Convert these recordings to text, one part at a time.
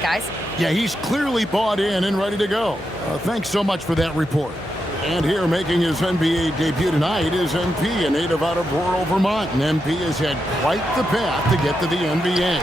guys. Yeah, he's clearly bought in and ready to go. Thanks so much for that report. And here making his NBA debut tonight is MP, a native out of rural Vermont. And MP has had quite the path to get to the NBA.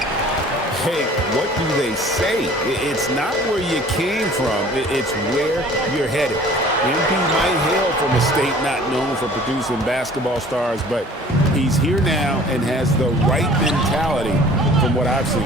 Hey, what do they say? It's not where you came from, it's where you're headed. MP might hail from a state not known for producing basketball stars, but he's here now and has the right mentality from what I've seen.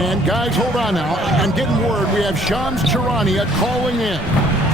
And guys, hold on now. I'm getting word we have Shams Charania calling in.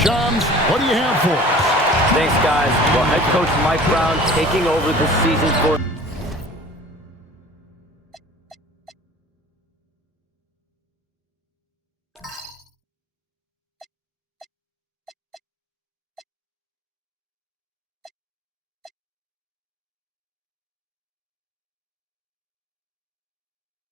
Shams, what do you have for us? Thanks, guys. Well, head coach Mike Brown taking over this season for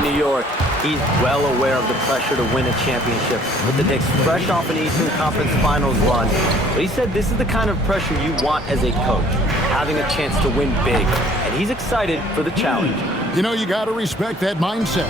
New York. He's well aware of the pressure to win a championship, with the Knicks fresh off an Eastern Conference Finals run. But he said this is the kind of pressure you want as a coach, having a chance to win big, and he's excited for the challenge. You know, you got to respect that mindset.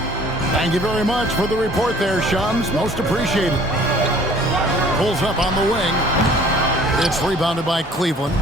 Thank you very much for the report there, Shams. Most appreciated. Pulls up on the wing. It's rebounded by Cleveland.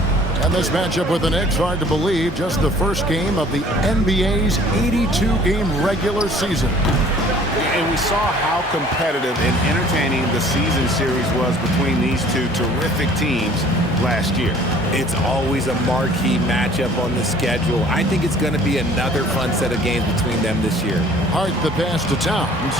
And this matchup with the Knicks, hard to believe, just the first game of the NBA's 82-game regular season. And we saw how competitive and entertaining the season series was between these two terrific teams last year. It's always a marquee matchup on the schedule. I think it's going to be another fun set of games between them this year. Hart the pass to Towns.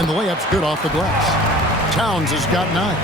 And the layup's good off the glass. Towns has got 9.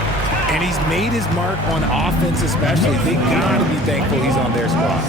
And he's made his mark on offense especially. They got to be thankful he's on their squad.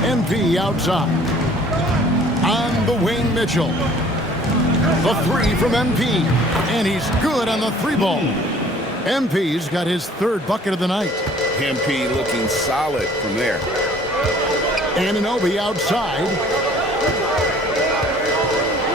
MP outside. On the wing, Mitchell. The three from MP. And he's good on the three ball. MP's got his third bucket of the night. MP looking solid from there. Anunoby outside.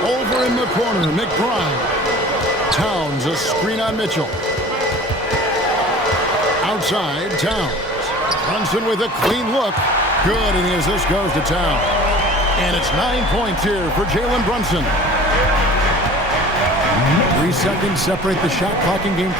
Over in the corner, McBride. Towns, a screen on Mitchell. Outside, Towns. Brunson with a clean look. Good, and as this goes to Towns. And it's 9 points here for Jalen Brunson. 3 seconds separate the shot clock in game.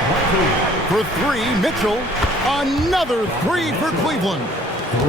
For 3, Mitchell. Another 3 for Cleveland.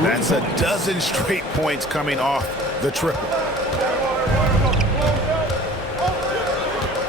That's a dozen straight points coming off the triple.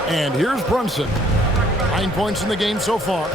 And here's Brunson. 9 points in the game so far.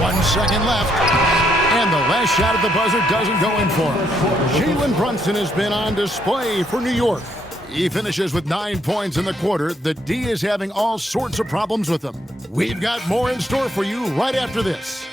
1 second left. And the last shot at the buzzer doesn't go in for him. Jalen Brunson has been on display for New York. He finishes with 9 points in the quarter. The D is having all sorts of problems with him. We've got more in store for you right after this.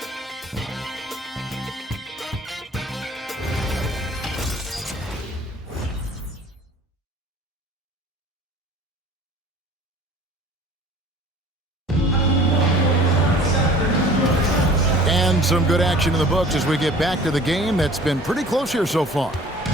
And some good action in the books as we get back to the game that's been pretty close here so far.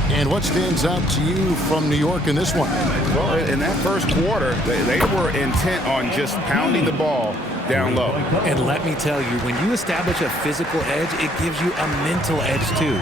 And what stands out to you from New York in this one? Well, in that first quarter, they were intent on just pounding the ball down low. And let me tell you, when you establish a physical edge, it gives you a mental edge too.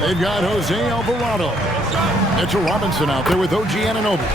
They've got Jose Alvarado. Mitchell Robinson out there with OG Anunoby.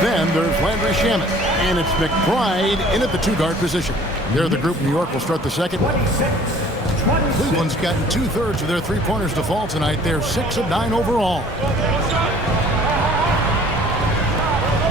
Then there's Landry Shamet. And it's McBride in at the two-guard position. They're the group. New York will start the second. Cleveland's gotten 2/3 of their three-pointers to fall tonight. They're 6 of 9 overall.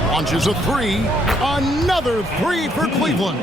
Launches a 3. Another 3 for Cleveland.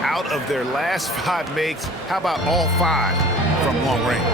Out of their last 5 makes, how about all 5 from long range?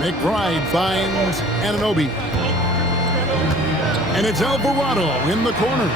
McBride finds Anunoby. And it's Alvarado in the corner.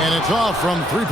And it's off from 3.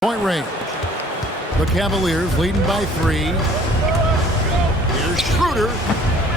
Point range. The Cavaliers leading by 3. Here's Schroeder.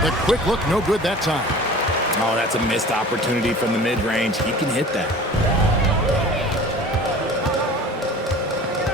The quick look, no good that time. Oh, that's a missed opportunity from the mid-range. He can hit that.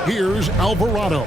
Here's Alvarado.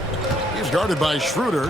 He's guarded by Schroeder.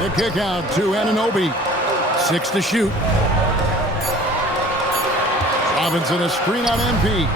The kick out to Anunoby. 6 to shoot. Robinson a screen on MP.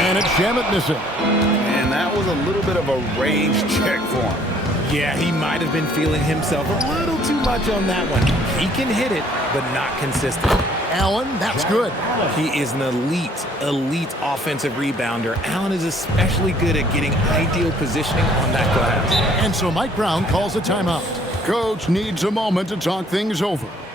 And it's Shamet missing. And that was a little bit of a range check for him. Yeah, he might have been feeling himself a little too much on that one. He can hit it, but not consistently. Allen, that's good. He is an elite offensive rebounder. Allen is especially good at getting ideal positioning on that glass. And so Mike Brown calls a timeout. Coach needs a moment to talk things over.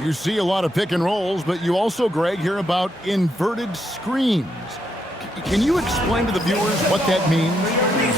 You see a lot of pick and rolls, but you also, Greg, hear about inverted screens. Can you explain to the viewers what that means?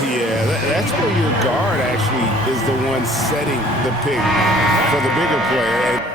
Yeah, that's where your guard actually is the one setting the pick for the bigger player.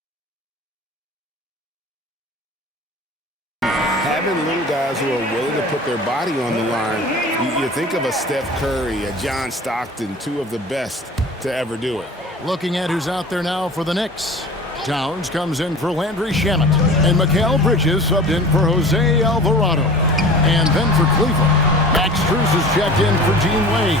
Having little guys who are willing to put their body on the line, you think of a Steph Curry, a John Stockton, 2 of the best to ever do it. Looking at who's out there now for the Knicks. Towns comes in for Landry Shamet. And Mikal Bridges subbed in for Jose Alvarado. And then for Cleveland, Max Strus is checked in for Dean Wade.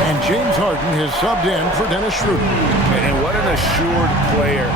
And James Harden has subbed in for Dennis Schroeder. And what an assured player.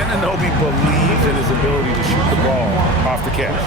Anunoby believes in his ability to shoot the ball off the catch.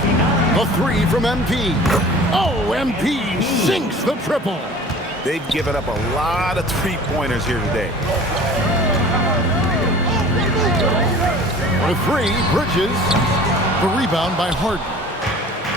The 3 from MP. Oh, MP sinks the triple. They've given up a lot of three-pointers here today. For 3, Bridges. The rebound by Harden.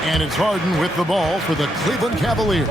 And it's Harden with the ball for the Cleveland Cavaliers.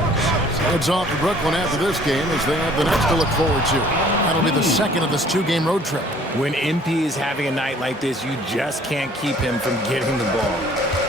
Heads off to Brooklyn after this game as they have the next to look forward to. That'll be the second of this 2-game road trip. When MP is having a night like this, you just can't keep him from getting the ball.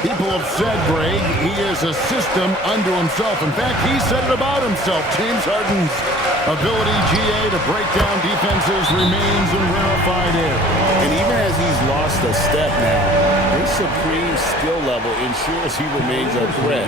People have said, Greg, he is a system unto himself. In fact, he said it about himself. James Harden's ability, GA, to break down defenses remains in rarefied air. And even as he's lost a step now, his supreme skill level ensures he remains a threat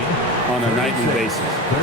on a nightly basis.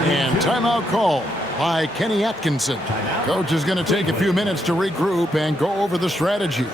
And timeout call by Kenny Atkinson. Coach is going to take a few minutes to regroup and go over the strategy.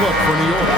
Look for New York.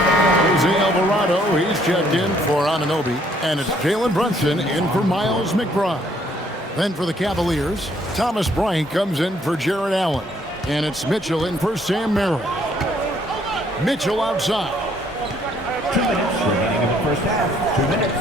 Jose Alvarado, he's checked in for Anunoby. And it's Jalen Brunson in for Miles McBride. Then for the Cavaliers, Thomas Bryant comes in for Jared Allen. And it's Mitchell in for Sam Merrill. Mitchell outside. 2 minutes remaining in the first half. 2 minutes.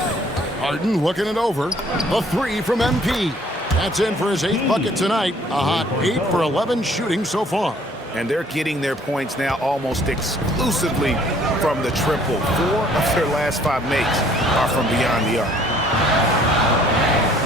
Harden looking it over. A 3 from MP. That's in for his 8th bucket tonight. A hot 8 for 11 shooting so far. And they're getting their points now almost exclusively from the triple. 4 of their last 5 makes are from beyond the arc.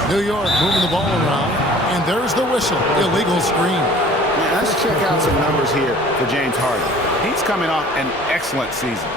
New York moving the ball around. And there's the whistle. Illegal screen. Man, let's check out some numbers here for James Harden. He's coming off an excellent season.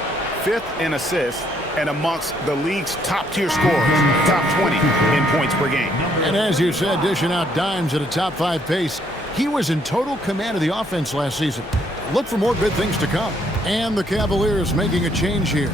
5th in assists and amongst the league's top-tier scorers, top 20 in points per game. And as you said, dishing out dimes at a top 5 pace. He was in total command of the offense last season. Look for more good things to come. And the Cavaliers making a change here.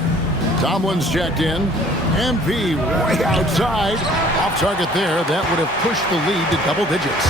Tomlin's checked in. MP way outside. Off target there. That would have pushed the lead to double digits.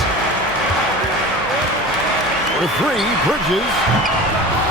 For 3, Bridges.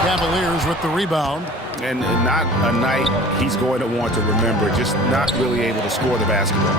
Cavaliers with the rebound. And not a night he's going to want to remember. Just not really able to score the basketball.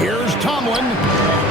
Here's Tomlin.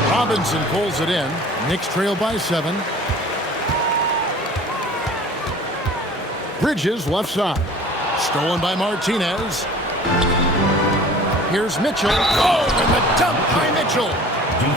Robinson pulls it in. Knicks trail by 7. Bridges left side. Stolen by Martinez. Here's Mitchell. Oh, and the dunk by Mitchell.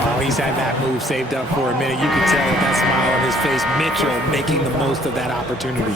Oh, he's had that move saved up for a minute. You can tell with that smile on his face. Mitchell making the most of that opportunity.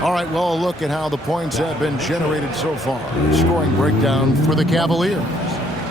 All right, well, look at how the points have been generated so far. Scoring breakdown for the Cavaliers.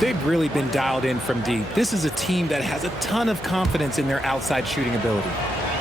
They've really been dialed in from deep. This is a team that has a ton of confidence in their outside shooting ability.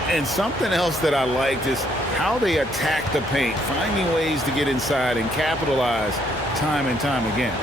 And something else that I liked is how they attack the paint, finding ways to get inside and capitalize time and time again.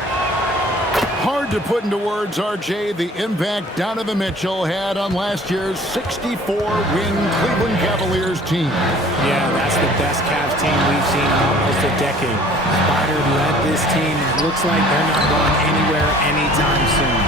Hard to put into words, RJ, the impact Donovan Mitchell had on last year's 64-win Cleveland Cavaliers team. Yeah, that's the best Cavs team we've seen in almost a decade. Spider led this team. It looks like they're not going anywhere anytime soon.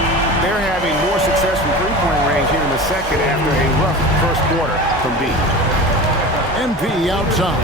They're having more success from three-point range here in the second after a rough first quarter from deep. MP outside.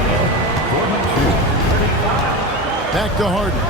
Back to Harden.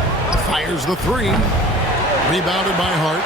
Fires the three. Rebounded by Hart.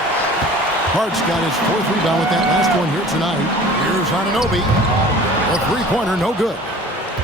Hart's got his fourth rebound with that last one here tonight. Here's Anunoby. A three-pointer, no good.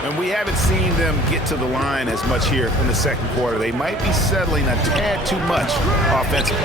And we haven't seen them get to the line as much here in the second quarter. They might be settling a tad too much offensively.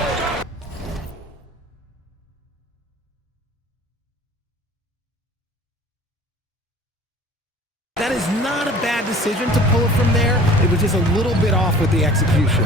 That is not a bad decision to pull it from there. It was just a little bit off with the execution.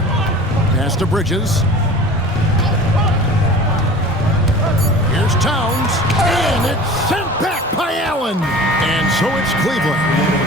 Pass to Bridges. Here's Towns, and it's sent back by Allen. And so it's Cleveland,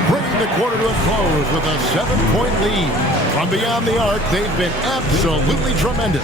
bringing the quarter to a close with a 7-point lead. From beyond the arc, they've been absolutely tremendous.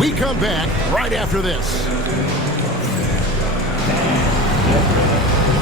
We come back right after this.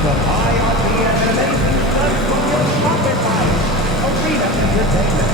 From IRPN Arena Entertainment.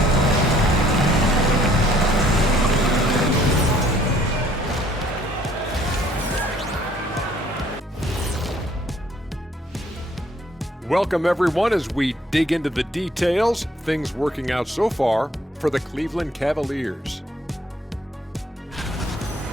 Welcome, everyone, as we dig into the details. Things working out so far for the Cleveland Cavaliers.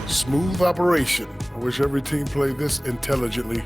Smooth operation. I wish every team played this intelligently.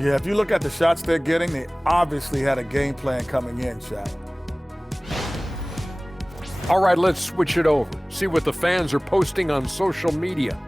Yeah, if you look at the shots they're getting, they obviously had a game plan coming in, Shaq. All right, let's switch it over. See what the fans are posting on social media.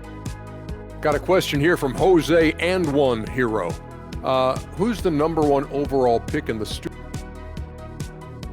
Got a question here from Jose and One Hero. Who's the #1 overall pick in the studio?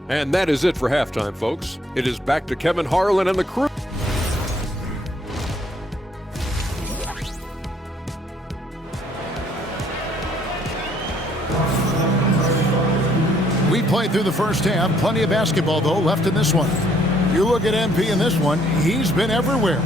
And that is it for halftime, folks. It is back to Kevin Harlan and the crew. We played through the first half. Plenty of basketball, though, left in this one. You look at MP in this one, he's been everywhere.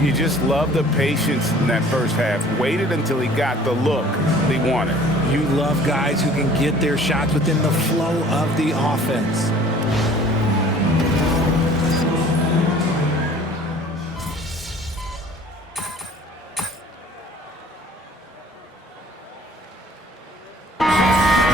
You just love the patience in that first half. Waited until he got the look they wanted. You love guys who can get their shots within the flow of the offense.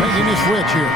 Making a switch here.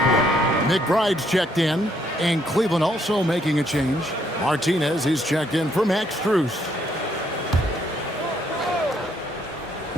McBride's checked in, and Cleveland also making a change. Martinez is checked in for Max Strus.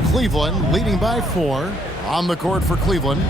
Cleveland leading by 4. On the court for Cleveland.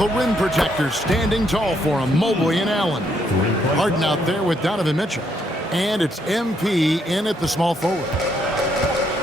The rim protectors standing tall for him, Mobley and Allen. Harden out there with Donovan Mitchell. And it's MP in at the small forward.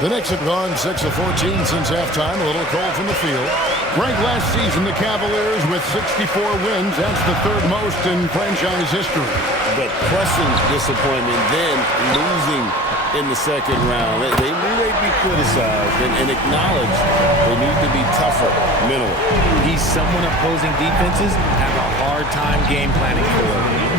The Knicks have gone 6 of 14 since halftime, a little cold from the field. Ranked last season, the Cavaliers with 64 wins. That's the third most in franchise history. But crushing disappointment, then losing in the second round. They knew they'd be criticized and acknowledged they need to be tougher mentally. He's someone opposing defenses have a hard time game planning for.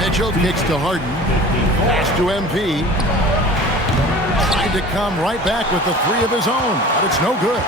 Mitchell kicks to Harden. Pass to MP. Trying to come right back with the three of his own, but it's no good.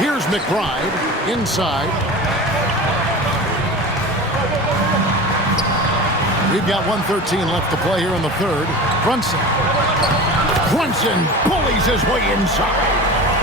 Here's McBride inside. We've got 1:13 left to play here in the third. Brunson bullies his way inside.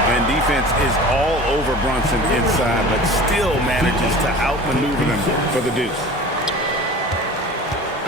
And defense is all over Brunson inside, but still manages to outmaneuver them for the deuce.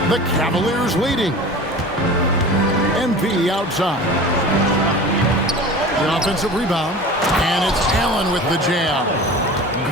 The Cavaliers leading. MP outside. The offensive rebound. And it's Allen with the jam.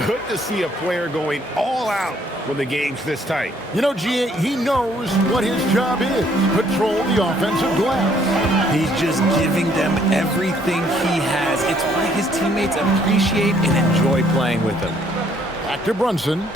Good to see a player going all out when the game's this tight. You know, G.A., he knows what his job is. Patrol the offensive glass. He's just giving them everything he has. It's why his teammates appreciate and enjoy playing with him. Back to Brunson.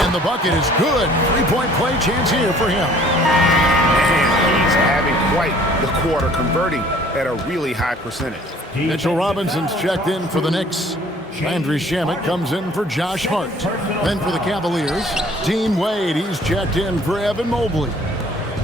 And the bucket is good. 3-point play chance here for him. And he's having quite the quarter, converting at a really high percentage. Mitchell Robinson's checked in for the Knicks. Landry Shamet comes in for Josh Hart. Then for the Cavaliers, Dean Wade, he's checked in for Evan Mobley.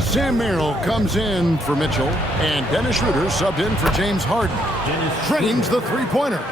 Sam Merrill comes in for Mitchell, and Dennis Schroeder subbed in for James Harden. Drains the three-pointer.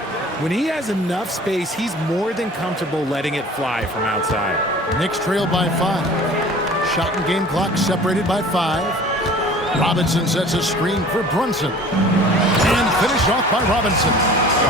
When he has enough space, he's more than comfortable letting it fly from outside. Knicks trail by 5. Shot and game clock separated by 5. Robinson sets a screen for Brunson. And finished off by Robinson.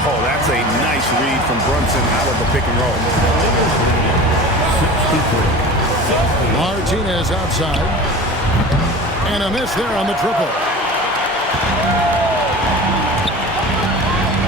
Oh, that's a nice read from Brunson out of the pick and roll. 63. Martinez outside. And a miss there on the triple.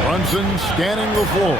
Brunson scanning the floor.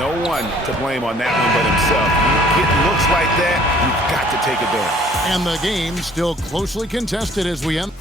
No one to blame on that one but himself. You get looks like that, you've got to take it down. And the game still closely contested as we end.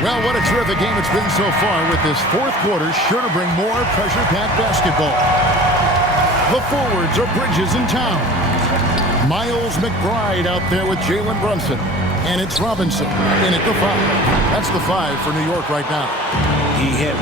Well, what a terrific game it's been so far, with this fourth quarter sure to bring more pressure-packed basketball. The forwards are Bridges and Town. Miles McBride out there with Jalen Brunson. And it's Robinson in at the 5. That's the 5 for New York right now. He hit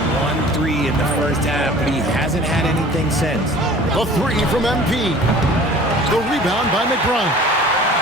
1-3 in the first half, but he hasn't had anything since. The 3 from MP. The rebound by McBride.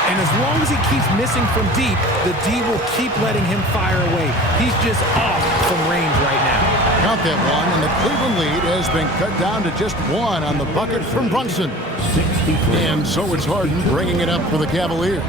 And as long as he keeps missing from deep, the D will keep letting him fire away. He's just off from range right now. Count that one, and the Cleveland lead has been cut down to just 1 on the bucket from Brunson. 63. And so it's Harden bringing it up for the Cavaliers.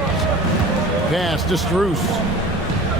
Pass to Str8.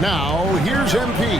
Now, here's MP.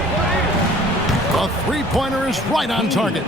The three-pointer is right on target.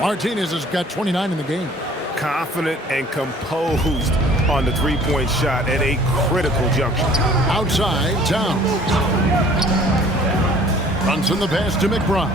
Martinez has got 29 in the game. Confident and composed on the three-point shot at a critical juncture. Outside, Town. Brunson the pass to McBride.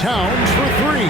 Towns for 3.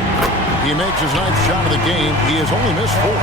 He makes his 9th shot of the game. He has only missed 4.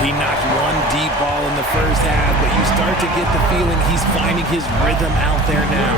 He knocked one deep ball in the first half, but you start to get the feeling he's finding his rhythm out there now.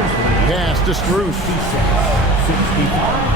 Pass to Str8.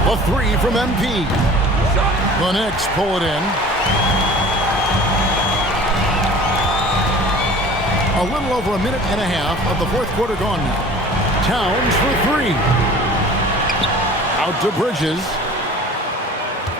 A 3 from MP. The Knicks pull it in. A little over a minute and a half of the fourth quarter gone now. Towns for 3. Out to Bridges.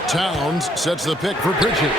Towns sets the pick for Bridges.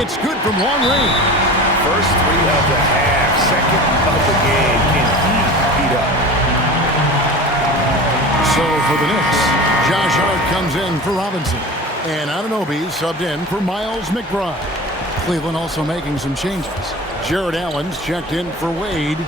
It's good from long range. First 3 of the half, second of the game. Can he beat up? So for the Knicks, Josh Hart comes in for Robinson. And Anunoby subbed in for Miles McBride. Cleveland also making some changes. Jared Allen's checked in for Wade.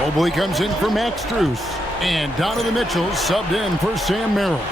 Mobley comes in for Max Strus. And Donovan Mitchell subbed in for Sam Merrill.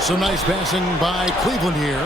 Some nice passing by Cleveland here.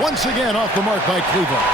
Once again off the mark by Cleveland.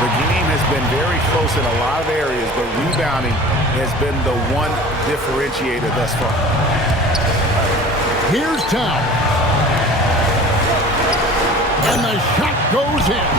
The game has been very close in a lot of areas, but rebounding has been the one differentiator thus far. Here's Town. And the shot goes in.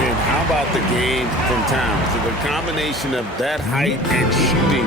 And how about the game from Towns? So the combination of that height and shooting,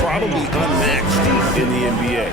probably unmatched in the NBA.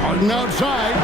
Harden outside.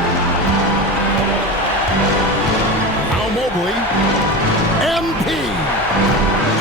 Now Mobley. MP.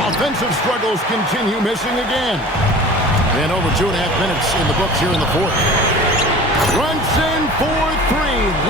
Offensive struggles continue, missing again. And over 2.5 minutes in the books here in the fourth. Brunson for 3.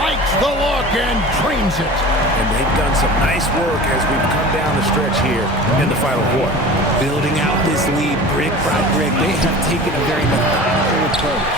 Likes the look and drains it. And they've done some nice work as we've come down the stretch here in the final quarter. Building out this lead brick by brick, they have taken a very methodical approach.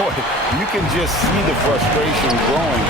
Boy, you can just see the frustration growing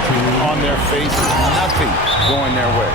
on their faces. Nothing going their way.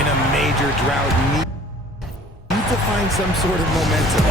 In a major drought, need to find some sort of momentum.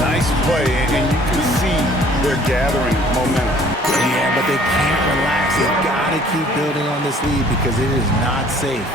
Nice play, and you can see they're gathering momentum. Yeah, but they can't relax. They've got to keep building on this lead because it is not safe.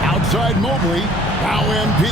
Outside Mobley. Now MP.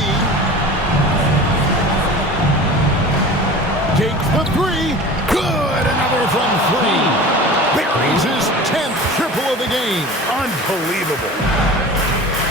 Takes the 3. Good. Another from 3. Buries his 10th triple of the game. Unbelievable.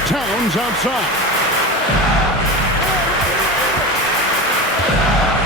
Towns outside.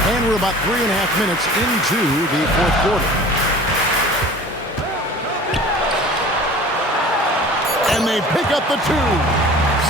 And we're about 3.5 minutes into the fourth quarter. And they pick up the 2.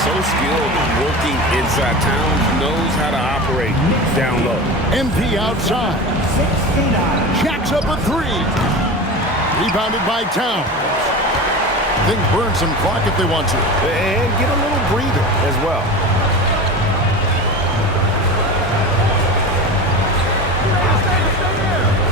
so skilled working inside. Towns knows how to operate down low. MP outside. Jacks up a three. Rebounded by Towns. They can burn some clock if they want to. And get a little breather as well.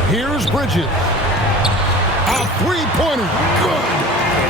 Here's Bridges. A three-pointer. Good.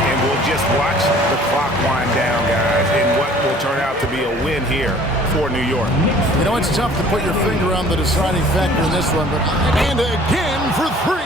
And we'll just watch the clock wind down, guys, in what will turn out to be a win here for New York. You know, it's tough to put your finger on the deciding factor in this one, but and again for three.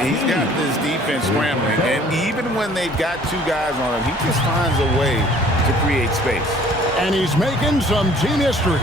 He's got this defense scrambling, and even when they've got two guys on him, he just finds a way to create space. And he's making some team history.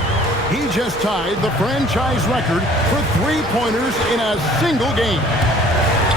He just tied the franchise record for three-pointers in a single game.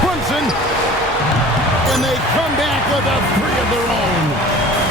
Brunson, and they come back with a three of their own.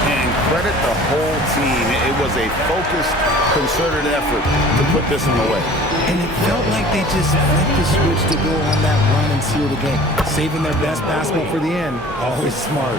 And credit the whole team. It was a focused, concerted effort to put this one away. And it felt like they just flipped the switch to go on that run and seal the game. Saving their best basketball for the end. Always smart.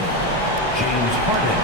James Harden.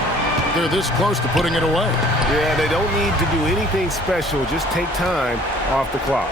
They're this close to putting it away. Yeah, they don't need to do anything special. Just take time off the clock.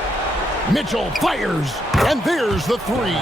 Mitchell fires, and there's the three.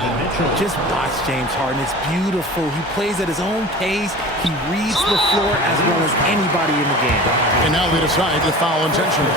Just watch James Harden. It's beautiful. He plays at his own pace. He reads the floor as well as anybody in the game. And now they decide to foul intentionally.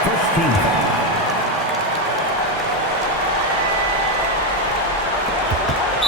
First team foul.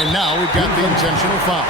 And now we've got the intentional foul.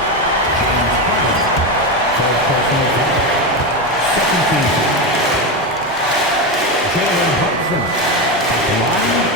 Personal foul. Second team foul. Jalen Hudson at the line.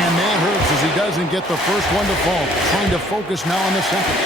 And that hurts as he doesn't get the first one to fall. Trying to focus now on the second.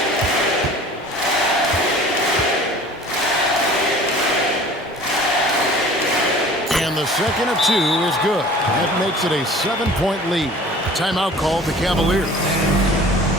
And the second of two is good. That makes it a 7-point lead. Timeout call the Cavaliers.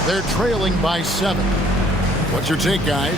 They're trailing by 7. What's your take, guys?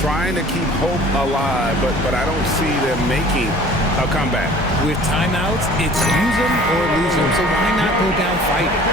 Trying to keep hope alive, but I don't see them making a comeback. With timeouts, it's use them or lose them. So why not go down fighting?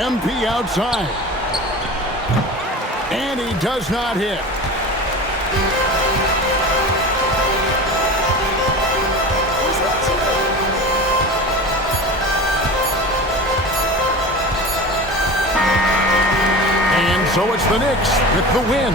MP outside. And he does not hit. So it's the Knicks with the win.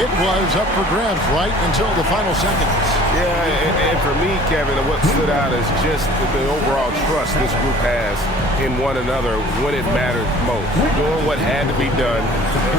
It was up for grabs right until the final seconds. Yeah, and for me, Kevin, what stood out is just the overall trust this group has in one another when it mattered most. Doing what had to be done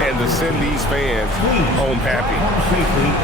and to send these fans home happy.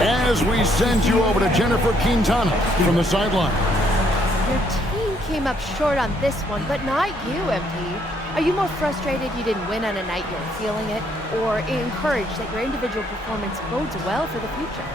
As we send you over to Jennifer Quintana from the sideline. Your team came up short on this one, but not you, MP. Are you more frustrated you didn't win on a night you're feeling it, or encouraged that your individual performance bodes well for the future?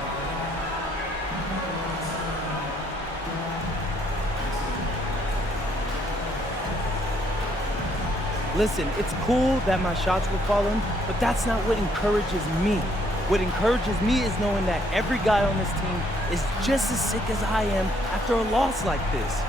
Listen, it's cool that my shots were falling, but that's not what encourages me. What encourages me is knowing that every guy on this team is just as sick as I am after a loss like this.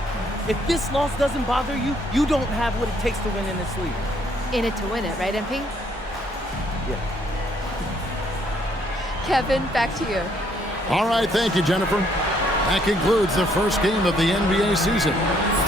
If this loss doesn't bother you, you don't have what it takes to win in this league. In it to win it, right, MP? Yeah. Kevin, back to you. All right, thank you, Jennifer. That concludes the first game of the NBA season.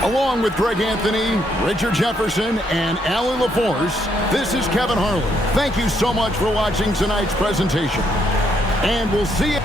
Along with Greg Anthony, Richard Jefferson, and Allie LaForce, this is Kevin Harlan. Thank you so much for watching tonight's presentation. And we'll see you.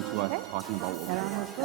listening to us talking about what we're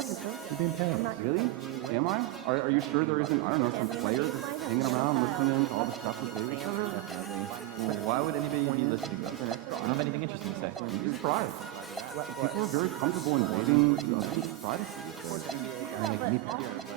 doing. You're being paranoid. Really? Am I? Are you sure there isn't, I don't know, some player just hanging around listening to all the stuff we say to each other? Well, why would anybody be listening to us? I don't have anything interesting to say. You just try. People are very comfortable invading people's privacy. To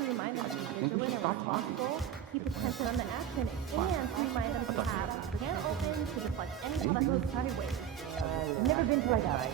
remind them to be vigilant and responsible, keep attention on the action, and to remind them to have the can open to deflect anything that goes sideways. I've never been to like that.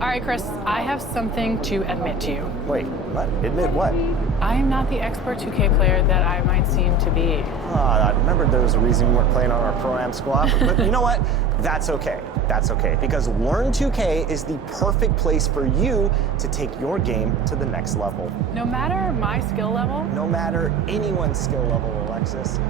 All right, Chris, I have something to admit to you. Wait, what? Admit what? I am not the expert 2K player that I might seem to be. I remembered there was a reason you weren't playing on our Pro-Am squad, but you know what? That's okay. That's okay, because Learn 2K is the perfect place for you to take your game to the next level. No matter my skill level? No matter anyone's skill level, Alexis.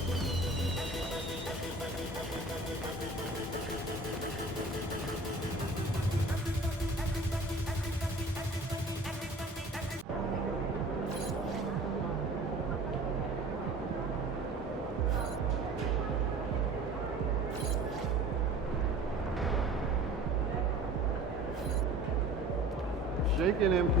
shaking, MP.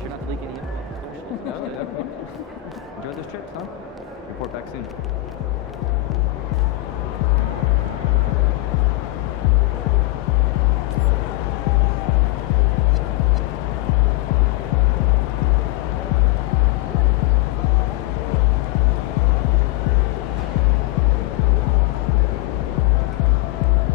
You're not leaking any info. No, enjoy those trips, huh? Report back soon.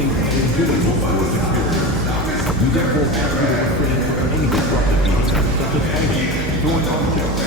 safe and enjoyable sports experience. We therefore ask you to refrain from any disruptive behavior such as fighting, throwing objects,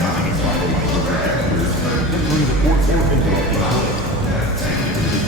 using expired license projectors, entering the court or interrupting play.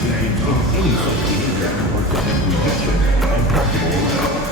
Engaging in any such behavior or subject to rejection and possible arrest.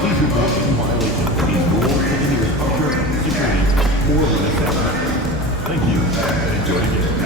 Please report any violations of these rules to the nearest usher, security, or witness center. Thank you, and enjoy the game.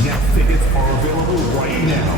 Next tickets are available right now.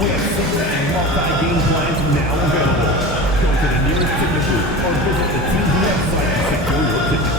We have single and multi-game plans now available. Go to the nearest ticket booth or visit the team's website to secure your tickets.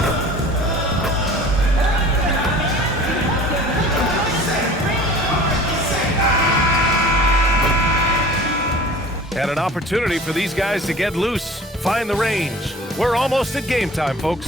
And an opportunity for these guys to get loose, find the range. We're almost at game time, folks.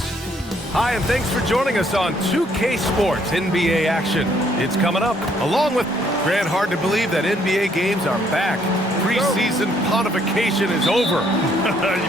Hi, and thanks for joining us on 2K Sports NBA action. It's coming up, along with Grant. Hard to believe that NBA games are back. Preseason pontification is over.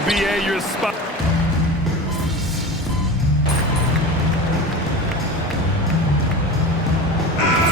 BA, you're spot.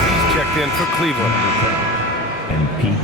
He's checked in for Cleveland. And Pete.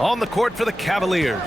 On the court for the Cavaliers.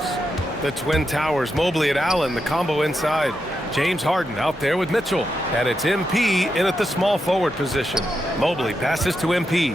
The Twin Towers, Mobley and Allen, the combo inside. James Harden out there with Mitchell. And it's MP in at the small forward position. Mobley passes to MP.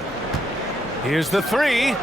Here's the three.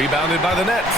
Rebounded by the Nets.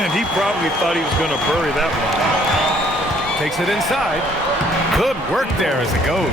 And he probably thought he was going to bury that one. Takes it inside. Good work there as it goes.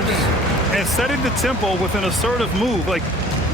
And setting the tempo with an assertive move. Like,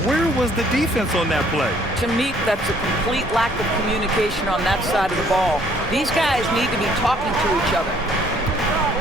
where was the defense on that play? To me, that's a complete lack of communication on that side of the ball. These guys need to be talking to each other.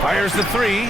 Fires the three.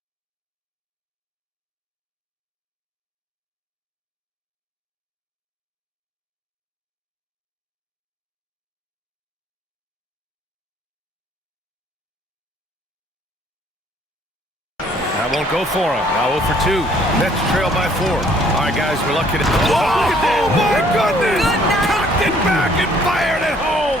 That won't go for him. Now 0 for 2. Nets trail by 4. All right, guys, we're lucky to... Oh, my goodness! Cocked it back and fired it home!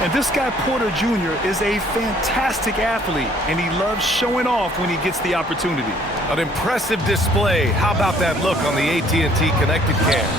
And this guy, Porter Jr., is a fantastic athlete, and he loves showing off when he gets the opportunity. An impressive display. How about that look on the AT&T connected cam?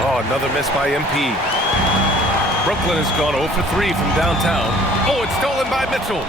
Oh, another miss by MP. Brooklyn has gone 0 for 3 from downtown. Oh, it's stolen by Mitchell.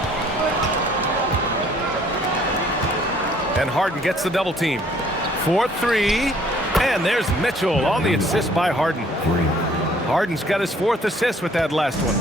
And Harden gets the double team. 4-3. And there's Mitchell on the assist by Harden. Harden's got his 4th assist with that last one.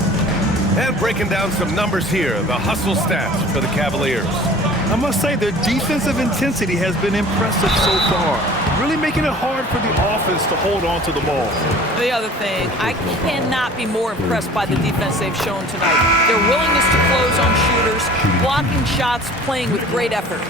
And breaking down some numbers here, the hustle stats for the Cavaliers. I must say their defensive intensity has been impressive so far, really making it hard for the offense to hold on to the ball. The other thing, I cannot be more impressed by the defense they've shown tonight. Their willingness to close on shooters, blocking shots, playing with great effort.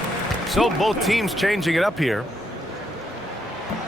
So both teams changing it up here.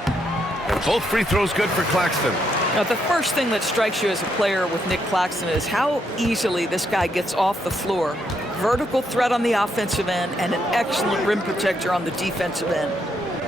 And both free throws good for Claxton. Now, the first thing that strikes you as a player with Nick Claxton is how easily this guy gets off the floor. Vertical threat on the offensive end and an excellent rim protector on the defensive end.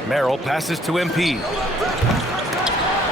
Merrill passes to MP.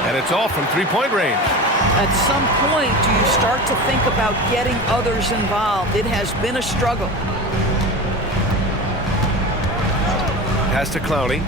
And it's all from three-point range. At some point, do you start to think about getting others involved? It has been a struggle. Pass to Clowney.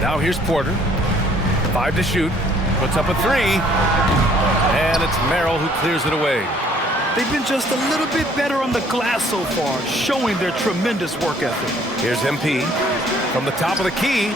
Now here's Porter. 5 to shoot. Puts up a 3. And it's Merrill who clears it away. They've been just a little bit better on the glass so far, showing their tremendous work ethic. Here's MP from the top of the key.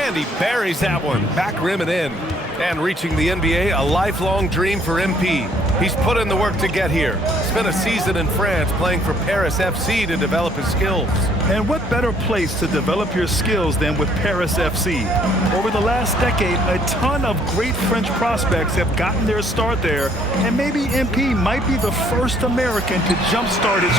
And he buries that one. Back rim and in. And reaching the NBA, a lifelong dream for MP. He's put in the work to get here. Spent a season in France playing for Paris FC to develop his skills. And what better place to develop your skills than with Paris FC? Over the last decade, a ton of great French prospects have gotten their start there, and maybe MP might be the first American to jumpstart his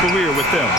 career with them.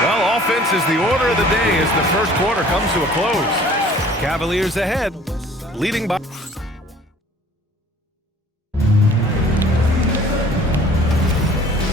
Well, offense is the order of the day as the first quarter comes to a close. Cavaliers ahead, leading by...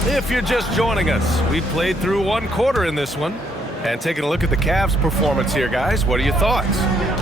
If you're just joining us, we played through one quarter in this one. And taking a look at the Cavs' performance here, guys, what are your thoughts?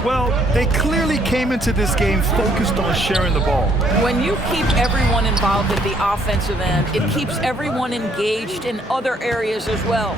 Well, they clearly came into this game focused on sharing the ball. When you keep everyone involved at the offensive end, it keeps everyone engaged in other areas as well.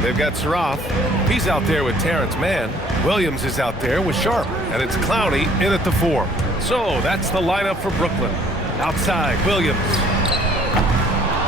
They've got Str8. He's out there with Terrence Mann. Williams is out there with Sharp. And it's Clowney in at the 4. So that's the lineup for Brooklyn. Outside, Williams.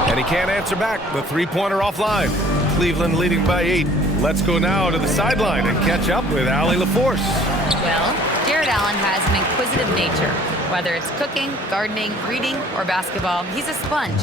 And he can't answer back. The three-pointer offline. Cleveland leading by 8. Let's go now to the sideline and catch up with Allie LaForce. Well, Jared Allen has an inquisitive nature. Whether it's cooking, gardening, reading, or basketball, he's a sponge.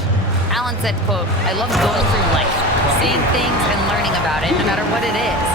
Allen said, quote, "I love going through life, seeing things and learning about it no matter what it is.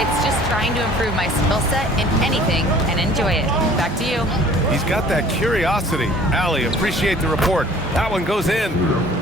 It's just trying to improve my skill set in anything and enjoy it." Back to you. He's got that curiosity. Allie, appreciate the report. That one goes in.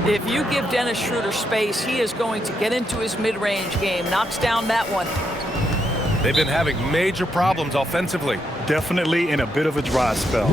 If you give Dennis Schroeder space, he is going to get into his mid-range game. Knocks down that one. They've been having major problems offensively. Definitely in a bit of a dry spell.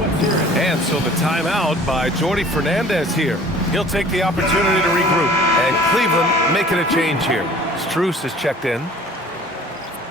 And so the timeout by Jordi Fernandez here. He'll take the opportunity to regroup. And Cleveland making a change here. Str8 is checked in.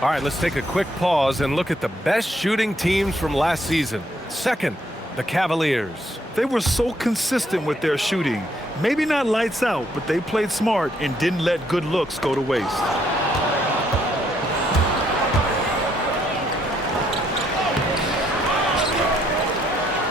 All right, let's take a quick pause and look at the best shooting teams from last season. Second, the Cavaliers. They were so consistent with their shooting. Maybe not lights out, but they played smart and didn't let good looks go to waste.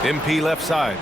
MP left side.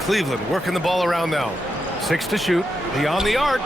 Cleveland working the ball around now. 6 to shoot. Beyond the arc.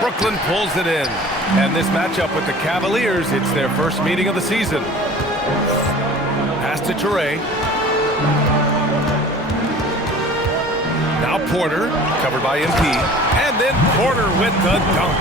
Brooklyn pulls it in. And this matchup with the Cavaliers, it's their first meeting of the season. Pass to Str8. Now Porter, covered by MP. And then Porter with the dunk.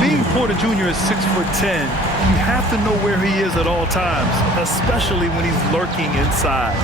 Being Porter Jr. is 6'10", you have to know where he is at all times, especially when he's lurking inside.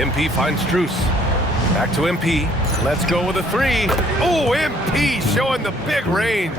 MP finds Str8. Back to MP. Let's go with a 3. Oh, MP showing the big range.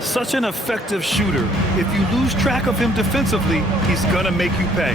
Such an effective shooter. If you lose track of him defensively, he's gonna make you pay.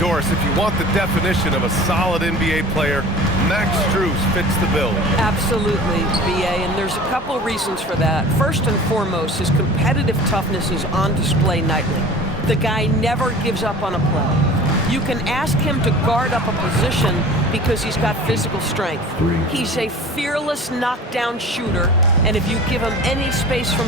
Doris, if you want the definition of a solid NBA player, Max Strus fits the bill. Absolutely, BA, and there's a couple of reasons for that. First and foremost, his competitive toughness is on display nightly. The guy never gives up on a play. You can ask him to guard up a position because he's got physical strength. He's a fearless knockdown shooter, and if you give him any space from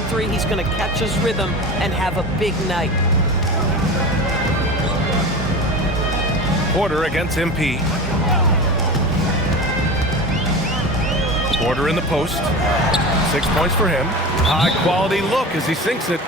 three, he's going to catch his rhythm and have a big night. Porter against MP. Porter in the post. 6 points for him. High quality look as he sinks it.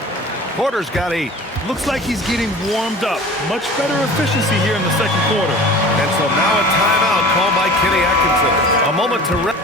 Porter's got 8. Looks like he's getting warmed up. Much better efficiency here in the second quarter. And so now a timeout called by Kenny Atkinson. A moment to rest.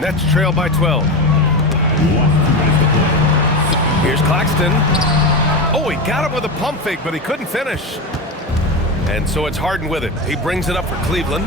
Nets trail by 12. Here's Claxton. Oh, he got him with a pump fake, but he couldn't finish. And so it's Harden with it. He brings it up for Cleveland.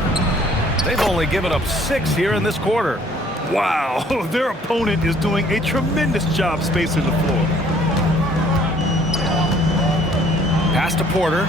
They've only given up 6 here in this quarter. Wow, their opponent is doing a tremendous job spacing the floor. Pass to Porter.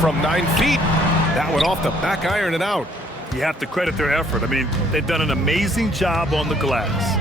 From 9 feet. That one off the back iron and out. You have to credit their effort. I mean, they've done an amazing job on the glass.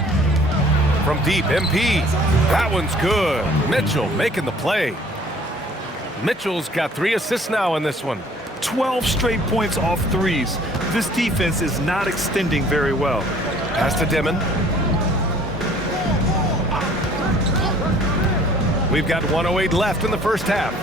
From deep, MP. That one's good. Mitchell making the play. Mitchell's got 3 assists now in this one. 12 straight points off threes. This defense is not extending very well. Pass to Dimon. We've got 1:08 left in the first half.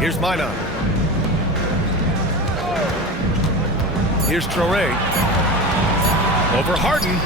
Here's Minot. Here's Str8. Over Harden.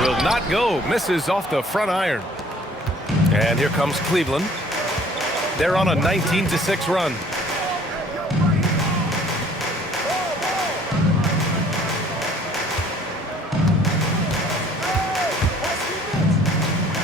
Will not go. Misses off the front iron. And here comes Cleveland. They're on a 19-6 run.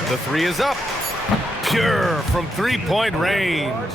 The 3 is up. Pure from 3-point range.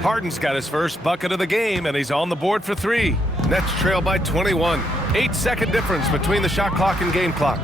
Harden's got his first bucket of the game, and he's on the board for 3. Nets trail by 21. 8-second difference between the shot clock and game clock.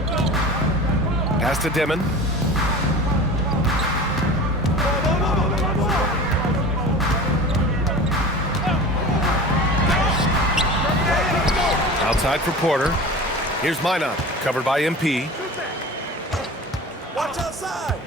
Pass to Dimon. Outside for Porter. Here's Minot, covered by MP. Watch outside.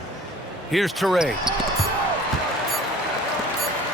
Here's Str8.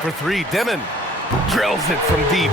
For 3, Dimon drills it from deep.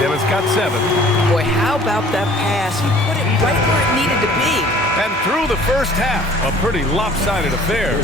Dimon's got 7. Boy, how about that pass? He put it right where it needed to be. And through the first half, a pretty lopsided affair.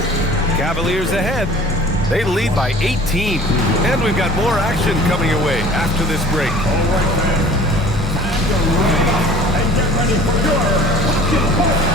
Cavaliers ahead. They lead by 18. And we've got more action coming your way after this break. All right, fans. And get ready for your entertainment.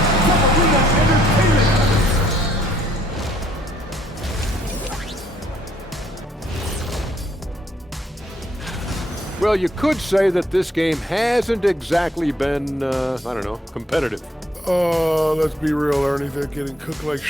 Well, you could say that this game hasn't exactly been, I don't know, competitive. Let's be real, Ernie. They're getting cooked like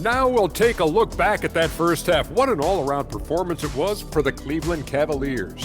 Now we'll take a look back at that first half. What an all-around performance it was for the Cleveland Cavaliers.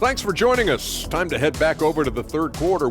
Thanks for joining us. Time to head back over to the third quarter.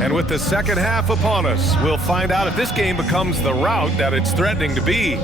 And with the second half upon us, we'll find out if this game becomes the rout that it's threatening to be.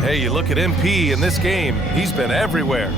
Hey, you look at MP in this game, he's been everywhere.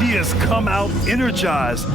He has come out energized.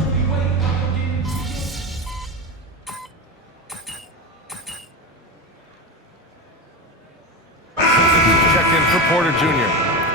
Checked in for Porter Jr.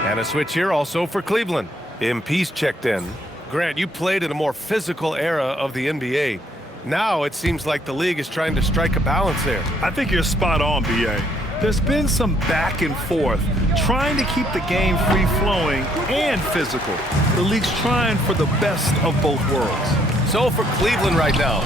And a switch here also for Cleveland. MP's checked in. Grant, you played in a more physical era of the NBA. Now it seems like the league is trying to strike a balance there. I think you're spot on, BA. There's been some back and forth, trying to keep the game free-flowing and physical. The league's trying for the best of both worlds. So for Cleveland right now,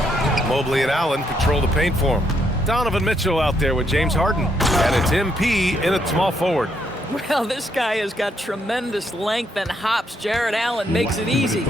Mobley and Allen patrol the paint for him. Donovan Mitchell out there with James Harden. And it's MP in at small forward. Well, this guy has got tremendous length and hops. Jared Allen makes it easy.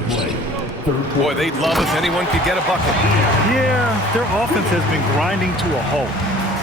Boy, they'd love if anyone could get a bucket. Yeah, their offense has been grinding to a halt.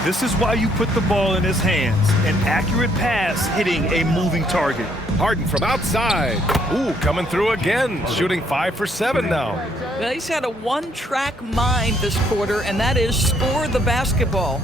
This is why you put the ball in his hands. An accurate pass hitting a moving target. Harden from outside. Ooh, coming through again. Shooting 5 for 7 now. Well, he's had a one-track mind this quarter, and that is score the basketball.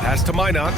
Pass to Minot.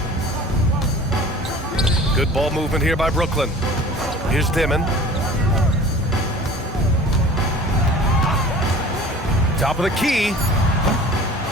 Good ball movement here by Brooklyn. Here's Dimon. Top of the key.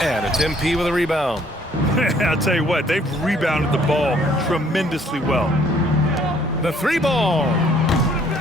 And it's MP with a rebound. I'll tell you what, they've rebounded the ball tremendously well. The 3 ball.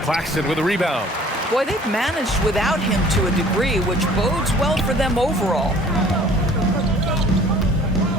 Claxton with a rebound. Boy, they've managed without him to a degree, which bodes well for them overall.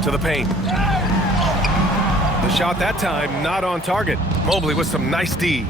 To the paint. The shot that time not on target. Mobley with some nice D.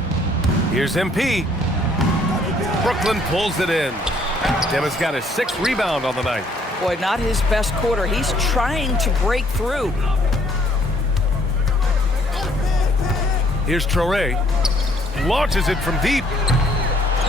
Here's MP. Brooklyn pulls it in. Demon's got his 6th rebound on the night. Boy, not his best quarter. He's trying to break through. Here's Str8. Launches it from deep.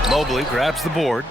Mobley grabs the board.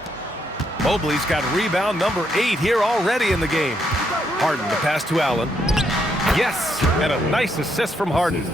Mobley's got rebound number 8 here already in the game. Harden the pass to Allen. Yes, and a nice assist from Harden.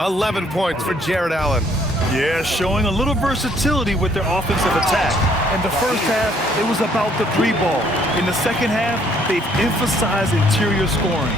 11 points for Jared Allen. Yeah, showing a little versatility with their offensive attack. In the first half, it was about the 3 ball. In the second half, they've emphasized interior scoring.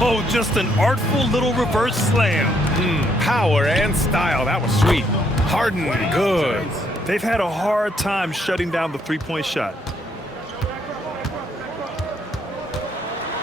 Oh, just an artful little reverse slam. Power and style. That was sweet. Harden, good. They've had a hard time shutting down the 3-point shot.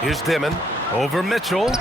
Here's Dimon over Mitchell.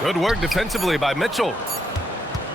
Good work defensively by Mitchell.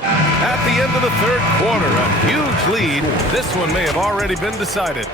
At the end of the 3rd quarter, a huge lead. This one may have already been decided.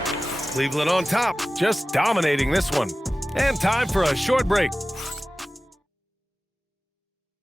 Cleveland on top, just dominating this one. And time for a short break.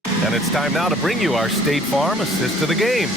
And it's time now to bring you our State Farm assist of the game.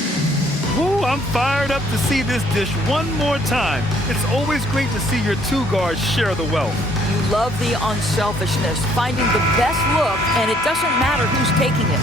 Ooh, I'm fired up to see this dish one more time. It's always great to see your 2 guards share the wealth. You love the unselfishness, finding the best look, and it doesn't matter who's taking it.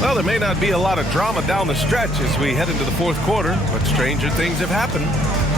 Well, there may not be a lot of drama down the stretch as we head into the 4th quarter, but stranger things have happened.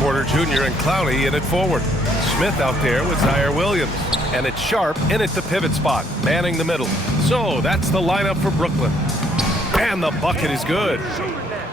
Porter Jr. and Clowney in it forward. Smith out there with Zaire Williams. And it's Sharp in at the pivot spot, manning the middle. So that's the lineup for Brooklyn. And the bucket is good.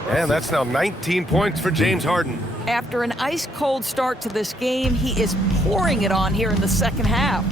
And that's now 19 points for James Harden. After an ice-cold start to this game, he is pouring it on here in the second half.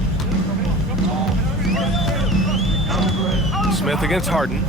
Smith against Harden.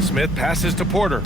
Smith passes to Porter.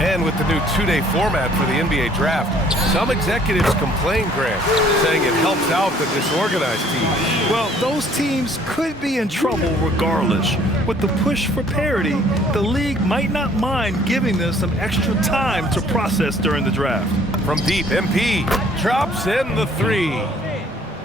And with the new 2-day format for the NBA draft, some executives complain, Grant, saying it helps out the disorganized teams. Well, those teams could be in trouble regardless. With the push for parity, the league might not mind giving them some extra time to process during the draft. From deep, MP drops in the 3.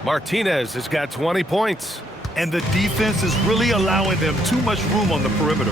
Martinez has got 20 points. And the defense is really allowing them too much room on the perimeter.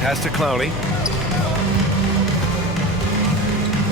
Pass to Clowney.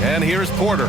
And here's Porter.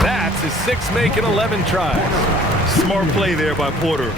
That's his 6th make in 11 tries. Smart play there by Porter.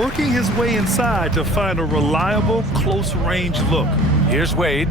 Working his way inside to find a reliable, close-range look. Here's Wade.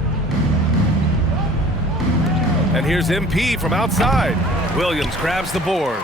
And here's MP from outside. Williams grabs the board.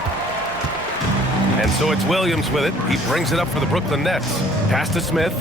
And so it's Williams with it. He brings it up for the Brooklyn Nets. Pass to Smith.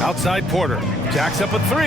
Outside Porter. Jacks up a 3.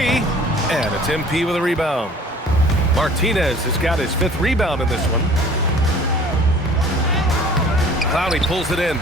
And it's MP with a rebound. Martinez has got his 5th rebound in this one. Clowney pulls it in.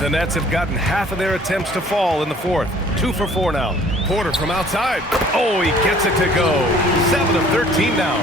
The Nets have gotten half of their attempts to fall in the 4th. 2 for 4 now. Porter from outside. Oh, he gets it to go. 7 of 13 now.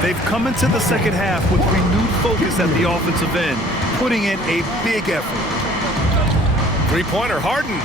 They've come into the second half with renewed focus at the offensive end, putting in a big effort. 3-pointer, Harden.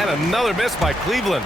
And another miss by Cleveland.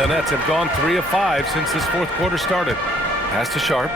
The Nets have gone 3 of 5 since this 4th quarter started. Pass to Sharp.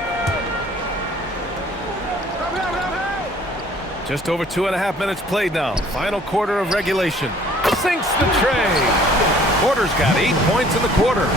Just over 2.5 minutes played now. Final quarter of regulation. Sinks the tray. Porter's got 8 points in the quarter.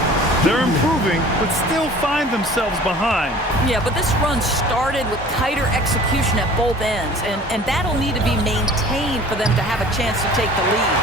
They're improving, but still find themselves behind. Yeah, but this run started with tighter execution at both ends, and that'll need to be maintained for them to have a chance to take the lead.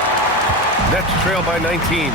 Nets trail by 19.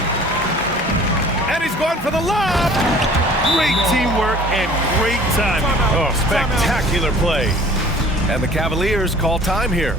And he's going for the lob! Great teamwork and great timing. Oh, spectacular play. And the Cavaliers call time here.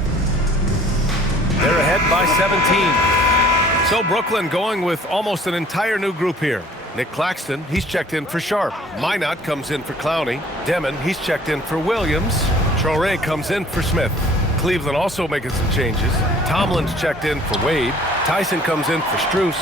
They're ahead by 17. So Brooklyn going with almost an entire new group here. Nick Claxton, he's checked in for Sharp. Minot comes in for Clowney. Demon, he's checked in for Williams. Str8 comes in for Smith. Cleveland also making some changes. Tomlin's checked in for Wade. Tyson comes in for Strus.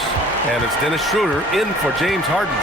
And it's Dennis Schroeder in for James Harden.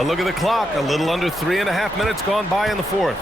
A look at the clock. A little under 3.5 minutes gone by in the fourth.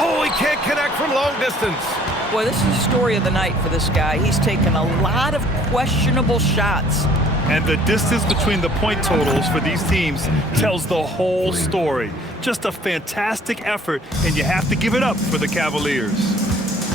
Oh, he can't connect from long distance. Boy, this is the story of the night for this guy. He's taken a lot of questionable shots. And the distance between the point totals for these teams tells the whole story. Just a fantastic effort, and you have to give it up for the Cavaliers.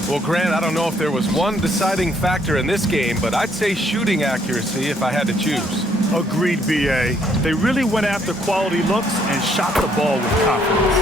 Well, Grant, I don't know if there was one deciding factor in this game, but I'd say shooting accuracy if I had to choose. Agreed, B.A. They really went after quality looks and shot the ball with confidence.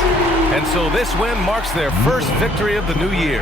And so this win marks their first victory of the new year.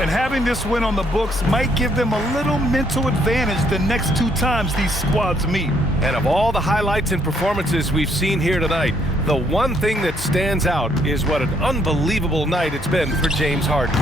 And having this win on the books might give them a little mental advantage the next 2 times these squads meet. And of all the highlights and performances we've seen here tonight, the one thing that stands out is what an unbelievable night it's been for James Harden.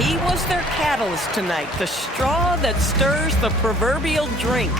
He was their catalyst tonight, the straw that stirs the proverbial drink.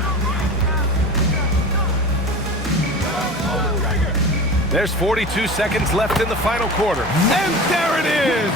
There's 42 seconds left in the final quarter. And there it is!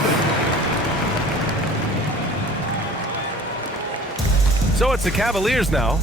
So it's the Cavaliers now.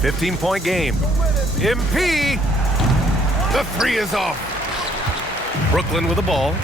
15-point game. MP! The three is off. Brooklyn with the ball.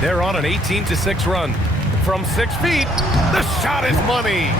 They're on an 18-6 run. From 6 feet, the shot is money.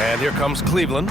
And here comes Cleveland.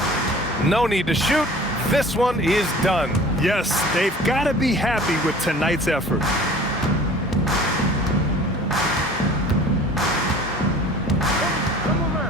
No need to shoot. This one is done. Yes, they've got to be happy with tonight's effort.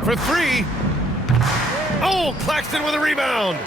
For 3. Oh, Claxton with a rebound.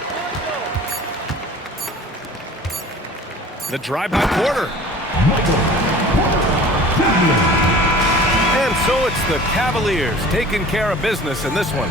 The drive by Porter. And so it's the Cavaliers taking care of business in this one.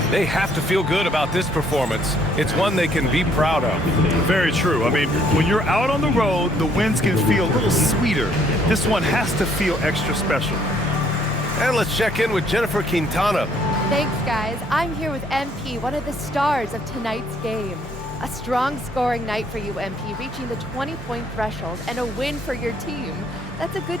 They have to feel good about this performance. It's one they can be proud of. Very true. I mean, when you're out on the road, the wins can feel a little sweeter. This one has to feel extra special. And let's check in with Jennifer Quintana. Thanks, guys. I'm here with MP, one of the stars of tonight's game. A strong scoring night for you, MP, reaching the 20-point threshold and a win for your team. That's a good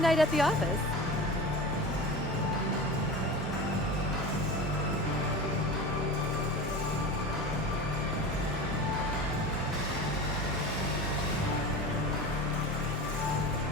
night at the office.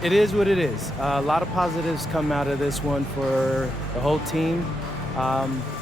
It is what it is. A lot of positives come out of this one for the whole team.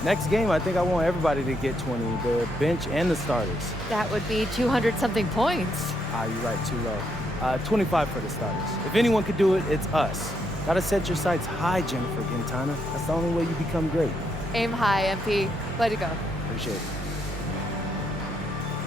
Next game, I think I want everybody to get 20, the bench and the starters. That would be 200-something points. You're right, too low. 25 for the starters. If anyone could do it, it's us. Gotta set your sights high, Jennifer Quintana. That's the only way you become great. Aim high, MP. Way to go. Appreciate it.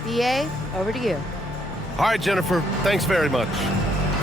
BA, over to you. All right, Jennifer, thanks very much.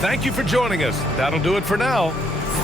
Thank you for joining us. That'll do it for now.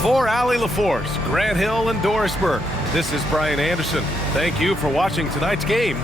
For Allie LaForce, Grant Hill, and Doris Burke, this is Brian Anderson. Thank you for watching tonight's game.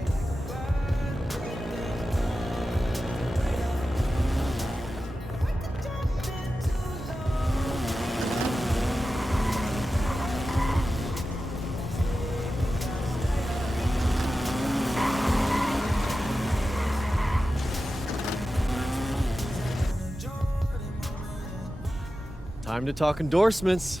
Time to talk endorsements.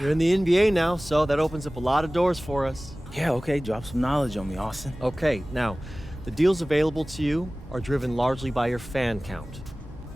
You're in the NBA now, so that opens up a lot of doors for us. Yeah, okay, drop some knowledge on me, Austin. Okay, now, the deals available to you are driven largely by your fan count.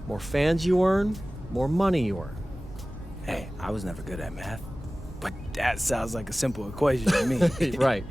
More fans you earn, more money you earn. Hey, I was never good at math, but that sounds like a simple equation to me. Right.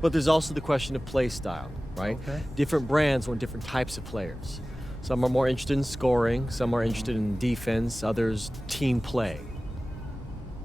But there's also the question of play style, right? Okay. Different brands want different types of players. Some are more interested in scoring, some are interested in defense, others team play.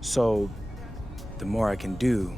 So, the more I can do,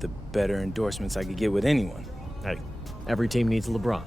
the better endorsements I could get with anyone. Hey, every team needs a LeBron.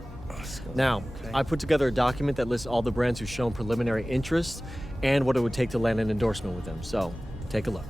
Now, I put together a document that lists all the brands who've shown preliminary interest and what it would take to land an endorsement with them. So, take a look.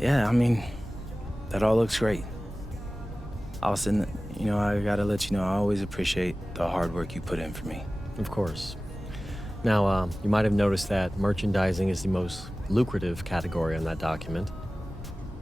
Yeah, I mean, that all looks great. Austin, I gotta let you know, I always appreciate the hard work you put in for me. Of course. Now, you might have noticed that merchandising is the most lucrative category on that document.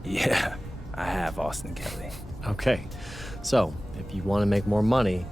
Yeah, I have, Austin Kelly. Okay, so if you want to make more money,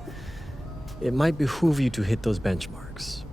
it might behoove you to hit those benchmarks.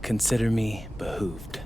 Consider me behooved.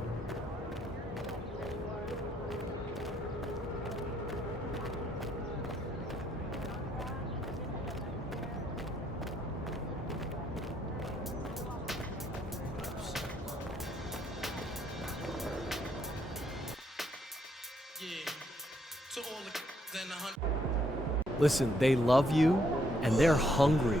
Listen, they love you, and they're hungry.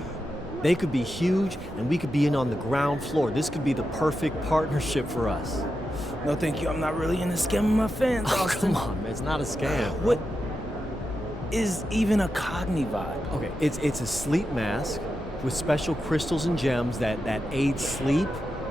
They could be huge, and we could be in on the ground floor. This could be the perfect partnership for us. No, thank you. I'm not really into scamming my fans, Austin. Come on, man. It's not a scam. What is even a Cogni vibe? Okay, it's a sleep mask with special crystals and gems that aid sleep,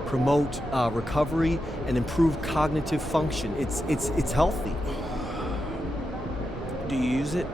promote recovery, and improve cognitive function. It's healthy. Do you use it?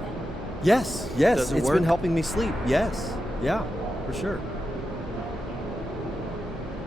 Yes. Does it It's work? been helping me sleep. Yes. Yeah, for sure.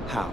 How?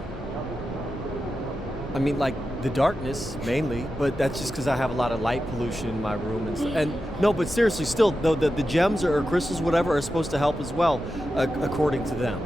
I mean, like the darkness mainly, but that's just because I have a lot of light pollution in my room and no, but seriously, still, the gems or crystals, whatever, are supposed to help as well, according to them.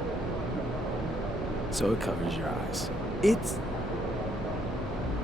So it covers your eyes. It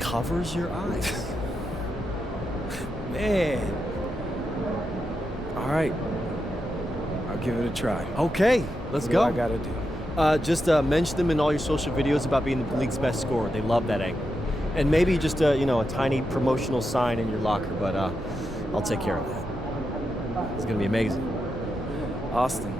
covers your eyes. Man. All right. I'll give it a try. Okay, let's go. What do I gotta do? Just mention them in all your social videos about being the league's best scorer. They love that angle. And maybe just a tiny promotional sign in your locker, but I'll take care of that. It's gonna be amazing. Austin.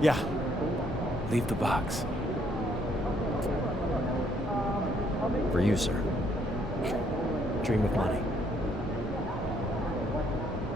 Yeah. Leave the box. For you, sir. Dream of money.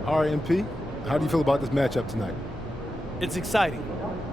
All right, MP. How do you feel about this matchup tonight? It's exciting.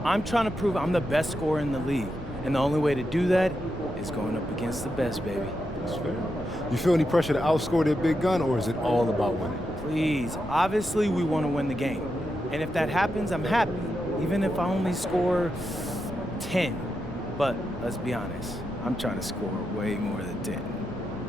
I'm trying to prove I'm the best scorer in the league. And the only way to do that is going up against the best, baby. That's fair. You feel any pressure to outscore their big gun, or is it all about winning? Please, obviously we want to win the game. And if that happens, I'm happy. Even if I only score 10. But let's be honest, I'm trying to score way more than 10.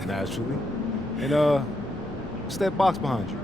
Naturally. And what's that box behind you?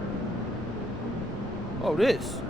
Oh, this?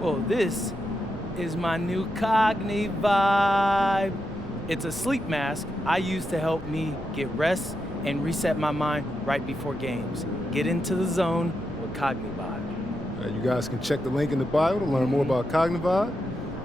Well, this is my new Cogni vibe. It's a sleep mask I use to help me get rest and reset my mind right before games. Get into the zone with Cognivibe. You guys can check the link in the bio to learn more about Cognivibe.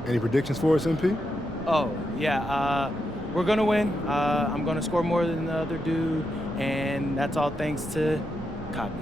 Any predictions for us, MP? Oh, yeah. We're going to win. I'm going to score more than the other dude, and that's all thanks to Cognivibe.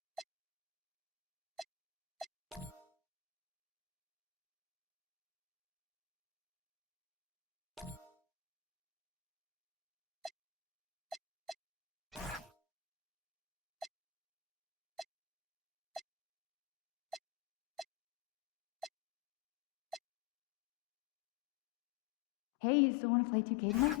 Hey, you still want to play 2K tonight?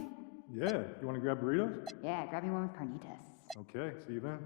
Yeah. You want to grab burritos? Yeah, grab me one with carnitas. Okay, see you then.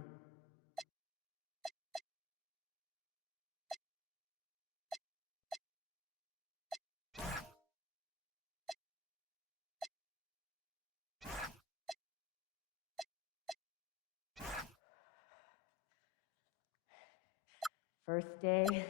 First day,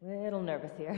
little nervous here.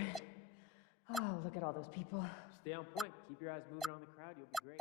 Oh, look at all those people. Stay on point. Keep your eyes moving on the crowd. You'll be great.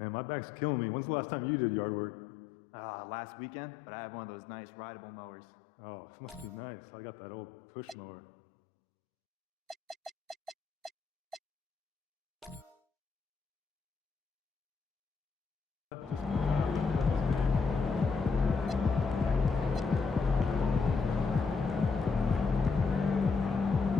Man, my back's killing me. When's the last time you did yard work? Last weekend, but I have one of those nice rideable mowers. Oh, it must be nice. I got that old push mower.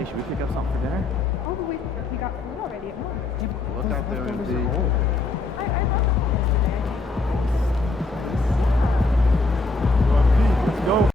Hey, should we pick up something for dinner? Oh, but we got food already at home. Look out there and see. I love yesterday. Let's go.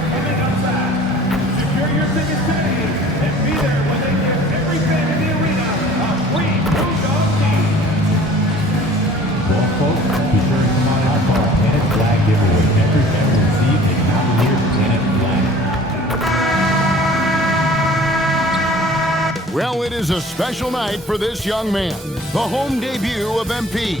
Well, it is a special night for this young man, the home debut of MP.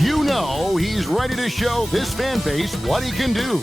You know he's ready to show this fan base what he can do.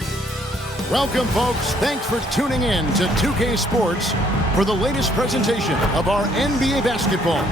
Welcome, folks. Thanks for tuning in to 2K Sports for the latest presentation of our NBA basketball.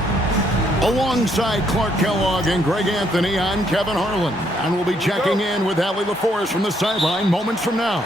Alongside Clark Kellogg and Greg Anthony, I'm Kevin Harlan, and we'll be checking in with Allie LaForce from the sideline moments from now.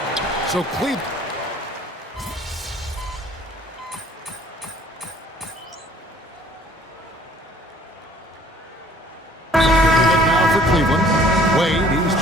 So Cleveland.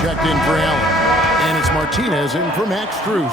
Checked in for Allen. And it's Martinez in for Max Strus.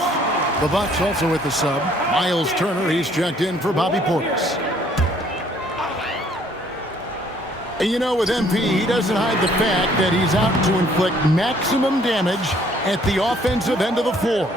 The Bucks also with the sub. Miles Turner, he's checked in for Bobby Portis. And you know, with MP, he doesn't hide the fact that he's out to inflict maximum damage at the offensive end of the floor.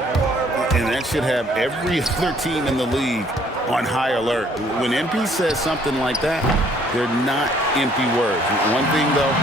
And that should have every other team in the league on high alert. When MP says something like that, they're not empty words. One thing, though,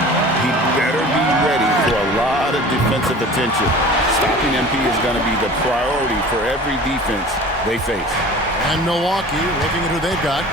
he better be ready for a lot of defensive attention. Stopping MP is going to be the priority for every defense they face. And Milwaukee, looking at who they've got,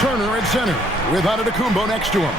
Turner at center with Antetokounmpo next to him.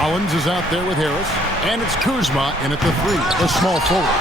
Rollins is out there with Harris, and it's Kuzma in at the three, the small forward.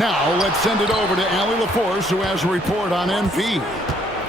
Now let's send it over to Allie LaForce, who has a report on MP.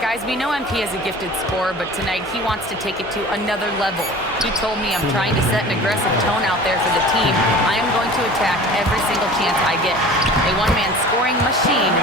Guys, we know MP is a gifted scorer, but tonight he wants to take it to another level. He told me I'm trying to set an aggressive tone out there for the team. I am going to attack every single chance I get. A one-man scoring machine,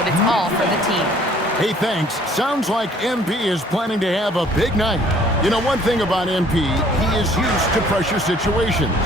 but it's all for the team. Hey, thanks. Sounds like MP is planning to have a big night. You know, one thing about MP, he is used to pressure situations.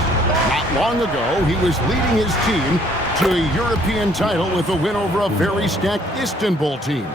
Not long ago, he was leading his team to a European title with a win over a very stacked Istanbul team.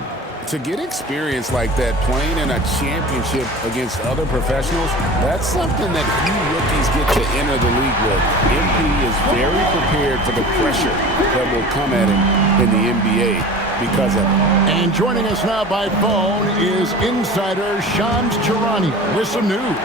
To get experience like that, playing in a championship against other professionals, that's something that few rookies get to enter the league with. MP is very prepared for the pressure that will come at him in the NBA because of it. And joining us now by phone is insider Shams Charania with some news.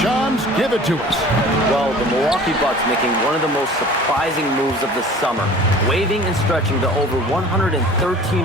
Shams, give it to us. Well, the Milwaukee Bucks making one of the most surprising moves of the summer, waiving and stretching the over $113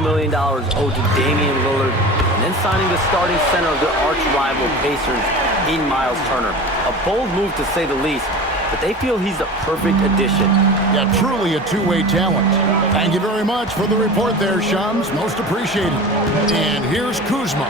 million owed to Damian Lillard, and then signing the starting center of their arch-rival Pacers in Miles Turner. A bold move to say the least, but they feel he's the perfect addition. Yeah, truly a two-way talent. Thank you very much for the report there, Shams. Most appreciated. And here's Kuzma,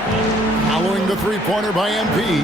following the three-pointer by MP.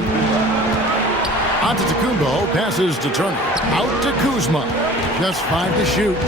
Antetokounmpo passes to Turner. Out to Kuzma. Just 5 to shoot.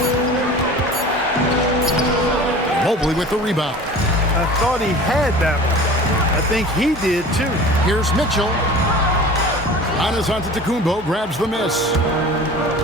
Mobley with the rebound. I thought he had that one. I think he did, too. Here's Mitchell. Giannis Antetokounmpo grabs the miss.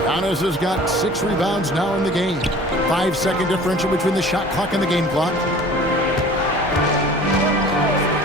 Giannis has got 6 rebounds now in the game. 5-second differential between the shot clock and the game clock.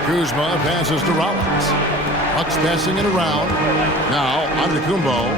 Kuzma passes to Rollins. Bucks passing it around. Now Antetokounmpo.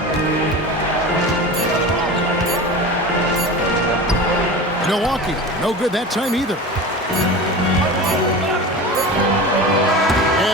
Milwaukee, no good that time either.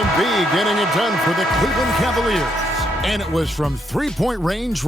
MB getting it done for the Cleveland Cavaliers. And it was from three-point range.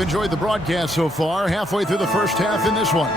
you've enjoyed the broadcast so far. Halfway through the first half in this one.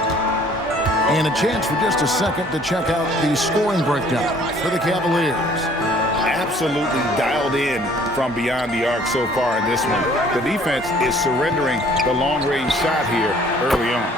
And a chance for just a second to check out the scoring breakdown for the Cavaliers. Absolutely dialed in from beyond the arc so far in this one. The defense is surrendering the long-range shot here early on.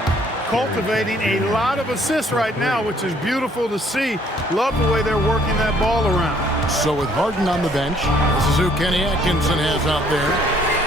Cultivating a lot of assists right now, which is beautiful to see. Love the way they're working that ball around. So with Harden on the bench, this is who Kenny Atkinson has out there.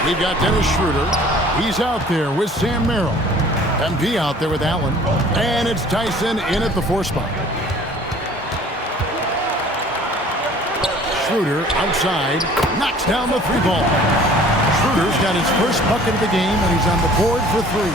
We've got Dennis Schroeder. He's out there with Sam Merrill. MP out there with Allen. And it's Tyson in at the 4 spot. Schroeder outside, knocks down the 3 ball. Schroeder's got his first bucket of the game, and he's on the board for 3.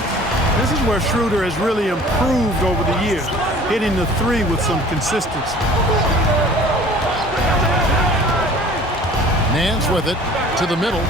This is where Schroeder has really improved over the years, hitting the 3 with some consistency. Nance with it to the middle.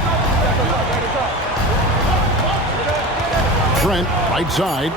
Trent, right side.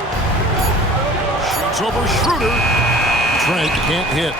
Shoots over Schroeder. Trent can't hit.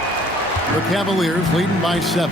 The Cavaliers leading by 7.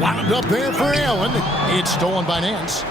Wound up there for Allen. It's stolen by Nance.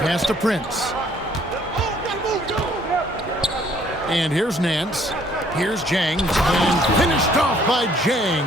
Pass to Prince. And here's Nance. Here's Jang. And finished off by Jang.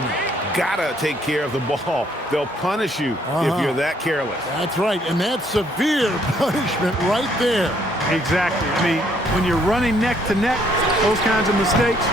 Gotta take care of the ball. They'll punish you if you're that careless. That's right, and that's severe punishment right there. Exactly. I mean, when you're running neck to neck, those kinds of mistakes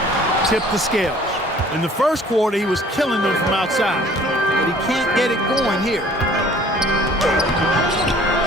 tip the scales. In the first quarter, he was killing them from outside, but he can't get it going here.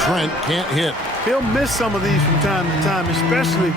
Trent can't hit. He'll miss some of these from time to time, especially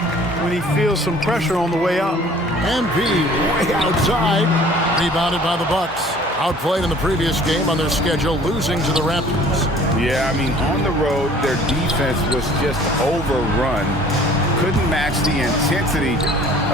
when he feels some pressure on the way up. MP way outside. Rebounded by the Bucks. Outplayed in the previous game on their schedule, losing to the Raptors. Yeah, I mean, on the road, their defense was just overrun. Couldn't match the intensity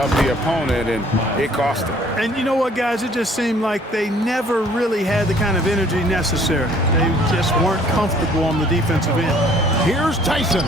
of the opponent, and it cost them. And you know what, guys? It just seemed like they never really had the kind of energy necessary. They just weren't comfortable on the defensive end. Here's Tyson,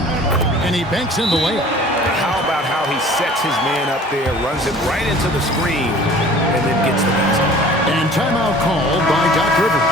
and he banks in the layup. How about how he sets his man up there, runs it right into the screen, and then gets the basket. And timeout called by Doc Rivers.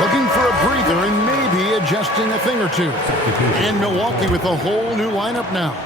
Looking for a breather and maybe adjusting a thing or two. And Milwaukee with a whole new lineup now.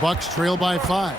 Bucks trail by 5.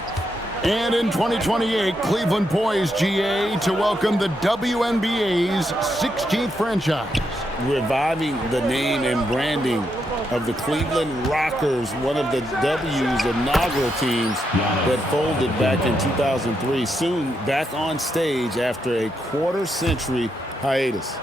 And in 2028, Cleveland poised, GA, to welcome the WNBA's 16th franchise. Reviving the name and branding of the Cleveland Rockers, one of the W's inaugural teams that folded back in 2003. Soon back on stage after a quarter-century hiatus.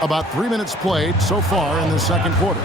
About 3 minutes played so far in the second quarter.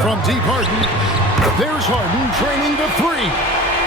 From deep Harden. There's Harden training to 3.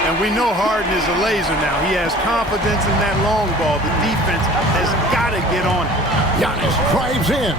And we know Harden is a laser now. He has confidence in that long ball. The defense has got to get on it. Giannis drives in.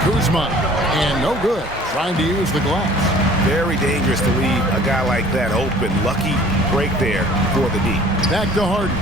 Kuzma, and no good. Trying to use the glass. Very dangerous to leave a guy like that open. Lucky break there for the D. Back to Harden.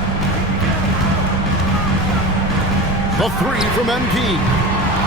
The 3 from MP.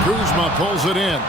Kuzma pulls it in.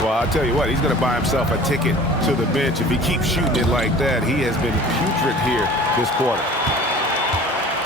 Well, I'll tell you what, he's going to buy himself a ticket to the bench if he keeps shooting it like that. He has been putrid here this quarter.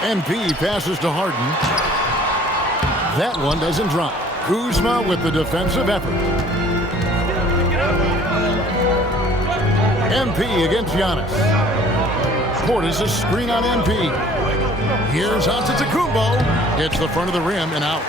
MP passes to Harden. That one doesn't drop. Kuzma with the defensive effort. MP against Giannis. Portis a screen on MP. Here's Antetokounmpo. Hits the front of the rim and out.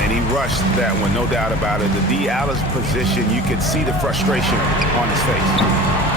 And he rushed that one, no doubt about it. The D out of position, you could see the frustration on his face.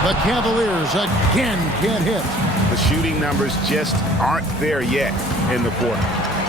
The Cavaliers again can't hit. The shooting numbers just aren't there yet in the quarter.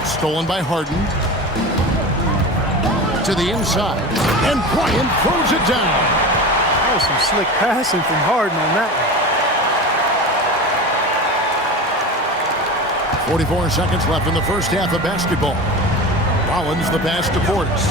Stolen by Harden. To the inside. And Bryant throws it down. That was some slick passing from Harden on that one. 44 seconds left in the first half of basketball. Rollins the pass to Portis.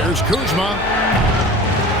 Here's Kuzma.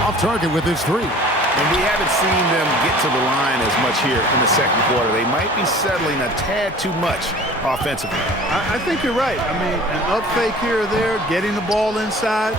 Off target with his 3. And we haven't seen them get to the line as much here in the second quarter. They might be settling a tad too much offensively. I think you're right. I mean, an up fake here or there, getting the ball inside,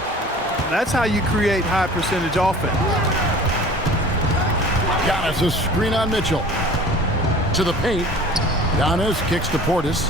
that's how you create high percentage offense. Giannis a screen on Mitchell. To the paint. Giannis kicks to Portis.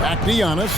Back to Giannis.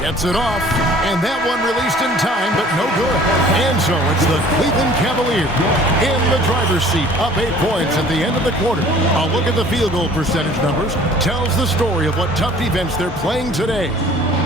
Gets it off. And that one released in time, but no good. And so it's the Cleveland Cavaliers in the driver's seat, up 8 points at the end of the quarter. A look at the field goal percentage numbers tells the story of what tough defense they're playing today.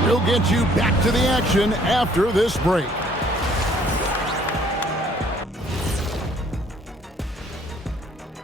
We'll get you back to the action after this break.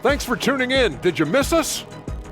Thanks for tuning in. Did you miss us?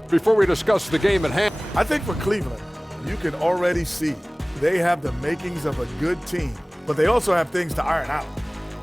Before we discuss the game at hand, I think for Cleveland, you can already see they have the makings of a good team, but they also have things to iron out.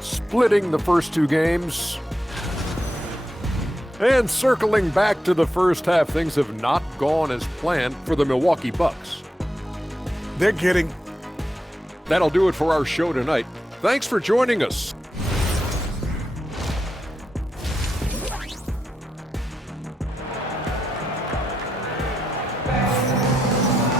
splitting the first 2 games. And circling back to the first half, things have not gone as planned for the Milwaukee Bucks. They're getting. That'll do it for our show tonight. Thanks for joining us.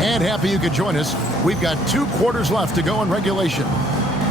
And happy you could join us. We've got 2 quarters left to go in regulation.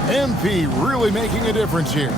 MP really making a difference here.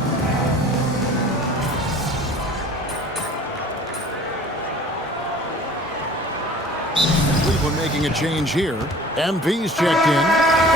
Cleveland making a change here. MP's checked in.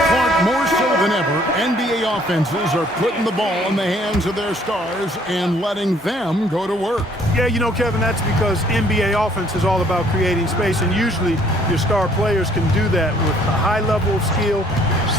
Clark, more so than ever, NBA offenses are putting the ball in the hands of their stars and letting them go to work. Yeah, you know, Kevin, that's because NBA offense is all about creating space, and usually your star players can do that with a high level of skill,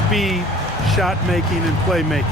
speed, shot making, and play making.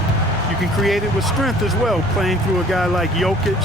You can create it with strength as well, playing through a guy like Jokic,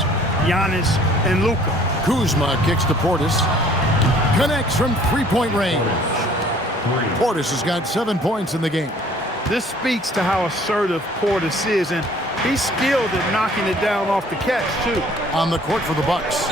Giannis, and Luka. Kuzma kicks to Portis. Connects from three-point range. Portis has got 7 points in the game. This speaks to how assertive Portis is, and he's skilled at knocking it down off the catch, too. On the court for the Bucks.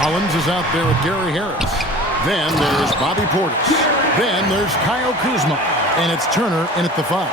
Rollins is out there with Gary Harris. Then there's Bobby Portis. Then there's Kyle Kuzma. And it's Turner in at the 5.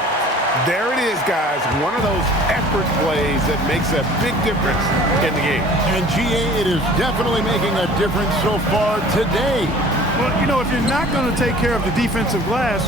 There it is, guys. One of those effort plays that makes a big difference in the game. And GA, it is definitely making a difference so far today. Well, you know, if you're not going to take care of the defensive glass,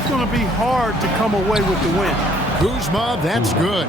it's going to be hard to come away with the win. Kuzma, that's good.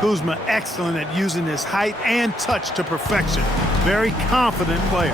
Kuzma excellent at using his height and touch to perfection. Very confident player.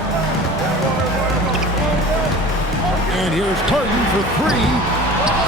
And here's Harden for 3.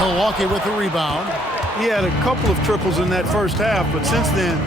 Milwaukee with the rebound. He had a couple of triples in that first half, but since then,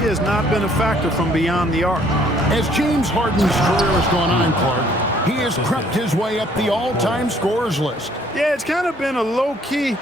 he has not been a factor from beyond the arc. As James Harden's career has gone on, Clark, he has crept his way up the all-time scorers list. Yeah, it's kind of been a low-key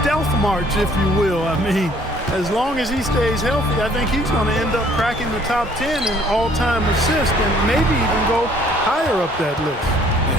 stealth march, if you will. I mean, as long as he stays healthy, I think he's going to end up cracking the top 10 in all-time assists and maybe even go higher up that list.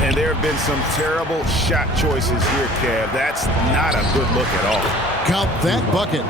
And there have been some terrible shot choices here, Kev. That's not a good look at all. Count that bucket.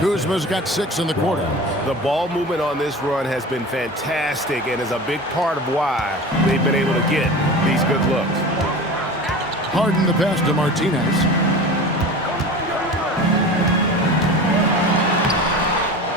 Kuzma's got 6 in the quarter. The ball movement on this run has been fantastic and is a big part of why they've been able to get these good looks. Harden the pass to Martinez.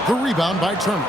The rebound by Turner.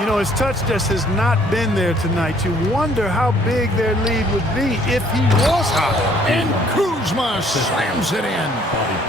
You know, his touch just has not been there tonight. You wonder how big their lead would be if he was hot. And Kuzma slams it in.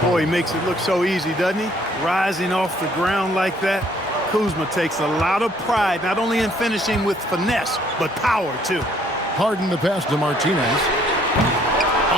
Boy, he makes it look so easy, doesn't he? Rising off the ground like that. Kuzma takes a lot of pride, not only in finishing with finesse, but power, too. Harden the pass to Martinez.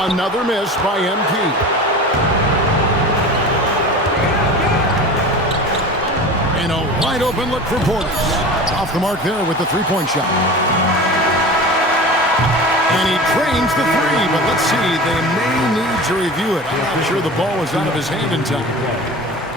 Another miss by MP. And a wide open look for Portis. Off the mark there with the three-point shot. And he trains the 3, but let's see, they may need to review it. I'm not sure the ball was out of his hand in time.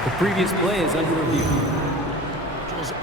The previous play is under review.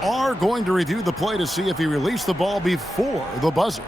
Are going to review the play to see if he released the ball before the buzzer.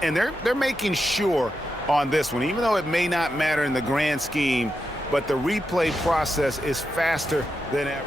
And they're making sure on this one, even though it may not matter in the grand scheme, but the replay process is faster than ever.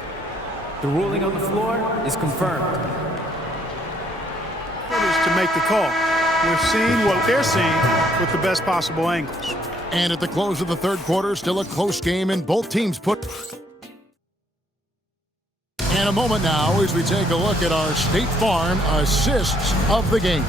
The ruling on the floor is confirmed. To make the call. We're seeing what they're seeing with the best possible angles. And at the close of the third quarter, still a close game, and both teams put. And a moment now as we take a look at our State Farm assists of the game.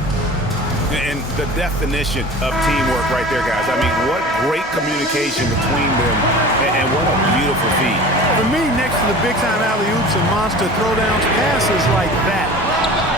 And the definition of teamwork right there, guys. I mean, what great communication between them, and what a beautiful feat. For me, next to the big-time alley-oops and monster throwdowns, passes like that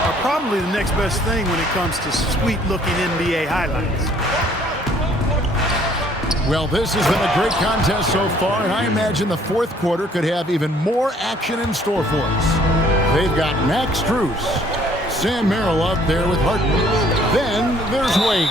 are probably the next best thing when it comes to sweet-looking NBA highlights. Well, this has been a great contest so far, and I imagine the fourth quarter could have even more action in store for us. They've got Max Strus, Sam Merrill up there with Harden. Then there's Wade.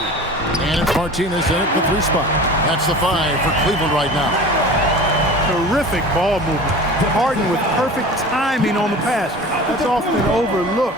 And it's Martinez in at the 3 spot. That's the 5 for Cleveland right now. Terrific ball movement. Harden with perfect timing on the pass. That's often overlooked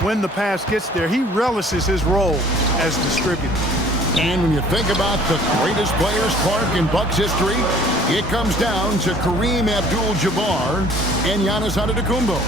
when the pass gets there. He relishes his role as distributor. And when you think about the greatest players, Clark, in Bucks history, it comes down to Kareem Abdul-Jabbar and Giannis Antetokounmpo.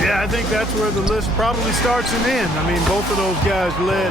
Yeah, I think that's where the list probably starts and ends. I mean, both of those guys led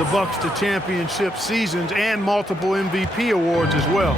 the Bucks to championship seasons and multiple MVP awards as well.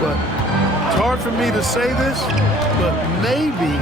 But it's hard for me to say this, but maybe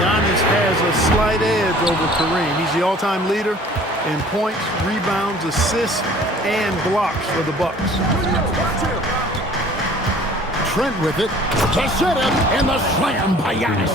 Giannis has a slight edge over Kareem. He's the all-time leader in points, rebounds, assists, and blocks for the Bucks. Trent with it. The setup and the slam by Giannis.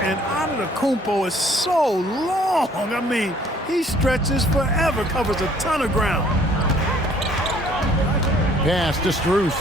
And Antetokounmpo is so long. I mean, he stretches forever, covers a ton of ground. Pass to Strus.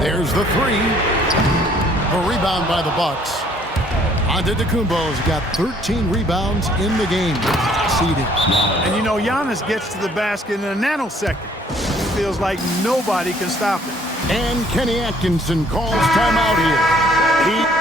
There's the 3. A rebound by the Bucks. Antetokounmpo's got 13 rebounds in the game. Succeeding. And you know, Giannis gets to the basket in a nanosecond. It feels like nobody can stop it. And Kenny Atkinson calls timeout here.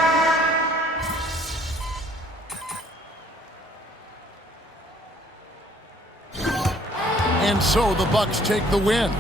And so the Bucks take the win.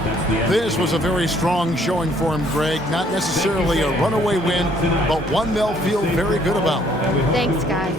This was a very strong showing for him, Greg. Not necessarily a runaway win, but one they'll feel very good about. Thanks, guys.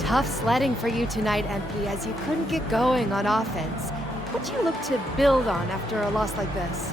Tough sledding for you tonight, MP, as you couldn't get going on offense. What do you look to build on after a loss like this?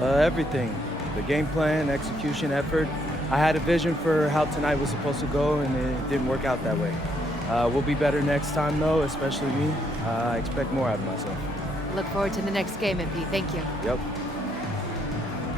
Everything. The game plan, execution, effort. I had a vision for how tonight was supposed to go, and it didn't work out that way. We'll be better next time, though, especially me. I expect more out of myself. Look forward to the next game, MP. Thank you. Yep.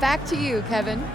Back to you, Kevin.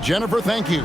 Jennifer, thank you.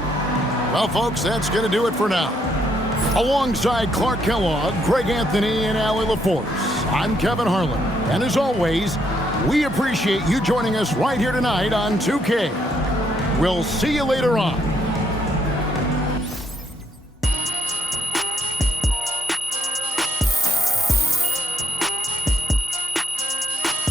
Well, folks, that's going to do it for now. Alongside Clark Kellogg, Greg Anthony, and Allie LaForce, I'm Kevin Harlan. And as always, we appreciate you joining us right here tonight on 2K. We'll see you later on.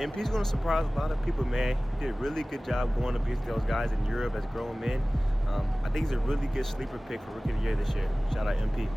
MP's going to surprise a lot of people, man. He did a really good job going up against those guys in Europe as grown men. I think he's a really good sleeper pick for Rookie of the Year this year. Shout out MP.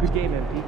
Good game, MP.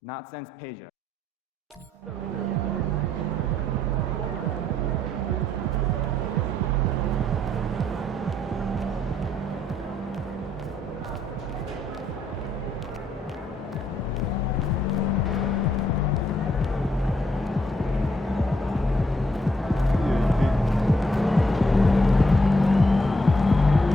Not since Peja.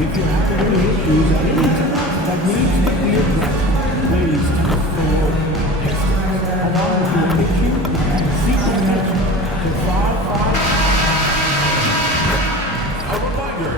If you have any issues at any time that needs to be addressed, please come forward. Pistons, along with your issue and seek connection to 55.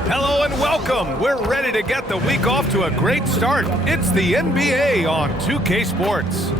Hello and welcome. We're ready to get the week off to a great start. It's the NBA on 2K Sports.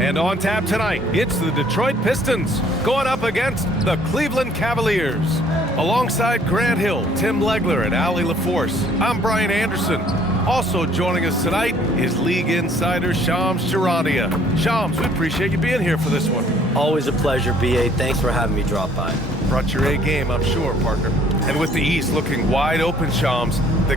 And on tap tonight, it's the Detroit Pistons going up against the Cleveland Cavaliers. Alongside Grant Hill, Tim Legler, and Allie LaForce, I'm Brian Anderson. Also joining us tonight is League Insider Shams Charania. Shams, we appreciate you being here for this one. Always a pleasure, BA. Thanks for having me drop by. Brought your A game, I'm sure, partner. And with the East looking wide open, Shams, the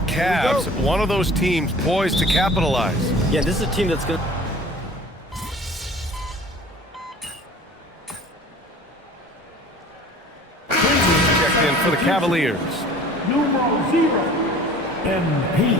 Cavs, one of those teams poised to capitalize. Yeah, this is a team that's going to... Checked in for the Cavaliers. Numero 0, MP.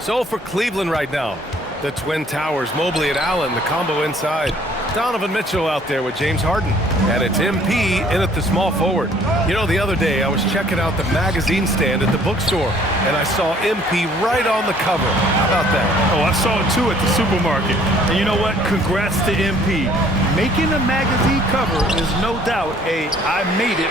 So for Cleveland right now, the Twin Towers, Mobley and Allen, the combo inside. Donovan Mitchell out there with James Harden. And it's MP in at the small forward. You know, the other day I was checking out the magazine stand at the bookstore, and I saw MP right on the cover. How about that? Oh, I saw it too at the supermarket. And you know what? Congrats to MP. Making a magazine cover is no doubt a I made it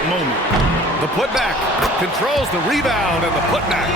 moment. The putback controls the rebound and the putback.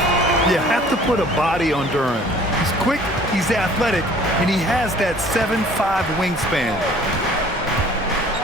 You have to put a body on Duran. He's quick, he's athletic, and he has that 7'5" wingspan.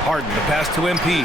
Harden, the pass to MP.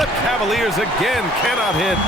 The Cavaliers again cannot hit.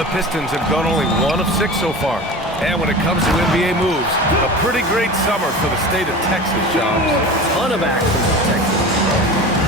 The Pistons have gone only 1 of 6 so far. And when it comes to NBA moves, a pretty great summer for the state of Texas, Shams. Ton of action in Texas.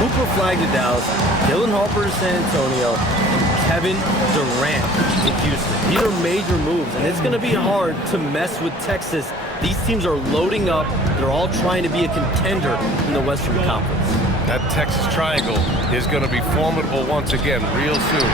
Hooper flagged to Dallas, Dylan Harper to San Antonio, and Kevin Durant to Houston. These are major moves, and it's going to be hard to mess with Texas. These teams are loading up. They're all trying to be a contender in the Western Conference. That Texas triangle is going to be formidable once again real soon.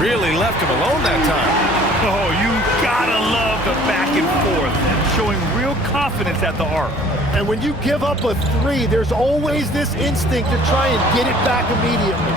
Really left him alone that time. Oh, you gotta love the back and forth, showing real confidence at the arc. And when you give up a 3, there's always this instinct to try and get it back immediately.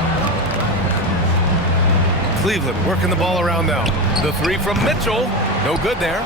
Cleveland working the ball around now. The 3 from Mitchell, no good there.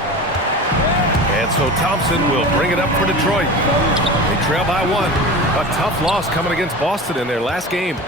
And so Thompson will bring it up for Detroit. They trail by 1. A tough loss coming against Boston in their last game.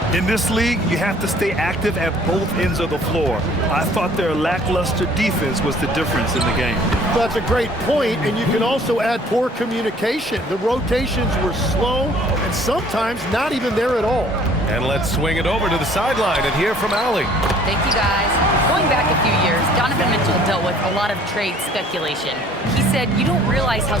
In this league, you have to stay active at both ends of the floor. I thought their lackluster defense was the difference in the game. That's a great point, and you can also add poor communication. The rotations were slow and sometimes not even there at all. And let's swing it over to the sideline and hear from Allie. Thank you, guys. Going back a few years, Donovan Mitchell dealt with a lot of trade speculation. He said you don't realize how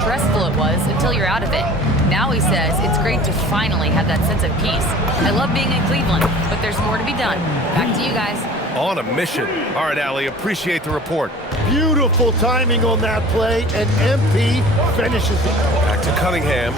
stressful it was until you're out of it. Now he says it's great to finally have that sense of peace. I love being in Cleveland, but there's more to be done. Back to you guys. On a mission. All right, Allie, appreciate the report. Beautiful timing on that play, and MP finishes it. Back to Cunningham.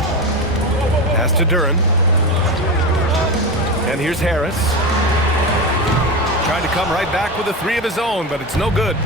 Pass to Duran. And here's Harris. Trying to come right back with a 3 of his own, but it's no good.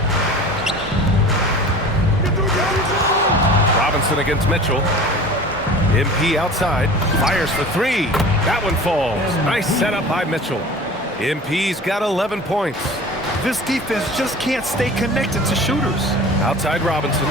Robinson against Mitchell. MP outside, fires for 3. That one falls. Nice setup by Mitchell. MP's got 11 points. This defense just can't stay connected to shooters. Outside Robinson.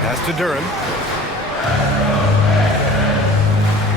Pass to Duran.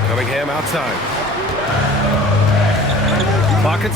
Cunningham outside. Clock at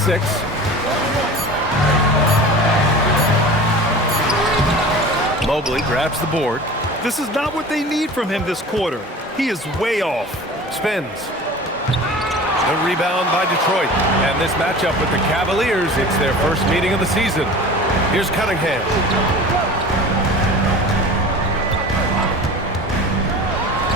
6. Mobley grabs the board. This is not what they need from him this quarter. He is way off. Spins. The rebound by Detroit. And this matchup with the Cavaliers, it's their first meeting of the season. Here's Cunningham.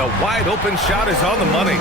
The wide open shot is on the money.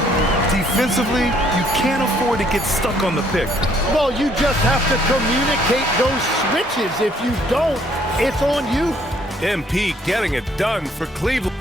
Defensively, you can't afford to get stuck on the pick. Well, you just have to communicate those switches. If you don't, it's on you. MP getting it done for Cleveland.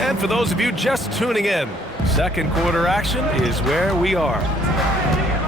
And for those of you just tuning in, second quarter action is where we are.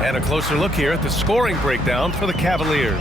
And a closer look here at the scoring breakdown for the Cavaliers.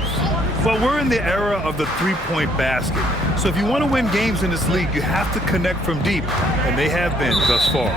But we're in the era of the three-point basket. So if you want to win games in this league, you have to connect from deep, and they have been thus far.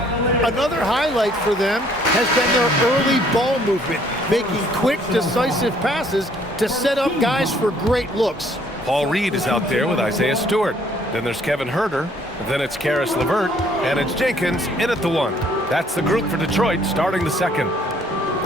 Another highlight for them has been their early ball movement, making quick, decisive passes to set up guys for great looks. Paul Reed is out there with Isaiah Stewart. Then there's Kevin Herter. Then it's Karis LeVert. And it's Jenkins in at the one. That's the group for Detroit starting the second.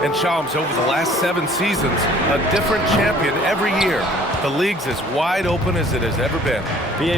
And Shams, over the last 7 seasons, a different champion every year. The league's as wide open as it has ever been.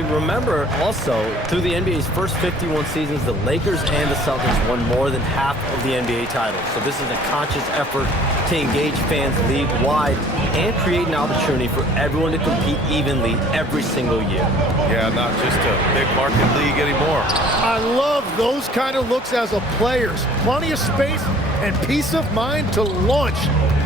Remember also, through the NBA's first 51 seasons, the Lakers and the Celtics won more than half of the NBA titles. So this is a conscious effort to engage fans league-wide and create an opportunity for everyone to compete evenly every single year. Yeah, not just a big market league anymore. I love those kind of looks as a players. Plenty of space and peace of mind to launch.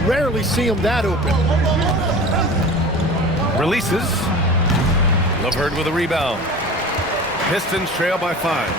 Rarely see them that open. Releases. LeVert with a rebound. Pistons trail by 5.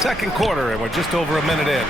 Second quarter, and we're just over a minute in.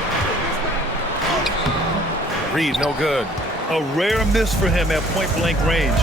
Reed, no good. A rare miss for him at point-blank range.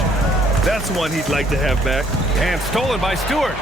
That's one he'd like to have back. And stolen by Stewart.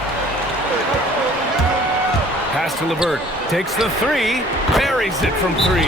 Pass to LeVert. Takes the 3. Buries it from 3.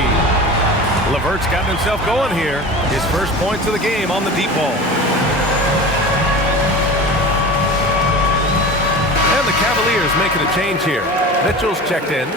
LeVert's gotten himself going here. His first points of the game on the deep ball. And the Cavaliers making a change here. Mitchell's checked in.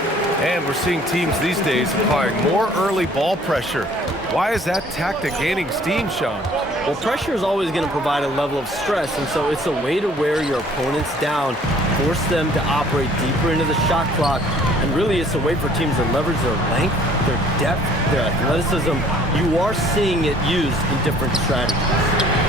And we're seeing teams these days applying more early ball pressure. Why is that tactic gaining steam, Sean? Well, pressure is always going to provide a level of stress, and so it's a way to wear your opponents down, force them to operate deeper into the shot clock, and really it's a way for teams to leverage their length, their depth, their athleticism. You are seeing it used in different strategies.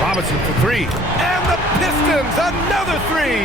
Robinson for 3. And the Pistons, another 3!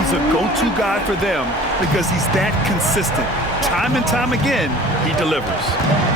He's a go-to guy for them because he's that consistent. Time and time again, he delivers.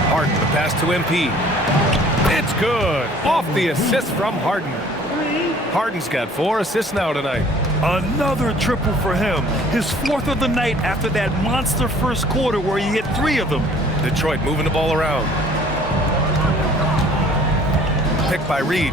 Harden, the pass to MP. It's good. Off the assist from Harden. Harden's got 4 assists now tonight. Another triple for him. His 4th of the night after that monster first quarter where he hit 3 of them. Detroit moving the ball around. Picked by Reed.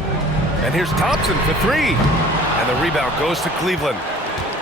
And here's Thompson for 3. And the rebound goes to Cleveland.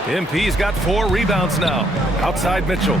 MP's got 4 rebounds now. Outside Mitchell.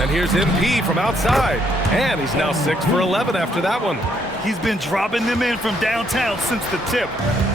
And here's MP from outside. And he's now 6 for 11 after that one. He's been dropping them in from downtown since the tip.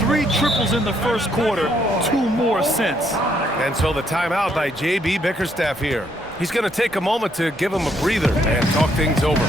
3 triples in the first quarter, 2 more since. And so the timeout by J.B. Bickerstaff here. He's going to take a moment to give him a breather and talk things over.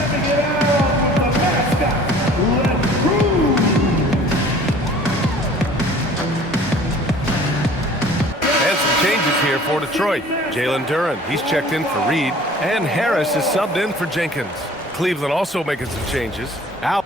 Changes here for Detroit. Jalen Duren, he's checked in for Reed, and Harris is subbed in for Jenkins. Cleveland also making some changes. Out.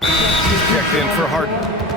He's checked in for Harden.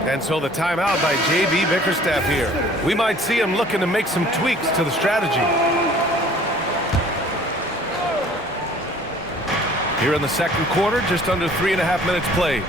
And so the timeout by J.B. Bickerstaff here. We might see him looking to make some tweaks to the strategy. Here in the second quarter, just under 3.5 minutes played.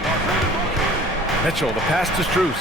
Mitchell, the pass to Str8.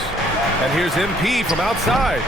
And here's MP from outside.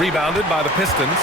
Rebounded by the Pistons.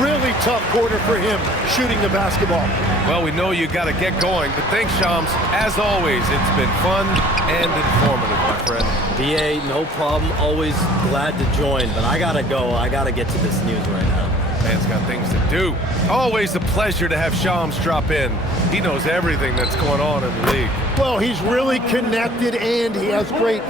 Really tough quarter for him, shooting the basketball. Well, we know you got to get going, but thanks, Shams. As always, it's been fun and informative, my friend. BA, no problem. Always glad to join, but I got to go. I got to get to this news right now. Man's got things to do. Always a pleasure to have Shams drop in. He knows everything that's going on in the league. Well, he's really connected and he has great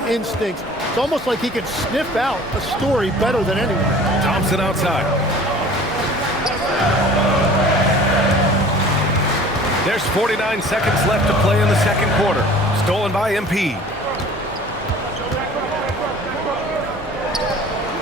instincts. It's almost like he can sniff out a story better than anyone. Thompson outside. There's 49 seconds left to play in the second quarter. Stolen by MP.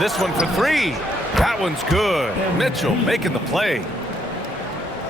This one for 3. That one's good. Mitchell making the play.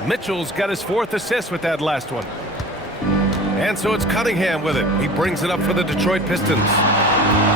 Mitchell's got his 4th assist with that last one. And so it's Cunningham with it. He brings it up for the Detroit Pistons.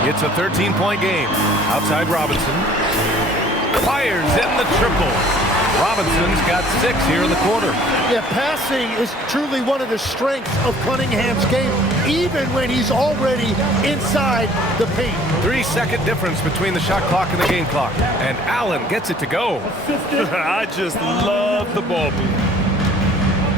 It's a 13-point game. Outside Robinson. Fires in the triple. Robinson's got 6 here in the quarter. Yeah, passing is truly one of the strengths of Cunningham's game, even when he's already inside the paint. 3-second difference between the shot clock and the game clock. And Allen gets it to go. I just love the ball movement.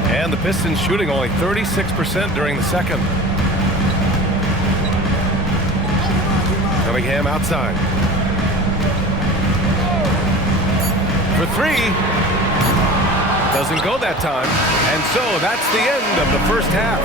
And the Pistons shooting only 36% during the second. Cunningham outside. For 3. Doesn't go that time. And so that's the end of the first half.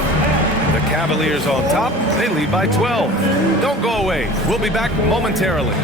The Cavaliers on top. They lead by 12. Don't go away. We'll be back momentarily.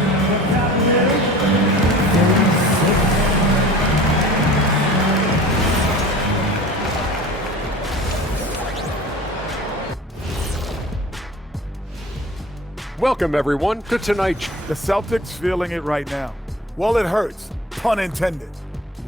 Welcome, everyone, to tonight's. The Celtics feeling it right now. Well, it hurts, pun intended.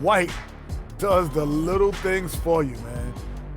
White does the little things for you, man.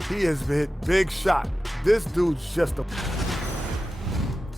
He has hit big shot. This dude's just a...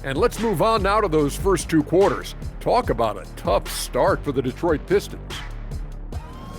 And let's move on now to those first 2 quarters. Talk about a tough start for the Detroit Pistons.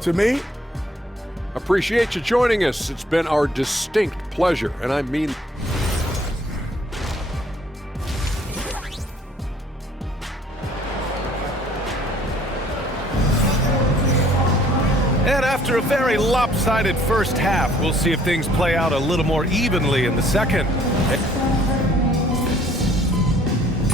To me, appreciate you joining us. It's been our distinct pleasure, and I mean... And after a very lopsided first half, we'll see if things play out a little more evenly in the second.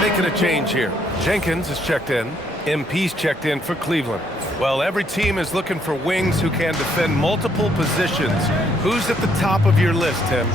Making a change here. Jenkins is checked in. MP's checked in for Cleveland. Well, every team is looking for wings who can defend multiple positions. Who's at the top of your list, Tim?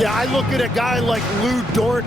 Yeah, I look at a guy like Lou Dort,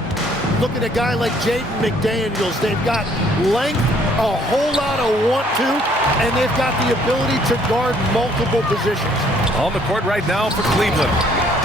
look at a guy like Jaden McDaniels. They've got length, a whole lot of want-to, and they've got the ability to guard multiple positions. On the court right now for Cleveland.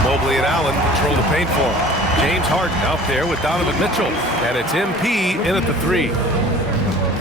Mobley and Allen control the paint for him. James Harden out there with Donovan Mitchell. And it's MP in at the 3.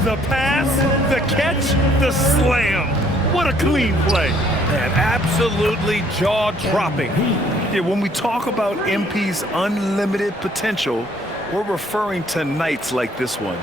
The pass, the catch, the slam. What a clean play. And absolutely jaw-dropping. Yeah, when we talk about MP's unlimited potential, we're referring to nights like this one.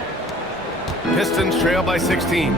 Pistons trail by 16.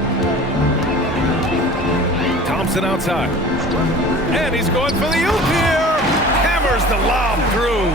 Thompson outside. And he's going for the oop here. Hammers the lob through.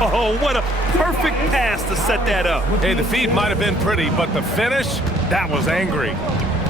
Oh, what a perfect pass to set that up. Hey, the feed might have been pretty, but the finish, that was angry.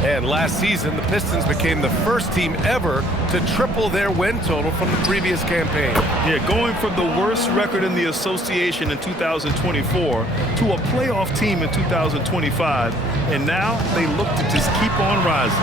And last season, the Pistons became the first team ever to triple their win total from the previous campaign. Yeah, going from the worst record in the association in 2024 to a playoff team in 2025. And now they look to just keep on rising.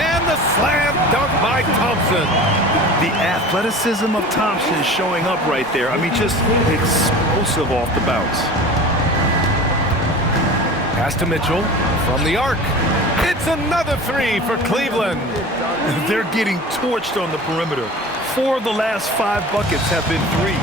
And the slam dunk by Thompson. The athleticism of Thompson showing up right there. I mean, just explosive off the bounce. Pass to Mitchell from the arc. It's another 3 for Cleveland. They're getting torched on the perimeter. 4 of the last 5 buckets have been 3s.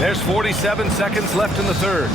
There's 47 seconds left in the third.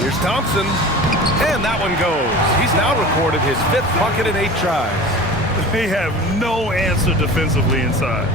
Here's Thompson. And that one goes. He's now recorded his 5th bucket in 8 tries. They have no answer defensively inside.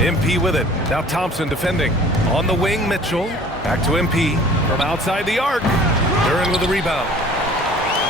MP with it. Now Thompson defending. On the wing, Mitchell. Back to MP from outside the arc. Duran with a rebound.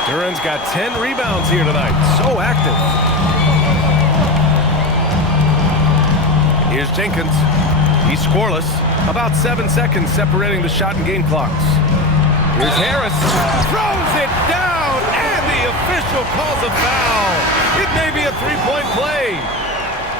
Duran's got 10 rebounds here tonight. So active. Here's Jenkins. He's scoreless. About 7 seconds separating the shot and game clocks. Here's Harris. Throws it down, and the official calls a foul. It may be a 3-point play.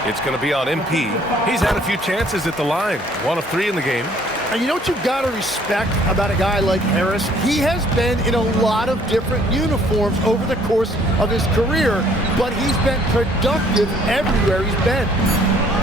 It's going to be on MP. He's had a few chances at the line. 1 of 3 in the game. And you know what you've got to respect about a guy like Harris? He has been in a lot of different uniforms over the course of his career, but he's been productive everywhere he's been.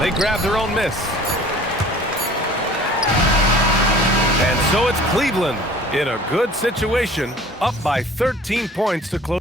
They grab their own miss. And so it's Cleveland in a good situation, up by 13 points to close.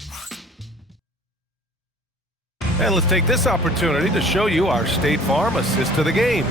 And let's take this opportunity to show you our State Farm assist to the game.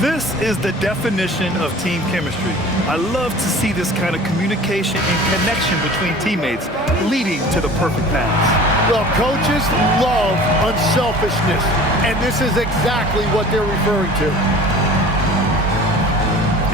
This is the definition of team chemistry. I love to see this kind of communication and connection between teammates leading to the perfect pass. Well, coaches love unselfishness, and this is exactly what they're referring to.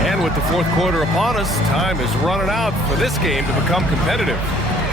And with the fourth quarter upon us, time is running out for this game to become competitive.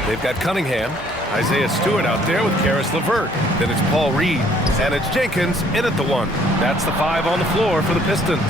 They've got Cunningham, Isaiah Stewart out there with Karis LeVert. Then it's Paul Reed, and it's Jenkins in at the 1. That's the 5 on the floor for the Pistons.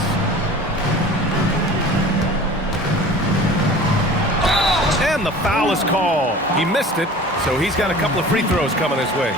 And the foul is called. He missed it, so he's got a couple of free throws coming his way.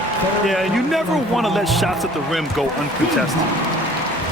Yeah, you never want to let shots at the rim go uncontested.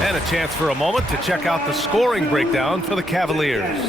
And a chance for a moment to check out the scoring breakdown for the Cavaliers.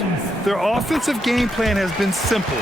Their offensive game plan has been simple.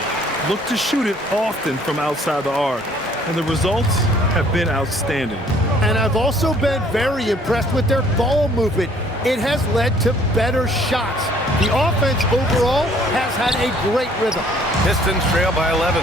Look to shoot it often from outside the arc. And the results have been outstanding. And I've also been very impressed with their ball movement. It has led to better shots. The offense overall has had a great rhythm. Pistons trail by 11.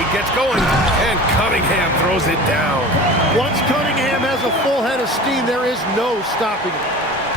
He gets going, and Cunningham throws it down. Once Cunningham has a full head of steam, there is no stopping it.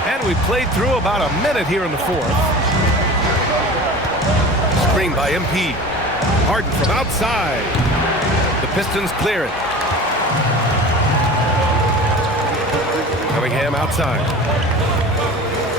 And we played through about a minute here in the fourth. Screen by MP. Harden from outside. The Pistons clear it. Cunningham outside.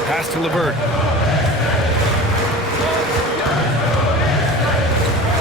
Pass to LeVert.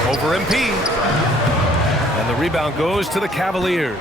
Over MP. And the rebound goes to the Cavaliers.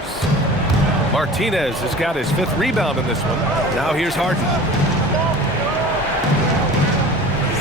Martinez has got his 5th rebound in this one. Now here's Harden.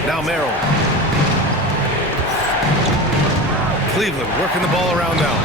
Now Merrill. Cleveland working the ball around now.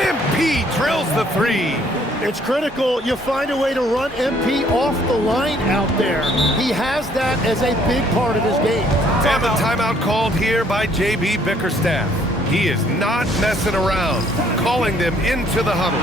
MP drills the 3. It's critical you find a way to run MP off the line out there. He has that as a big part of his game. And the timeout called here by J.B. Bickerstaff. He is not messing around, calling them into the huddle.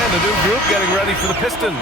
And a new group getting ready for the Pistons.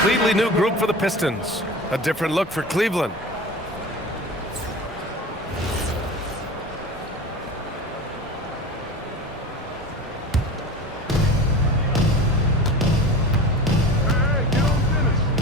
Completely new group for the Pistons. A different look for Cleveland.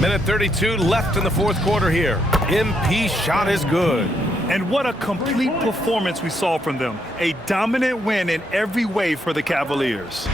Minute 32 left in the fourth quarter here. MP shot is good. And what a complete performance we saw from them. A dominant win in every way for the Cavaliers.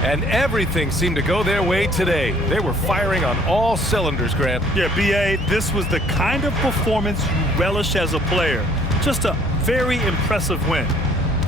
And everything seemed to go their way today. They were firing on all cylinders, Grant. Yeah, B.A., this was the kind of performance you relish as a player. Just a very impressive win.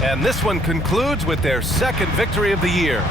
And this one concludes with their 2nd victory of the year.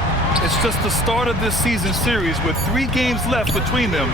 It's just the start of this season series with 3 games left between them,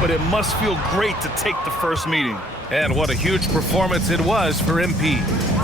but it must feel great to take the first meeting. And what a huge performance it was for MP.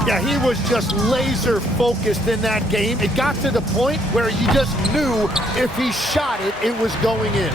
Yeah, he was just laser focused in that game. It got to the point where you just knew if he shot it, it was going in.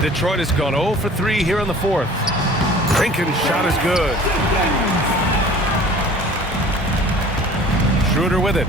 Detroit has gone 0 for 3 here in the fourth. Jenkins' shot is good. Schroeder with it.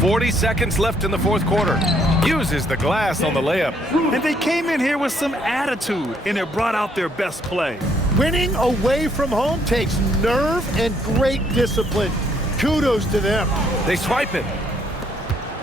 40 seconds left in the fourth quarter. Uses the glass on the layup. And they came in here with some attitude, and it brought out their best play. Winning away from home takes nerve and great discipline. Kudos to them. They swipe it.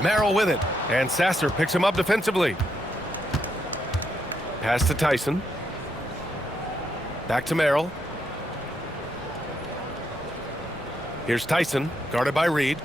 Merrill with it. And Sasser picks him up defensively. Pass to Tyson. Back to Merrill. Here's Tyson, guarded by Reed.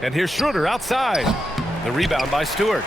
And here's Schroeder outside. The rebound by Stewart.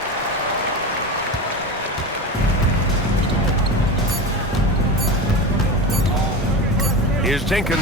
Here's Jenkins.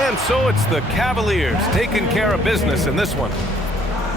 And so it's the Cavaliers taking care of business in this one.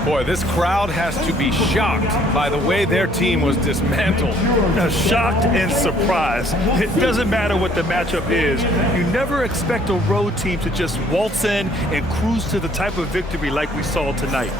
Boy, this crowd has to be shocked by the way their team was dismantled. Shocked and surprised. It doesn't matter what the matchup is. You never expect a road team to just waltz in and cruise to the type of victory like we saw tonight.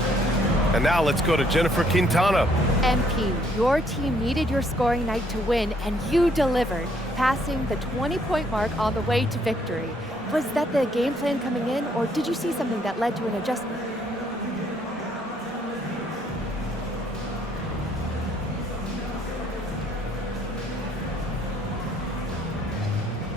And now let's go to Jennifer Quintana. MP, your team needed your scoring night to win, and you delivered, passing the 20-point mark on the way to victory. Was that the game plan coming in, or did you see something that led to an adjustment?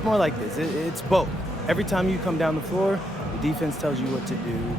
More like this. It's both. Every time you come down the floor, the defense tells you what to do.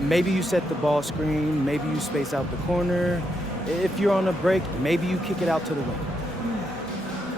Maybe you set the ball screen, maybe you space out the corner. If you're on a break, maybe you kick it out to the wing.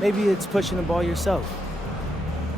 Maybe it's pushing the ball yourself.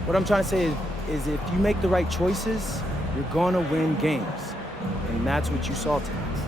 What I'm trying to say is if you make the right choices, you're gonna win games. And that's what you saw tonight.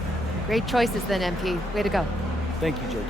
Great choices then, MP. Way to go. Thank you, JQ.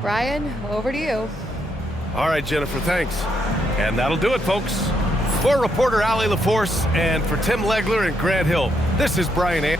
Brian, over to you. All right, Jennifer, thanks. And that'll do it, folks. For reporter Allie LaForce and for Tim Legler and Grant Hill, this is Brian A.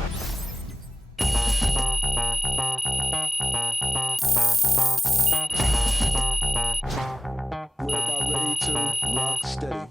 We're about ready to rock steady.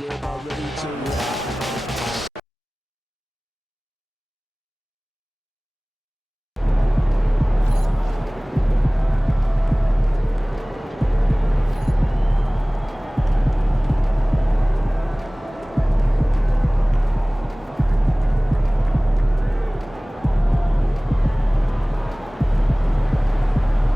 We're about ready to rock.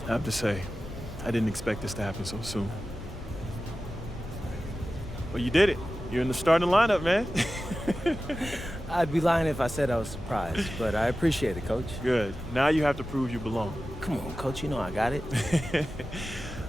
I have to say, I didn't expect this to happen so soon. Well, you did it. You're in the starting lineup, man. I'd be lying if I said I was surprised, but I appreciate it, Coach. Good. Now you have to prove you belong. Come on, Coach, you know I got it.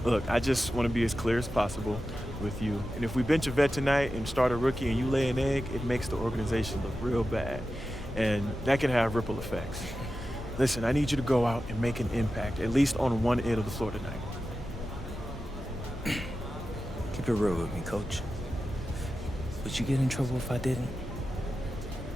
Look, I just want to be as clear as possible with you. And if we bench a vet tonight and start a rookie and you lay an egg, it makes the organization look real bad. And that can have ripple effects. Listen, I need you to go out and make an impact, at least on one end of the floor tonight. Keep it real with me, Coach. Would you get in trouble if I didn't?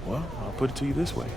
Well, I'll put it to you this way.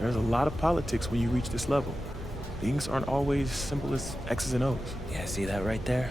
There's a lot of politics when you reach this level. Things aren't always simple as X's and O's. Yeah, see that right there?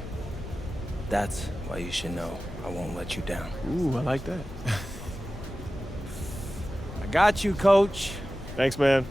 That's why you should know I won't let you down. Ooh, I like that. I got you, Coach. Thanks, man.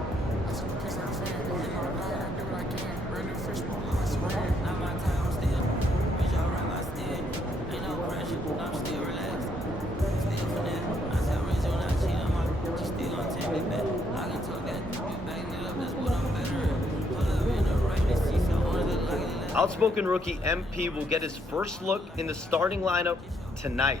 Outspoken rookie MP will get his first look in the starting lineup tonight.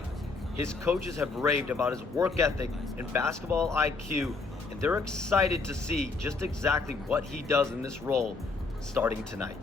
His coaches have raved about his work ethic and basketball IQ, and they're excited to see just exactly what he does in this role starting tonight.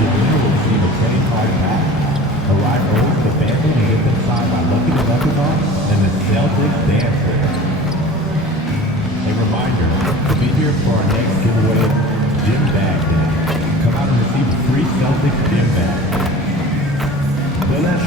Again,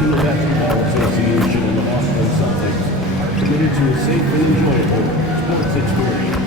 National Basketball Association and the Boston Celtics are committed to a safe and enjoyable sports experience.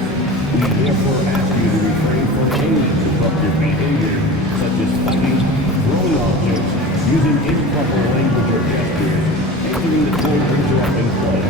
We therefore ask you to refrain from any disruptive behavior, such as fighting, throwing objects, using improper language or gestures, entering the court or interrupting play.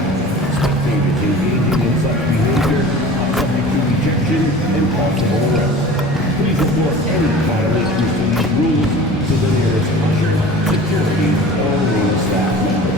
Spectators engaging in such behavior are subject to ejection and possible arrest. Please report any violations to these rules to the nearest usher, security, or arena staff member.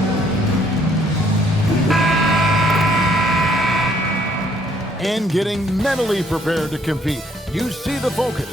And getting mentally prepared to compete. You see the focus.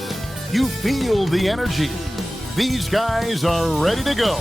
You feel the energy. These guys are ready to go.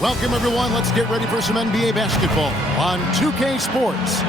Welcome, everyone. Let's get ready for some NBA basketball on 2K Sports.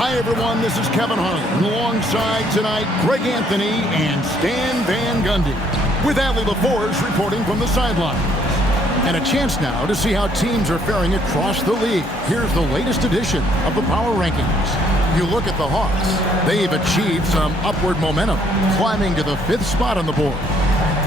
Hi, everyone. This is Kevin Harlan. Alongside tonight, Greg Anthony and Stan Van Gundy, with Allie LaForge reporting from the sideline. And a chance now to see how teams are faring across the league. Here's the latest edition of the Power Rankings. You look at the Hawks. They've achieved some upward momentum, climbing to the 5th spot on the board.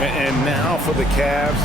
And now for the Cavs,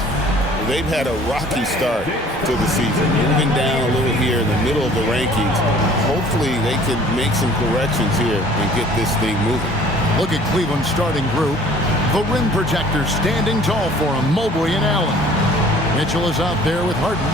they've had a rocky start to the season, moving down a little here in the middle of the rankings. Hopefully they can make some corrections here and get this thing moving. Look at Cleveland's starting group. The rim projectors standing tall for him, Mobley and Allen. Mitchell is out there with Harden.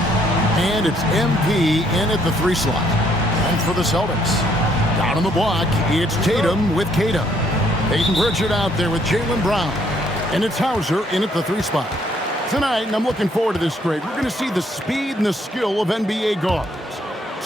And it's MP in at the 3 slot. And for the Celtics, down on the block, it's Tatum with Kata. Peyton Pritchard out there with Jaylen Brown. And it's Hauser in at the 3 spot. Tonight, and I'm looking forward to this grade, we're going to see the speed and the skill of NBA guards.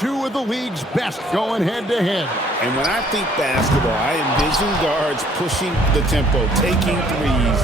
2 of the league's best going head-to-head. And when I think basketball, I envision guards pushing the tempo, taking threes.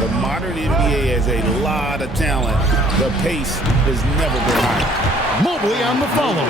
The modern NBA has a lot of talent. The pace has never been higher. Mobley on the follow.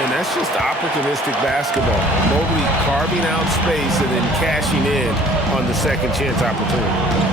And that's just opportunistic basketball. Mobley carving out space and then cashing in on the second chance opportunity.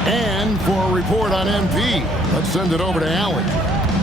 And for a report on MP, let's send it over to Allie.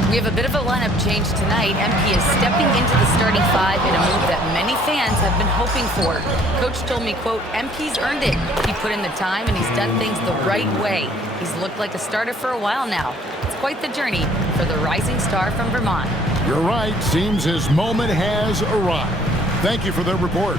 We have a bit of a lineup change tonight. MP is stepping into the starting 5 in a move that many fans have been hoping for. Coach told me, quote, MP's earned it. He put in the time and he's done things the right way. He's looked like a starter for a while now. It's quite the journey for the rising star from Vermont. You're right. Seems his moment has arrived. Thank you for the report.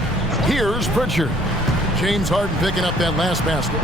Here's Pritchard. James Harden picking up that last basket.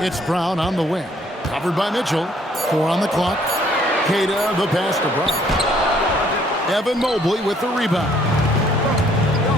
It's Brown on the wing. Covered by Mitchell. 4 on the clock. Kata the pass to Brown. Evan Mobley with the rebound.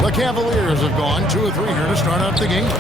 The Cavaliers have gone 2 of 3 here to start out the game.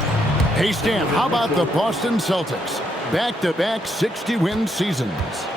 Hey, Stan, how about the Boston Celtics? Back-to-back 60-win seasons.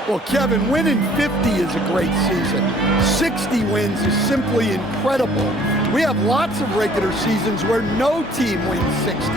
Well, Kevin, winning 50 is a great season. 60 wins is simply incredible. We have lots of regular seasons where no team wins 60.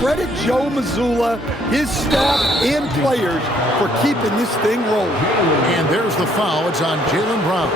Credit Joe Mazzulla, his staff, and players for keeping this thing rolling. And there's the foul. It's on Jaylen Brown.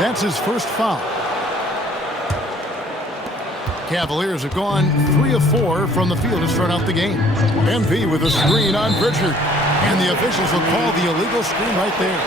That's his first foul. Cavaliers have gone 3 of 4 from the field to start out the game. MP with a screen on Pritchard. And the officials will call the illegal screen right there.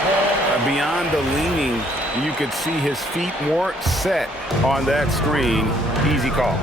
Beyond the leaning, you could see his feet weren't set on that screen. Easy call.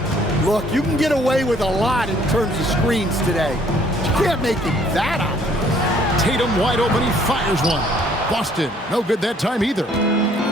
Look, you can get away with a lot in terms of screens today. You can't make it that obvious. Tatum wide open, he fires one. Boston, no good that time either.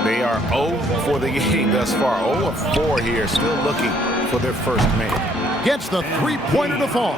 They are 0 for the game thus far. 0 of 4 here, still looking for their first man. Gets the 3-pointer to fall.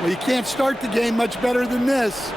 Well, you can't start the game much better than this.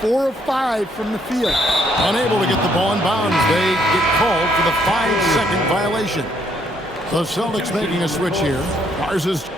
4 of 5 from the field. Unable to get the ball in bounds. They get called for the 5-second violation. The Celtics making a switch here. Ours is...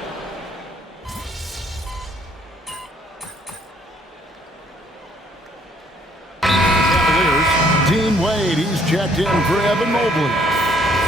Cavaliers. Dean Wade, he's checked in for Evan Mobley.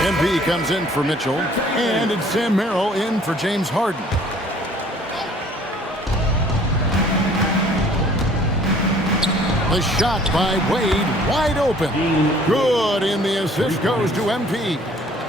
MP comes in for Mitchell. And it's Sam Merrill in for James Harden. The shot by Wade, wide open. Good, and the assist goes to MP.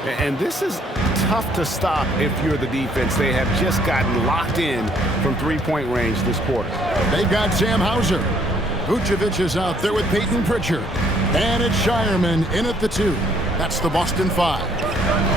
And this is tough to stop if you're the defense. They have just gotten locked in from 3-point range this quarter. They've got Sam Hauser. Vucevic is out there with Peyton Pritchard. And it's Shireman in at the 2. That's the Boston 5.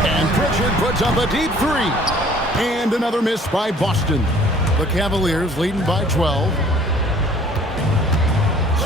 And Pritchard puts up a deep 3. And another miss by Boston. The Cavaliers leading by 12.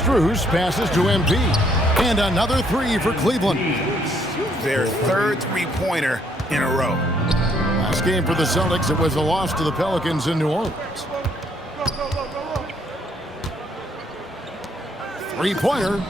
Str8 passes to MP. And another three for Cleveland. Their third three-pointer in a row. Last game for the Celtics, it was a loss to the Pelicans in New Orleans. Three-pointer.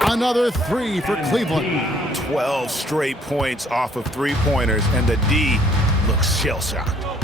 Another three for Cleveland. 12 straight points off of three-pointers, and the D looks shell-shocked.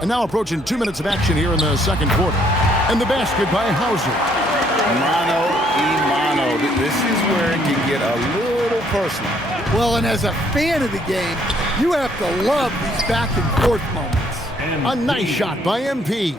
And now approaching 2 minutes of action here in the second quarter. And the basket by Hauser. Mano a mano. This is where it can get a little personal. Well, and as a fan of the game, you have to love these back and forth moments. A nice shot by MP.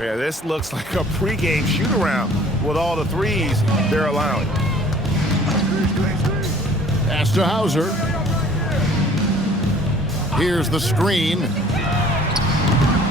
Yeah, this looks like a pregame shoot-around with all the threes they're allowing. Pass to Hauser. Here's the screen.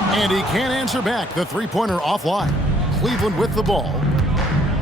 And he can't answer back. The three-pointer offline. Cleveland with the ball.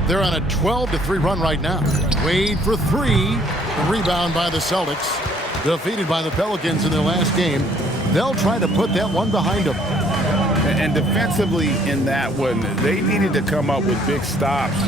They're on a 12-3 run right now. Wade for three. The rebound by the Celtics. Defeated by the Pelicans in their last game. They'll try to put that one behind them. And defensively in that one, they needed to come up with big stops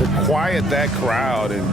to quiet that crowd, and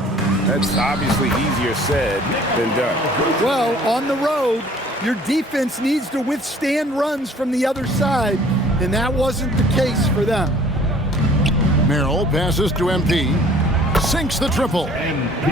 that's obviously easier said than done. Well, on the road, your defense needs to withstand runs from the other side, and that wasn't the case for them. Merrill passes to MP. Sinks the triple.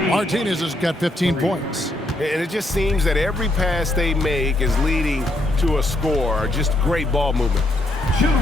Martinez has got 15 points. And it just seems that every pass they make is leading to a score. Just great ball movement.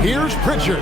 Here's Pritchard.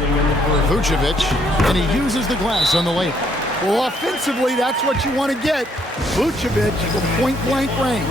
Vucevic, and he uses the glass on the layup. Well, offensively, that's what you want to get. Vucevic from point-blank range.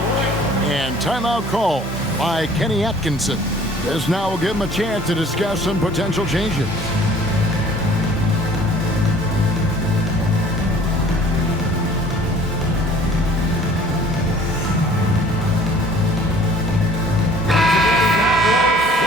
And timeout call by Kenny Atkinson. This now will give him a chance to discuss some potential changes.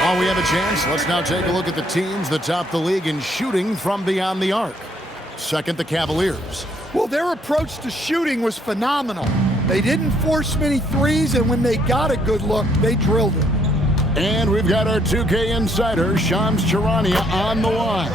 While we have a chance, let's now take a look at the teams that top the league in shooting from beyond the arc. Second, the Cavaliers. Well, their approach to shooting was phenomenal. They didn't force many threes, and when they got a good look, they drilled it. And we've got our 2K insider, Shams Charania, on the line.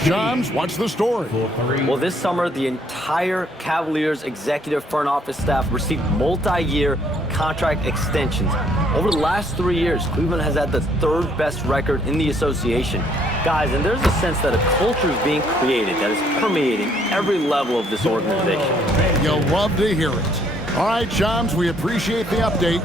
Shams, what's the story? Well, this summer, the entire Cavaliers executive front office staff received multi-year contract extensions. Over the last 3 years, Cleveland has had the third best record in the association. Guys, and there's a sense that a culture is being created that is permeating every level of this organization. You'll love to hear it. All right, Shams, we appreciate the update.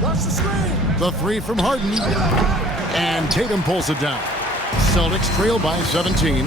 Watch the screen. The three from Harden. And Tatum pulls it down. Celtics trail by 17.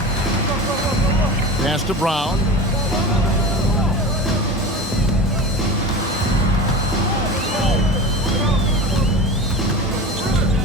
Pass to Brown.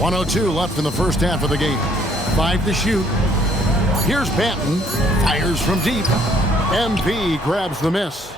.102 left in the first half of the game. 5 to shoot. Here's Banton. Fires from deep. MP grabs the miss.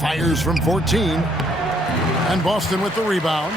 Fires from 14. And Boston with the rebound.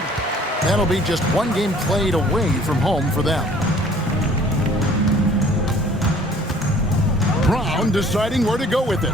That'll be just one game played away from home for them. Brown deciding where to go with it.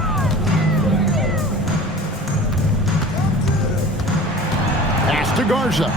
Pass to Garza.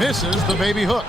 Misses the baby hook.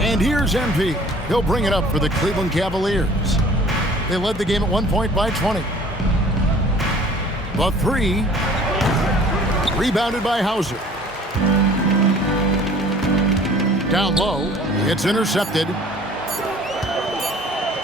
And here's MP. He'll bring it up for the Cleveland Cavaliers. They led the game at 1 point by 20. The three, rebounded by Hauser. Down low, it's intercepted.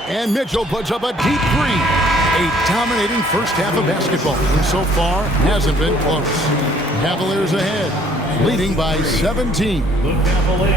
And Mitchell puts up a deep three. A dominating first half of basketball, and so far hasn't been close. Cavaliers ahead, leading by 17.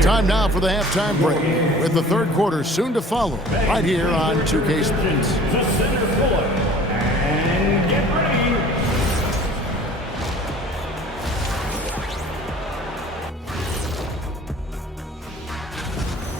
Time now for the halftime break, with the third quarter soon to follow, right here on 2K Sports.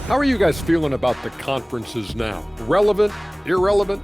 How are you guys feeling about the conferences now? Relevant? Irrelevant?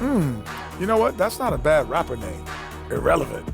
You know what? That's not a bad rapper name. Irrelevant.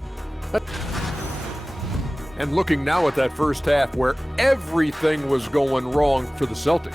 And looking now at that first half where everything was going wrong for the Celtics.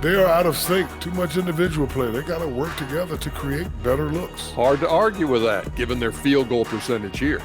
They are out of sync. Too much individual play. They got to work together to create better looks. Hard to argue with that, given their field goal percentage here.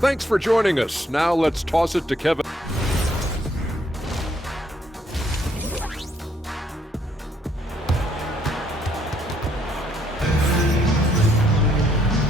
Thanks for joining us. Now let's toss it to Kevin.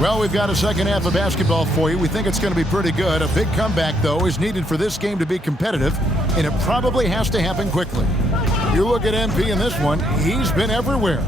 Well, we've got a second half of basketball for you. We think it's going to be pretty good. A big comeback, though, is needed for this game to be competitive, and it probably has to happen quickly. You look at MP in this one, he's been everywhere.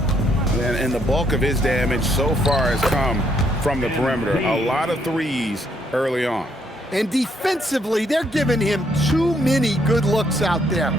And the bulk of his damage so far has come from the perimeter. A lot of threes early on. And defensively, they're giving him too many good looks out there.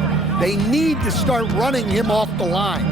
They need to start running him off the line.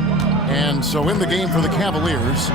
And so in the game for the Cavaliers,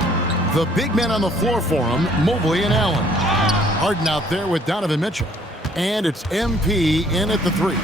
the big men on the floor for him, Mobley and Allen. Harden out there with Donovan Mitchell. And it's MP in at the 3.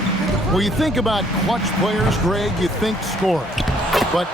Well, you think about clutch players, Greg, you think scoring. But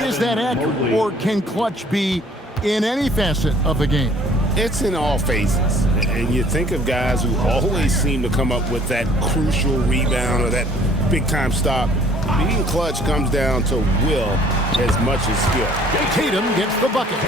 is that accurate, or can clutch be in any facet of the game? It's in all phases. And you think of guys who always seem to come up with that crucial rebound or that big-time stop. Being clutch comes down to will as much as skill. Tatum gets the bucket.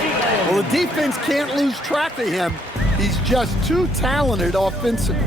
Well, the defense can't lose track of him. He's just too talented offensively.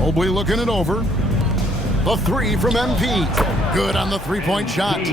Mobley looking it over. The 3 from MP. Good on the three-point shot.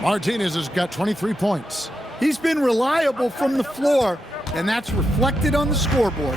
Martinez has got 23 points. He's been reliable from the floor, and that's reflected on the scoreboard.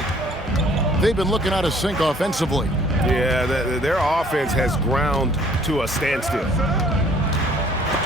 They've been looking out of sync offensively. Yeah, their offense has ground to a standstill.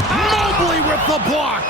Mobley with the block.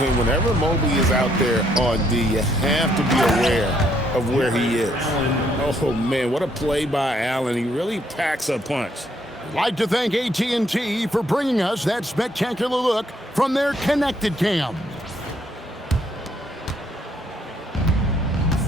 And whenever Mobley is out there on D, you have to be aware of where he is. Oh, man, what a play by Allen. He really packs a punch. Like to thank AT&T for bringing us that spectacular look from their connected cam.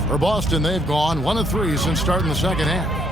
For Boston, they've gone 1 of 3 since starting the second half.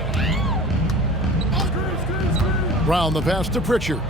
Brown the pass to Pritchard.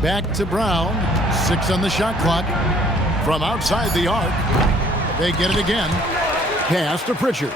Back to Brown. 6 on the shot clock. From outside the arc. They get it again. Pass to Pritchard.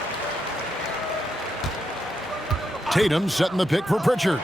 Tatum setting the pick for Pritchard.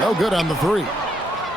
No good on the 3. Ooh,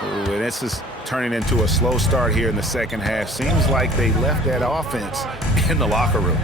and this is turning into a slow start here in the second half. Seems like they left that offense in the locker room.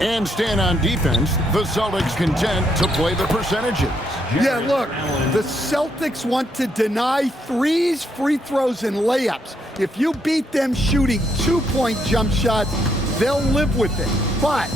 And stand on defense, the Celtics content to play the percentages. Yeah, look, the Celtics want to deny threes, free throws, and layups. If you beat them shooting 2-point jump shots, they'll live with it. But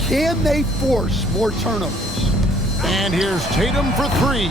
can they force more turnovers? And here's Tatum for 3.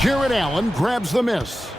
Jarrett Allen grabs the miss.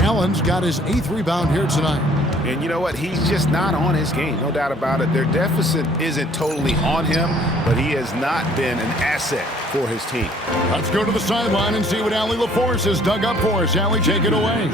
Allen's got his 8th rebound here tonight. And you know what? He's just not on his game, no doubt about it. Their deficit isn't totally on him, but he has not been an asset for his team. Let's go to the sideline and see what Allie LaForce has dug up for us. Allie, take it away.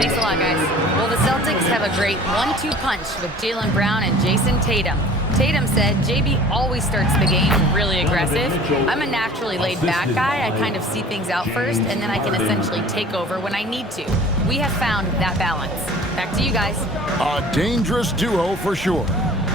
Thanks a lot, guys. Well, the Celtics have a great 1-2 punch with Jaylen Brown and Jason Tatum. Tatum said, JB always starts the game really aggressive. I'm a naturally laid-back guy. I kind of see things out first, and then I can essentially take over when I need to. We have found that balance. Back to you guys. A dangerous duo for sure.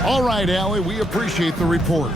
All right, Allie, we appreciate the report.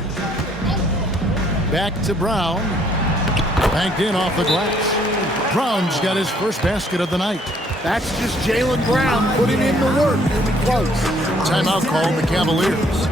Back to Brown. Banked in off the glass. Brown's got his first basket of the night. That's just Jaylen Brown putting in the work. Close. Timeout called the Cavaliers.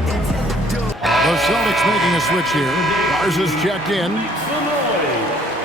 The Celtics making a switch here. Garza's checked in.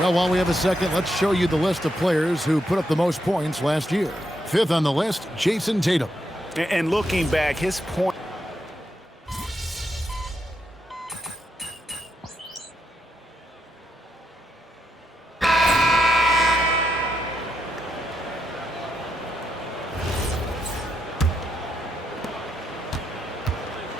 Well, while we have a second, let's show you the list of players who put up the most points last year. 5th on the list, Jason Tatum. And looking back, his point.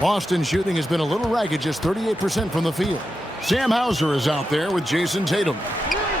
Boston shooting has been a little ragged, just 38% from the field. Sam Hauser is out there with Jason Tatum.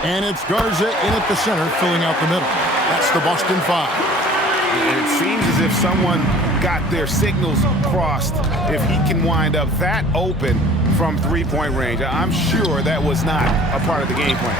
And it's Garza in at the center, filling out the middle. That's the Boston 5. And it seems as if someone got their signals crossed. If he can wind up that open from 3-point range, I'm sure that was not a part of the game plan.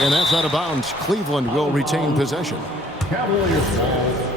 And that's out of bounds. Cleveland will retain possession. Cavaliers ball.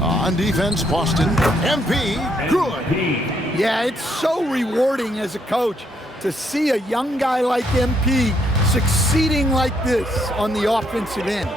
On defense, Boston. MP, good. Yeah, it's so rewarding as a coach to see a young guy like MP succeeding like this on the offensive end.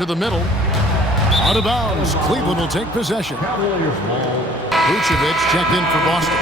to the middle. Out of bounds. Cleveland will take possession. Vucevic checked in for Boston.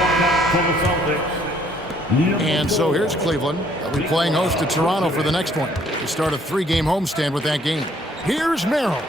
And so here's Cleveland. They'll be playing host to Toronto for the next one. They start a 3-game homestand with that game. Here's Merrill.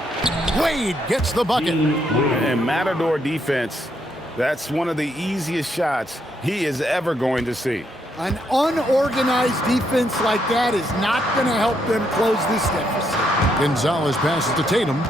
Wade gets the bucket. And Matador defense, that's one of the easiest shots he is ever going to see. An unorganized defense like that is not going to help them close this deficit. Gonzalez passes to Tatum.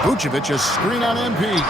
Vucevic a screen on MP.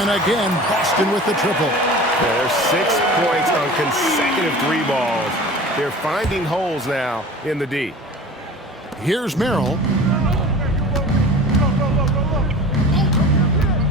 And again, Boston with the triple. There's 6 points on consecutive 3 balls. They're finding holes now in the D. Here's Merrill.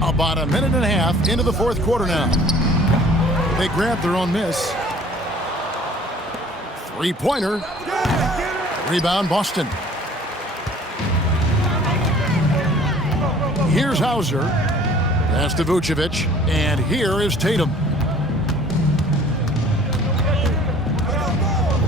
About a minute and a half into the fourth quarter now. They grab their own miss. 3-pointer. Rebound Boston. Here's Hauser. Pass to Vucevic. And here is Tatum.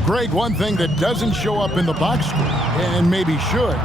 Greg, one thing that doesn't show up in the box score, and maybe should,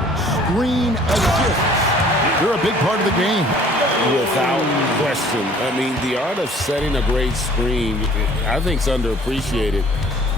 screen assists. They're a big part of the game. Without question. I mean, the art of setting a great screen, I think, is underappreciated.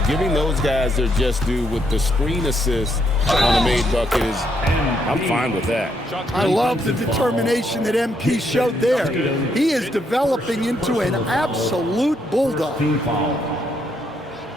Giving those guys their just due with the screen assist on a made bucket is, I'm fine with that. I love the determination that MP showed there. He is developing into an absolute bulldog.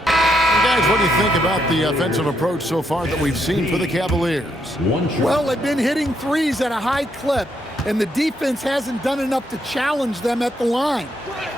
Guys, what do you think about the offensive approach so far that we've seen for the Cavaliers? Well, they've been hitting threes at a high clip, and the defense hasn't done enough to challenge them at the line.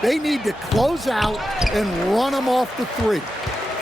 They need to close out and run them off the three.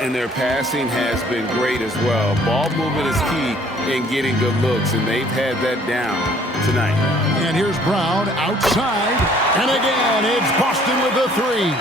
And their passing has been great as well. Ball movement is key in getting good looks, and they've had that down tonight. And here's Brown outside, and again, it's Boston with the three.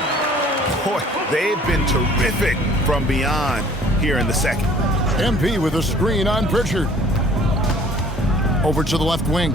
Boy, they've been terrific from beyond here in the second. MP with a screen on Pritchard. Over to the left wing.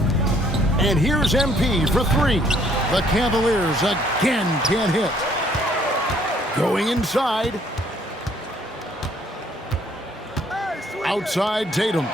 And here's MP for three. The Cavaliers again can't hit. Going inside. Outside Tatum.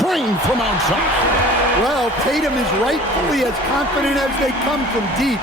Drained from outside. Well, Tatum is rightfully as confident as they come from deep.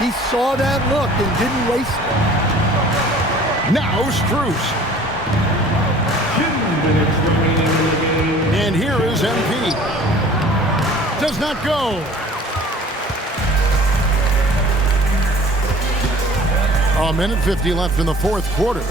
He saw that look and didn't waste it. Now Str8. 2 minutes remaining in the game. And here is MP. Does not go. A minute 50 left in the fourth quarter.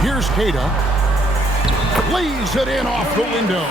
Here's Queta. Lays it in off the window.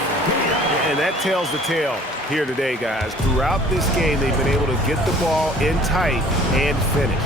And that tells the tale here today, guys. Throughout this game, they've been able to get the ball in tight and finish.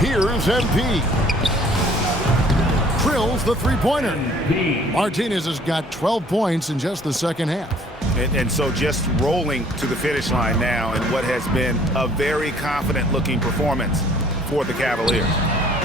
Here's MP. Drills the three-pointer. Martinez has got 12 points in just the second half. And so just rolling to the finish line now in what has been a very confident-looking performance for the Cavaliers.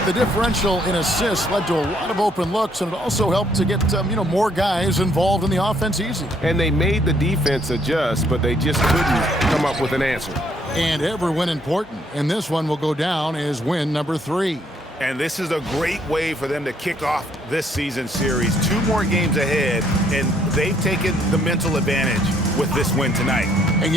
The differential in assists led to a lot of open looks, and it also helped to get more guys involved in the offense easy. And they made the defense adjust, but they just couldn't come up with an answer. And every win important, and this one will go down as win number 3. And this is a great way for them to kick off this season series. 2 more games ahead, and they've taken the mental advantage with this win tonight. And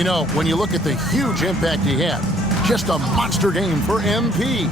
when you look at the huge impact he had, just a monster game for MP.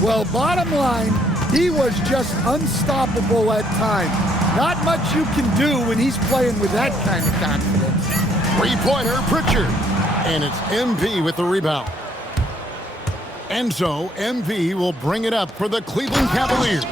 Well, bottom line, he was just unstoppable at times. Not much you can do when he's playing with that kind of confidence. Three-pointer, Pritchard. And it's MP with the rebound. And so MP will bring it up for the Cleveland Cavaliers.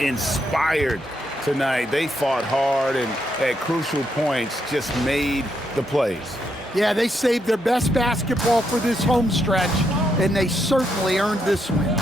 Inspired tonight. They fought hard and at crucial points just made the plays. Yeah, they saved their best basketball for this home stretch, and they certainly earned this win.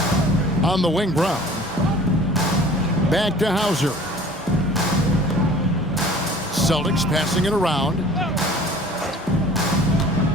On the wing, Brown. Back to Hauser. Celtics passing it around.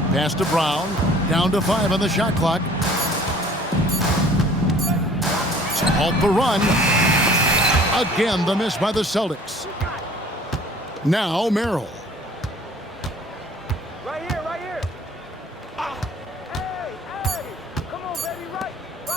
Pass to Brown. Down to 5 on the shot clock. To halt the run. Again, the miss by the Celtics. Now Merrill.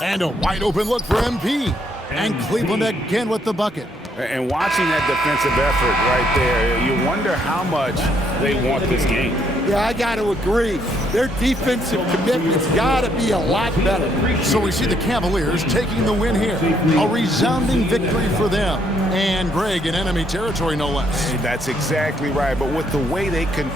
And a wide open look for MP. And Cleveland again with the bucket. And watching that defensive effort right there, you wonder how much they want this game. Yeah, I got to agree. Their defensive commitment's got to be a lot better. So we see the Cavaliers taking the win here. A resounding victory for them. And Greg in enemy territory, no less. Hey, that's exactly right. But with the way they can...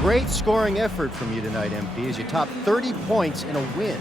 Great scoring effort from you tonight, MP, as you topped 30 points in a win.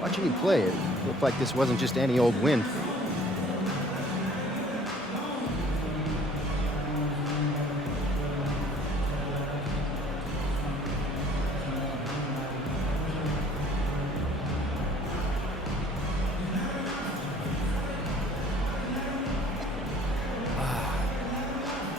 Watching you play, it looked like this wasn't just any old win for you.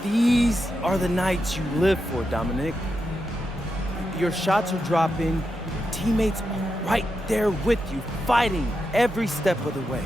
These are the nights you live for, Dominic. Your shots are dropping, your teammates are right there with you, fighting every step of the way.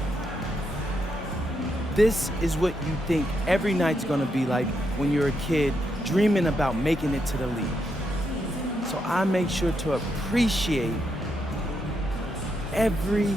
This is what you think every night's gonna be like when you're a kid dreaming about making it to the league. So I make sure to appreciate every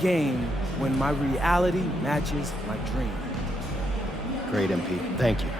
game when my reality matches my dream. Great, MP. Thank you.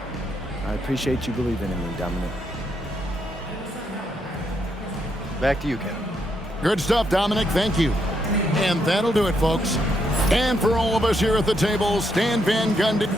I appreciate you believing in me, Dominic. Back to you, Kevin. Good stuff, Dominic. Thank you. And that'll do it, folks. And for all of us here at the table, Stan Van Gundy.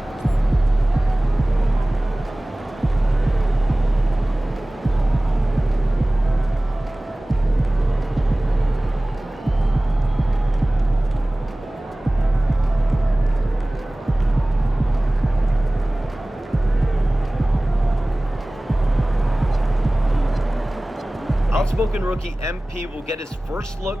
Outspoken rookie MP will get his first look.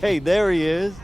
Hey, there he is.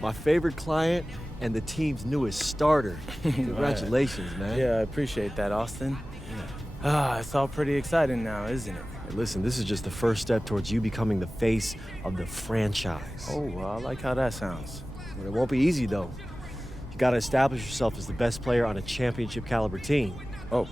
My favorite client and the team's newest starter. Congratulations, man. Yeah, I appreciate that, Austin. It's all pretty exciting now, isn't it? Hey, listen, this is just the first step towards you becoming the face of the franchise. Oh, well, I like how that sounds. But it won't be easy, though. You got to establish yourself as the best player on a championship-caliber team. Oh,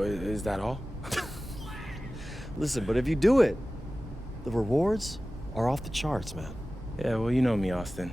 is that all? Listen, but if you do it, the rewards are off the charts, man. Yeah, well, you know me, Austin.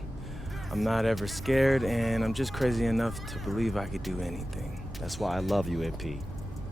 I'm not ever scared, and I'm just crazy enough to believe I could do anything. That's why I love you, MP.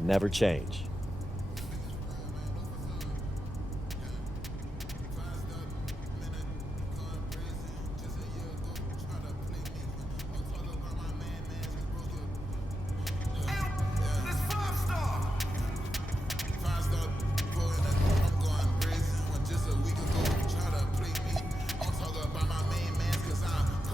Never change.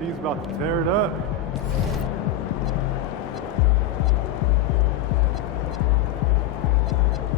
He's about to tear it up.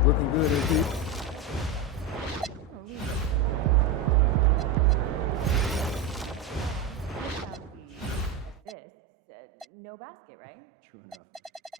Looking good, MP. No basket, right? True enough.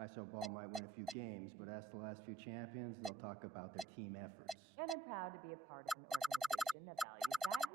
ISO ball might win a few games, but ask the last few champions, they'll talk about their team efforts. And I'm proud to be a part of an organization that values that,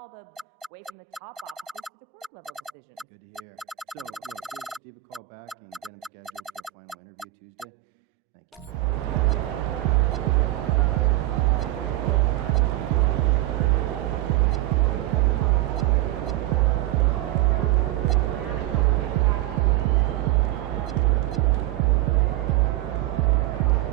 all the way from the top offices to the court level decision. Good to hear. So, look, give Steve a call back and get him scheduled for a final interview Tuesday.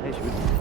Thank you.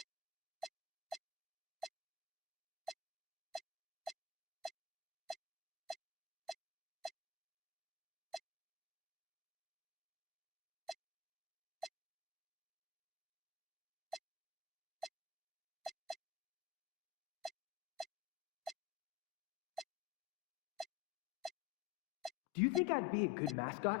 Do you think I'd be a good mascot?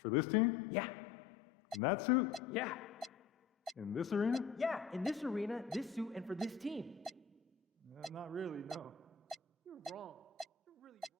For this team? Yeah. In that suit? Yeah. In this arena? Yeah, in this arena, this suit, and for this team. Not really, no. You're wrong. You're really wrong.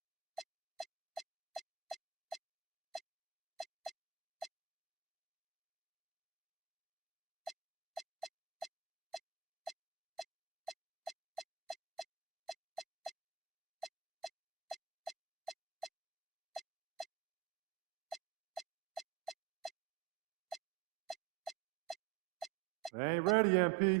They ain't ready, MP.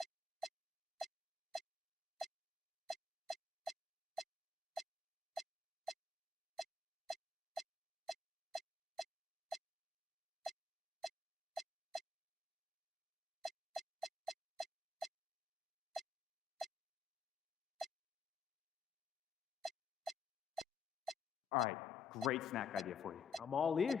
All right, great snack idea for you. I'm all ears.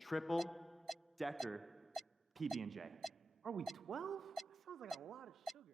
Triple decker PB&J. Are we 12? That sounds like a lot of sugar.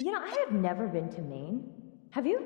You know, I have never been to Maine. Have you?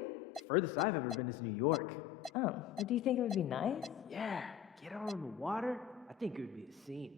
Furthest I've ever been is New York. Oh, but do you think it would be nice? Yeah, get out on the water. I think it would be a scene.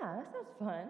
Yeah, that sounds fun.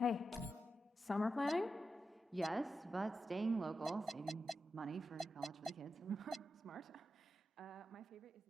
Hey, summer planning? Yes, but staying local, saving money for college for the kids. Smart. My favorite is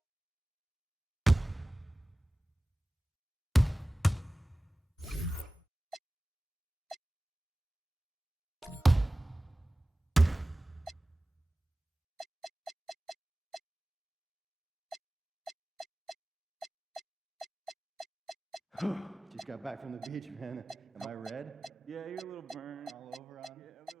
Just got back from the beach, man. Am I red? Yeah, you're a little burned. All over on me? Yeah, a little.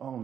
Oh,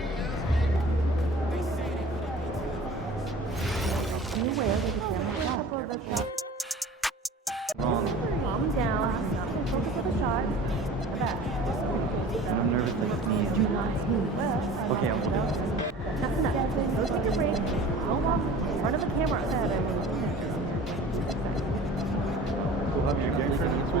We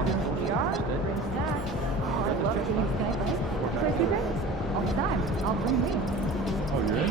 are. Bring snacks. I love to use snacks. Tracy drinks. All the time. I'll bring me. Oh, you're in?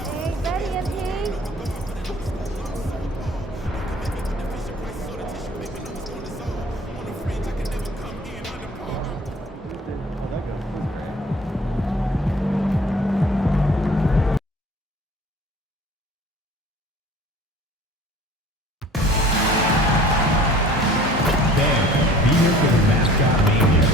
Hey, ready, MP?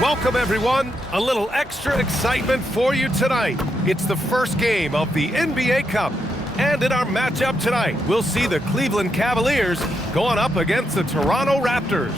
Welcome, everyone. A little extra excitement for you tonight. It's the first game of the NBA Cup. And in our matchup tonight, we'll see the Cleveland Cavaliers going up against the Toronto Raptors.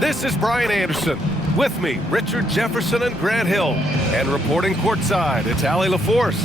This is Brian Anderson. With me, Richard Jefferson and Grant Hill. And reporting courtside, it's Allie LaForce.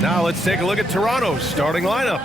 Now let's take a look at Toronto's starting lineup.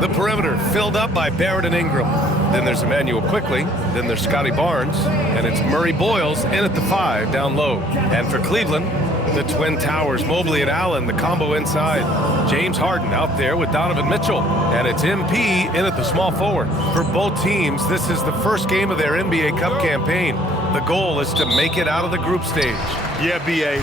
The perimeter filled up by Barrett and Ingram. Then there's Emmanuel Quickly. Then there's Scotty Barnes. And it's Murray Boyles in at the 5 down low. And for Cleveland, the Twin Towers, Mobley and Allen, the combo inside. James Harden out there with Donovan Mitchell. And it's MP in at the small forward. For both teams, this is the first game of their NBA Cup campaign. The goal is to make it out of the group stage. Yeah, BA,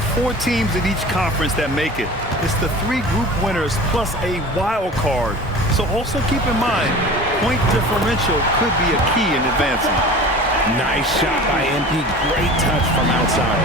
4 teams in each conference that make it. It's the 3 group winners plus a wild card. So also keep in mind, point differential could be a key in advancing. Nice shot by MP. Great touch from outside.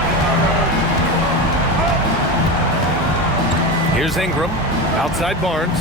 Here's Ingram, outside Barnes.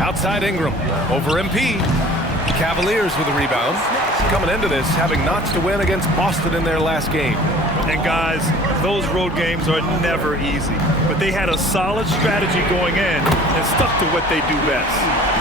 Outside Ingram, over MP. Cavaliers with a rebound. Coming into this, having notched a win against Boston in their last game. And guys, those road games are never easy. But they had a solid strategy going in and stuck to what they do best.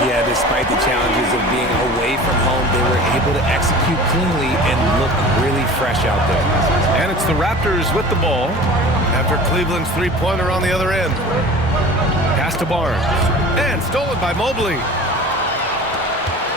Yeah, despite the challenges of being away from home, they were able to execute cleanly and look really fresh out there. And it's the Raptors with the ball after Cleveland's three-pointer on the other end. Pass to Barnes. And stolen by Mobley.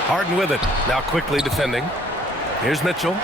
Harden with it. Now quickly defending. Here's Mitchell.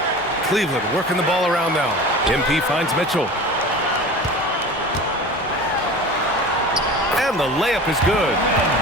Cleveland working the ball around now. MP finds Mitchell. And the layup is good.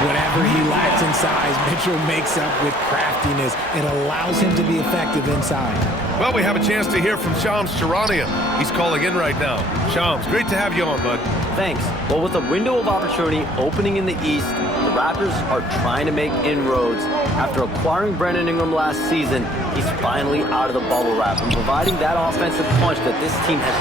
Whatever he lacks in size, Mitchell makes up with craftiness. It allows him to be effective inside. Well, we have a chance to hear from Shams Charania. He's calling in right now. Shams, great to have you on, bud. Thanks. Well, with a window of opportunity opening in the East, the Raptors are trying to make inroads. After acquiring Brandon Ingram last season, he's finally out of the bubble wrap and providing that offensive punch that this team has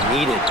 needed.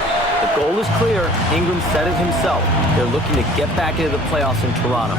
The goal is clear. Ingram said it himself. They're looking to get back into the playoffs in Toronto.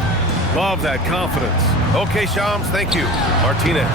Love that confidence. Okay, Shams, thank you. Martinez.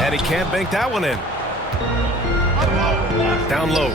And he can't bank that one in. Down low.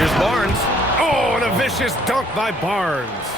Here's Barnes. Oh, and a vicious dunk by Barnes.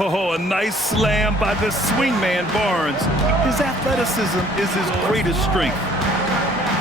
Oh, a nice slam by the swingman Barnes. His athleticism is his greatest strength.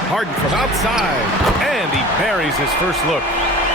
Harden from outside, and he buries his first look.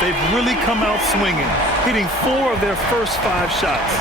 They've really come out swinging, hitting 4 of their first 5 shots.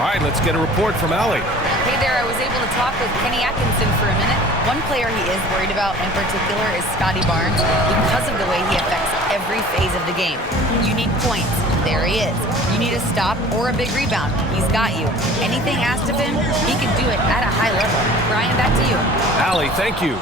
All right, let's get a report from Allie. Hey there, I was able to talk with Kenny Atkinson for a minute. One player he is worried about in particular is Scotty Barnes because of the way he affects every phase of the game. You need points. There he is. You need a stop or a big rebound. He's got you. Anything asked of him, he can do it at a high level. Brian, back to you. Allie, thank you.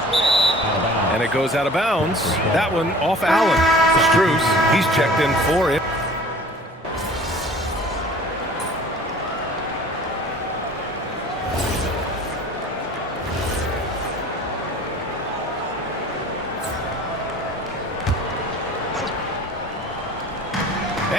And it goes out of bounds. That one off Allen. Str8, he's checked in for it.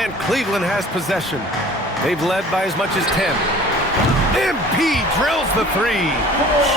And Cleveland has possession. They've led by as much as 10. MP drills the three.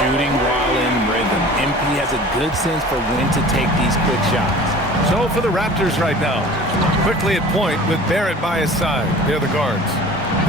Shooting while in rhythm. MP has a good sense for when to take these quick shots. So for the Raptors right now, quickly at point with Barrett by his side. They're the guards.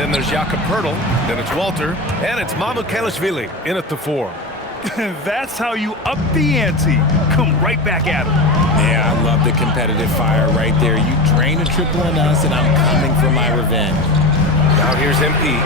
Then there's Jakob Poeltl, then it's Walter, and it's Mamukelashvili in at the 4. That's how you up the ante. Come right back at him. Yeah, I love the competitive fire right there. You drain a triple on us, and I'm coming for my revenge. Now here's MP.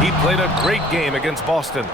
He played a great game against Boston.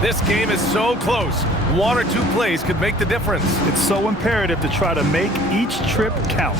This game is so close. 1 or 2 plays could make the difference. It's so imperative to try to make each trip count.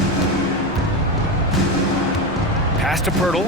Pass to Poeltl.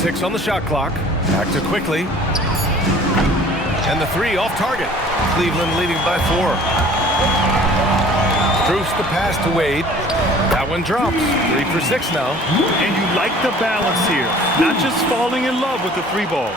6 on the shot clock. Back to quickly. And the 3 off target. Cleveland leading by 4. Strus the pass to Wade. That one drops. 3 for 6 now. And you like the balance here. Not just falling in love with the 3 ball.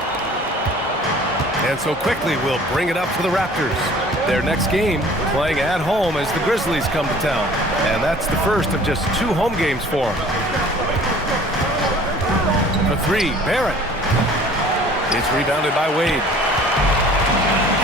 And so quickly we'll bring it up for the Raptors. Their next game playing at home as the Grizzlies come to town. And that's the first of just 2 home games for them. For 3, Barrett. It's rebounded by Wade.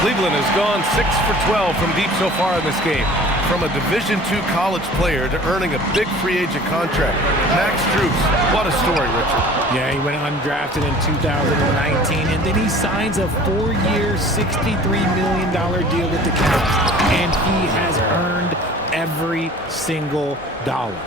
Cleveland has gone 6 for 12 from deep so far in this game. From a Division II college player to earning a big free agent contract. Max Strus, what a story, Richard. Yeah, he went undrafted in 2019, and then he signs a 4-year, $63 million deal with the Cavs, and he has earned every single dollar.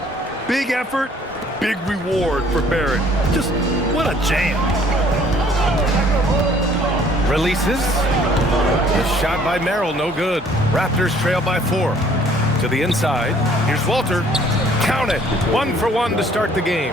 Big effort, big reward for Barrett. Just what a jam. Releases. The shot by Merrill, no good. Raptors trail by 4. To the inside. Here's Walter. Count it. 1 for 1 to start the game.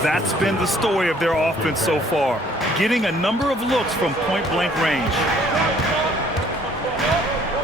That's been the story of their offense so far. Getting a number of looks from point-blank range.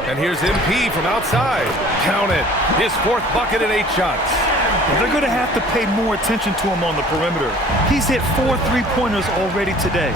And here's MP from outside. Count it. His 4th bucket and 8 shots. They're going to have to pay more attention to him on the perimeter. He's hit 4 3-pointers already today.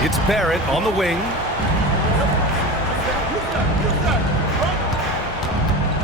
It's Barrett on the wing.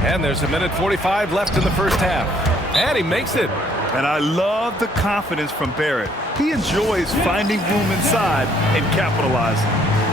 And there's 1:45 left in the first half. And he makes it. And I love the confidence from Barrett. He enjoys finding room inside and capitalizing.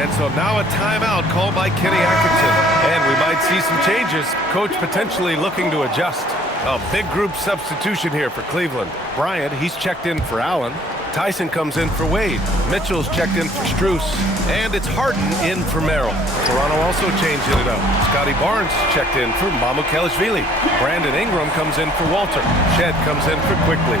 And so now a timeout called by Kenny Atkinson. And we might see some changes. Coach potentially looking to adjust. A big group substitution here for Cleveland. Bryant, he's checked in for Allen. Tyson comes in for Wade. Mitchell's checked in for Strus. And it's Harden in for Merrill. Toronto also changing it up. Scotty Barnes checked in for Mamukelashvili. Brandon Ingram comes in for Walter. Shed comes in for Quickly.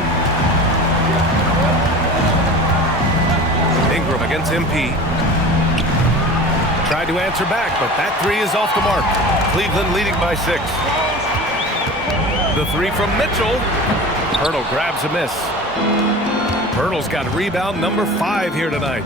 Ingram against MP. Tried to answer back, but that 3 is off the mark. Cleveland leading by 6. The 3 from Mitchell. Poeltl grabs a miss. Poeltl's got rebound number 5 here tonight.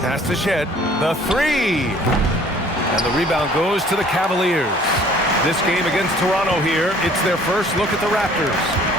Pass to Shed. The 3. And the rebound goes to the Cavaliers. This game against Toronto here, it's their first look at the Raptors.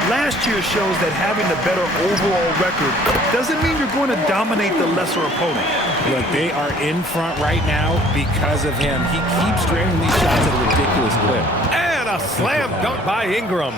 Last year shows that having the better overall record doesn't mean you're going to dominate the lesser opponent. Look, they are in front right now because of him. He keeps draining these shots at a ridiculous clip. And a slam dunk by Ingram.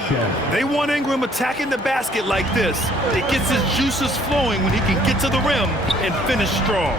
They want Ingram attacking the basket like this. It gets his juices flowing when he can get to the rim and finish strong.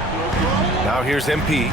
Now here's MP.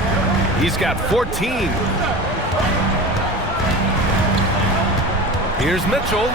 He's got 14. Here's Mitchell.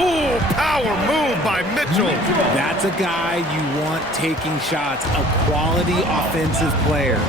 Ooh, power move by Mitchell. That's a guy you want taking shots, a quality offensive player.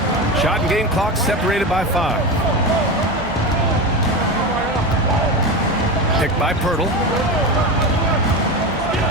Shot and game clock separated by 5. Picked by Poeltl.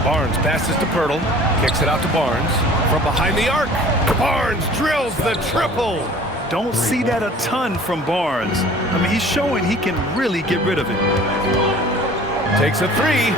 Barnes passes to Poeltl. Kicks it out to Barnes. From behind the arc. Barnes drills the triple. Don't see that a ton from Barnes. I mean, he's showing he can really get rid of it. Takes a 3.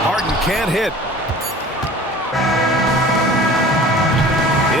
Harden can't hit.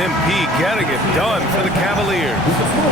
MP getting it done for the Cavaliers,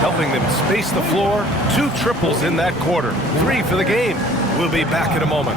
helping them space the floor. 2 triples in that quarter. 3 for the game. We'll be back in a moment.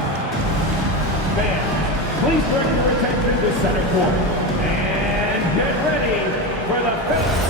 Fans, please direct your attention to center court. And get ready for the fifth.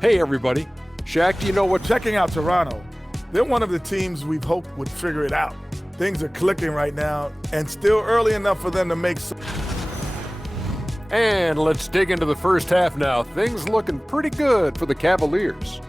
Hey, everybody. Shaq, do you know what? Checking out Toronto, they're one of the teams we've hoped would figure it out. Things are clicking right now, and still early enough for them to make some. And let's dig into the first half now. Things looking pretty good for the Cavaliers.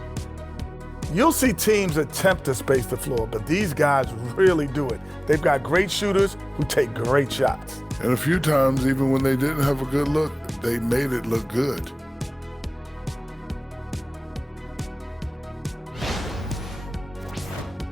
You'll see teams attempt to space the floor, but these guys really do it. They've got great shooters who take great shots. And a few times, even when they didn't have a good look, they made it look good.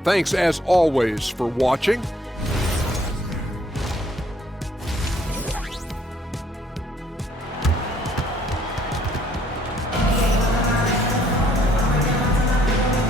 Thanks, as always, for watching.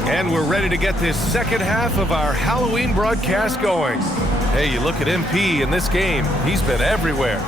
And we're ready to get this second half of our Halloween broadcast going. Hey, you look at MP in this game, he's been everywhere.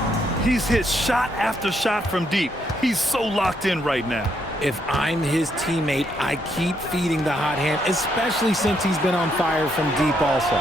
He's hit shot after shot from deep. He's so locked in right now. If I'm his teammate, I keep feeding the hot hand, especially since he's been on fire from deep also.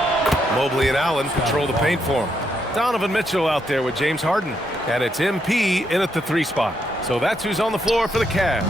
Mobley and Allen control the paint for him. Donovan Mitchell out there with James Harden. And it's MP in at the 3 spot. So that's who's on the floor for the Cavs.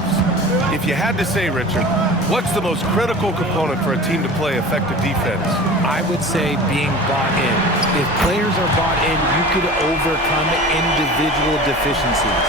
If you had to say, Richard, what's the most critical component for a team to play effective defense? I would say being bought in. If players are bought in, you could overcome individual deficiencies.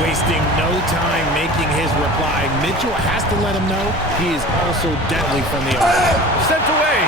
Wasting no time making his reply. Mitchell has to let him know he is also deadly from the arc. Sent away,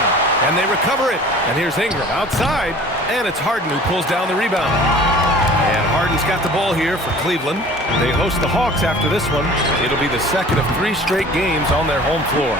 and they recover it. And here's Ingram outside, and it's Harden who pulls down the rebound. And Harden's got the ball here for Cleveland. They host the Hawks after this one. It'll be the second of 3 straight games on their home floor.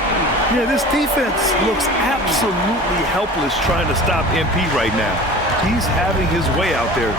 Yeah, this defense looks absolutely helpless trying to stop MP right now. He's having his way out there.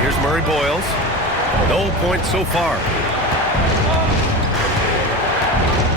Here's Murray Boyles. No points so far.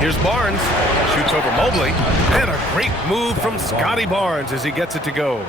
Here's Barnes. Shoots over Mobley. And a great move from Scotty Barnes as he gets it to go.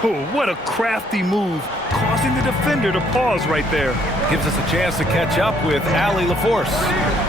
Oh, what a crafty move, causing the defender to pause right there. Gives us a chance to catch up with Allie LaForce.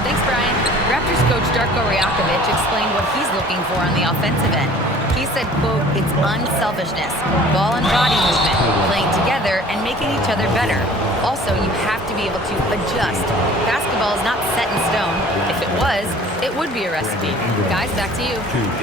Thanks, Brian. Raptors coach Darko Rajakovic explained what he's looking for on the offensive end. He said, quote, it's unselfishness, ball and body movement, playing together and making each other better. Also, you have to be able to adjust. Basketball is not set in stone. If it was, it would be a recipe. Guys, back to you.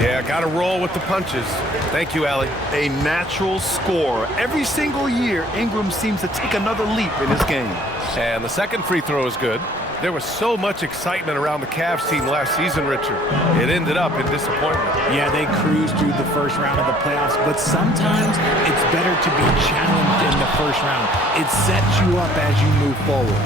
Yeah, got to roll with the punches. Thank you, Allie. A natural scorer. Every single year, Ingram seems to take another leap in his game. And the second free throw is good. There was so much excitement around the Cavs team last season, Richard. It ended up in disappointment. Yeah, they cruised through the first round of the playoffs, but sometimes it's better to be challenged in the first round. It sets you up as you move forward.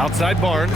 Outside Barnes.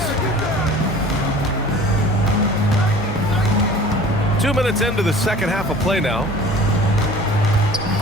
2 minutes into the second half of play now.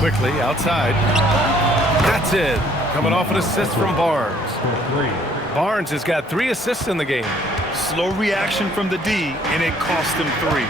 Quickly, outside. That's it. Coming off an assist from Barnes. Barnes has got 3 assists in the game. Slow reaction from the D, and it cost him 3.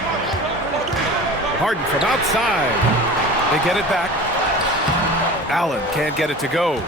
Harden from outside. They get it back. Allen can't get it to go.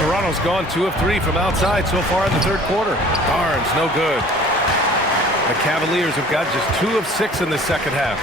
Toronto's gone 2 of 3 from outside so far in the third quarter. Barnes, no good. The Cavaliers have got just 2 of 6 in the second half.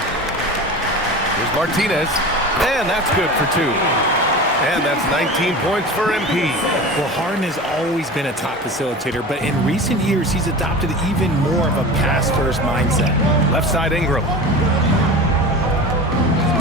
Here's Martinez, and that's good for 2. And that's 19 points for MP. Well, Harden has always been a top facilitator, but in recent years, he's adopted even more of a pass-first mindset. Left side Ingram.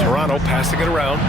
Toronto passing it around.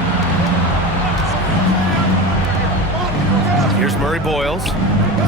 Here's Murray Boyles.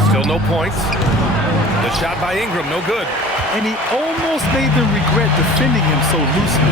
Still no points. The shot by Ingram, no good. And he almost made them regret defending him so loosely.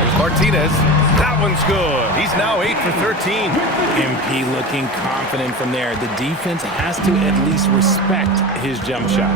Here's Martinez. That one's good. He's now 8 for 13. MP looking confident from there. The defense has to at least respect his jump shot.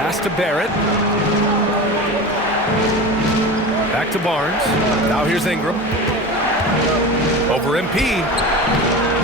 Pass to Barrett. Back to Barnes. Now here's Ingram. Over MP.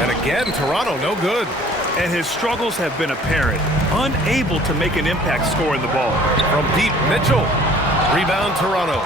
And again, Toronto, no good. And his struggles have been apparent. Unable to make an impact scoring the ball. From deep, Mitchell. Rebound, Toronto.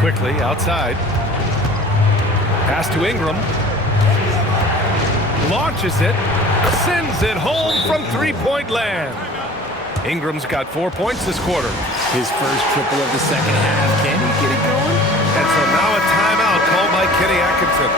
Quickly, outside. Pass to Ingram. Launches it. Sends it home from three-point land. Ingram's got 4 points this quarter. His first triple of the second half. Can he get it going? And so now a timeout called by Kenny Atkinson.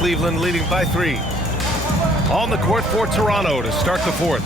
Cleveland leading by 3. On the court for Toronto to start the fourth.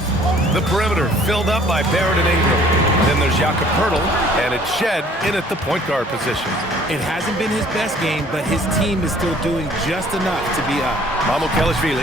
The perimeter filled up by Barrett and Ingram. Then there's Jakob Poeltl, and it's Shed in at the point guard position. It hasn't been his best game, but his team is still doing just enough to be up. Mamukelashvili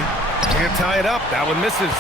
can't tie it up. That one misses.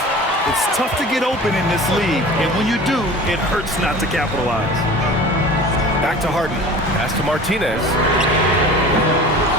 It's tough to get open in this league, and when you do, it hurts not to capitalize. Back to Harden. Pass to Martinez.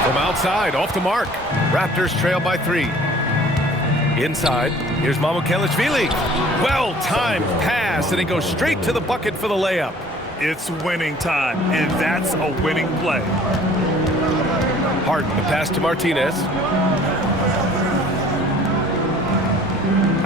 From outside, off the mark. Raptors trail by 3. Inside, here's Mamukelashvili. Well-timed pass, and he goes straight to the bucket for the layup. It's winning time, and that's a winning play. Harden, the pass to Martinez.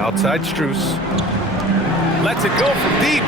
Outside Str8. Lets it go from deep,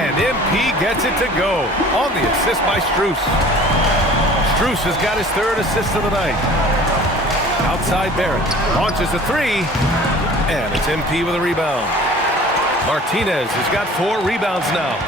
and MP gets it to go on the assist by Str8. Str8 has got his 3rd assist of the night. Outside Barrett, launches a 3, and it's MP with a rebound. Martinez has got 4 rebounds now.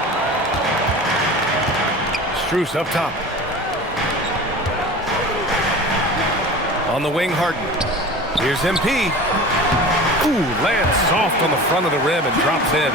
Str8 up top. On the wing, Harden. Here's MP. Ooh, lands soft on the front of the rim and drops in.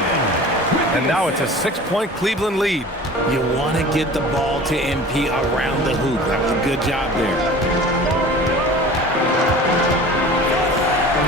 And now it's a 6-point Cleveland lead. You want to get the ball to MP around the hoop. That was a good job there.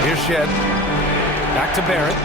Here's Shed. Back to Barrett.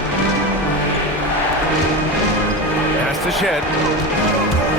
Pass to Shed.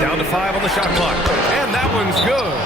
Down to 5 on the shot clock. And that one's good.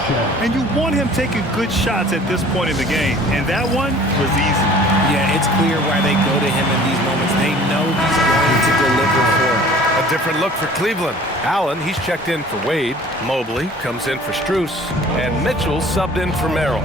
And you want him taking good shots at this point in the game. And that one was easy. Yeah, it's clear why they go to him in these moments. They know he's going to deliver for them. A different look for Cleveland. Allen, he's checked in for Wade. Mobley comes in for Str8. And Mitchell subbed in for Merrill.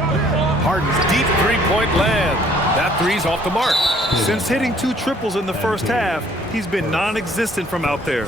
Harden's deep 3-point land. That 3's off the mark. Since hitting 2 triples in the first half, he's been non-existent from out there.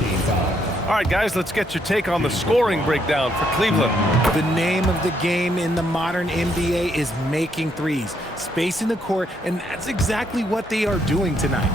All right, guys, let's get your take on the scoring breakdown for Cleveland. The name of the game in the modern NBA is making threes, spacing the court, and that's exactly what they are doing tonight.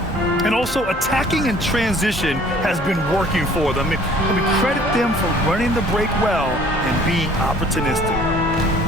And also, attacking in transition has been working for them. I mean, credit them for running the break well and being opportunistic.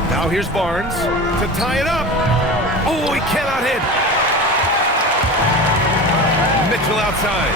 Now here's Barnes to tie it up. Oh, he cannot hit. Mitchell outside.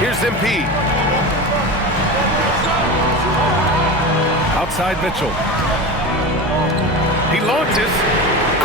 Here's MP. Outside Mitchell. He launches.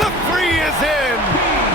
The 3 is in.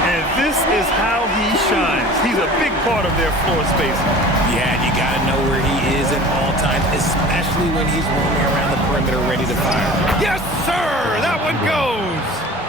And this is how he shines. He's a big part of their floor spacing. Yeah, and you got to know where he is at all times, especially when he's roaming around the perimeter ready to fire. Yes, sir! That one goes!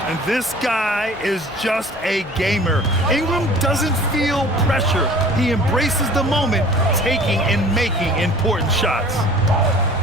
And this guy is just a gamer. Ingram doesn't feel pressure. He embraces the moment, taking and making important shots.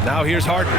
Now here's Harden.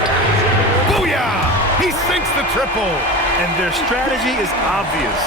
Booyah! He sinks the triple. And their strategy is obvious.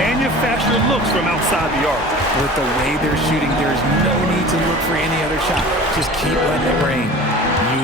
Manufacture looks from outside the arc. With the way they're shooting, there's no need to look for any other shot. Just keep letting it rain.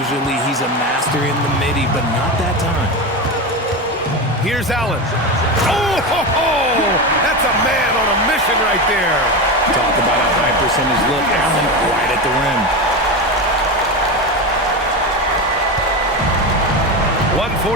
Usually he's a master in the midi, but not that time. Here's Allen. Oh, ho, ho! That's a man on a mission right there. Talk about a high percentage look. Allen right at the rim.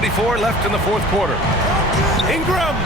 1:44 left in the fourth quarter. Ingram,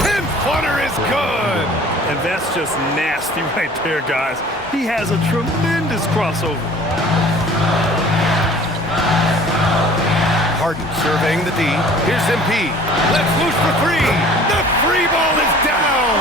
10-footer is good. And that's just nasty right there, guys. He has a tremendous crossover. Harden surveying the D. Here's MP. Let's loose for 3. The 3 ball is down.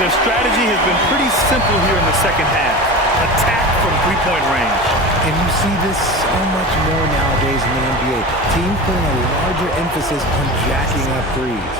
Their strategy has been pretty simple here in the second half. Attack from 3-point range. And you see this so much more nowadays in the NBA. Teams putting a larger emphasis on jacking up threes.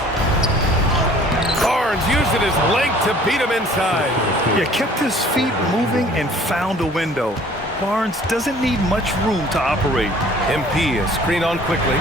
Barnes using his length to beat him inside. Yeah, kept his feet moving and found a window. Barnes doesn't need much room to operate. MP is screen on quickly.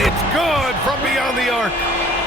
It's good from beyond the arc.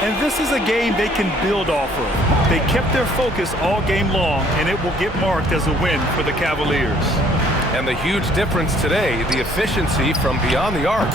And this is a game they can build off of. They kept their focus all game long, and it will get marked as a win for the Cavaliers. And the huge difference today, the efficiency from beyond the arc.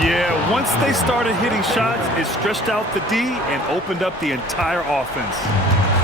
Yeah, once they started hitting shots, it stretched out the D and opened up the entire offense.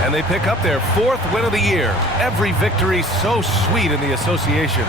and they pick up their 4th win of the year. Every victory so sweet in the association.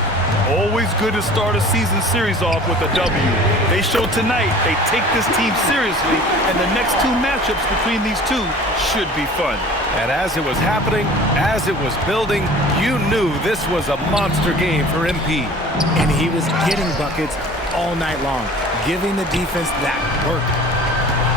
Always good to start a season series off with a W. They showed tonight they take this team seriously, and the next 2 matchups between these two should be fun. And as it was happening, as it was building, you knew this was a monster game for MP. And he was getting buckets all night long, giving the defense that work.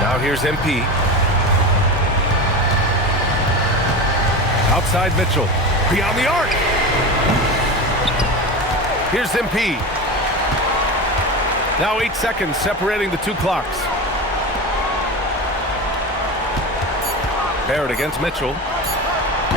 Now here's MP. Outside Mitchell. Beyond the arc. Here's MP. Now 8 seconds separating the 2 clocks. Barrett against Mitchell.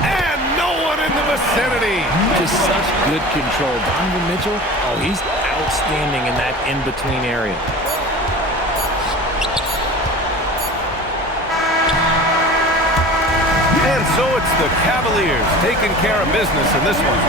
And no one in the vicinity. Just such good control. Donovan Mitchell, oh, he's outstanding in that in-between area. And so it's the Cavaliers taking care of business in this one.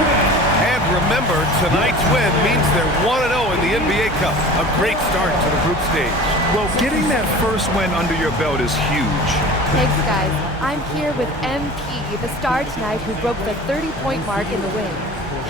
And remember, tonight's win means they're 1-0 in the NBA Cup. A great start to the group stage. Well, getting that first win under your belt is huge. Thanks, guys. I'm here with MP, the star tonight who broke the 30-point mark in the win.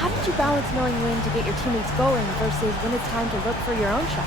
How did you balance knowing when to get your teammates going versus when it's time to look for your own shot?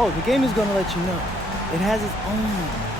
Oh, the game is going to let you know. It has its own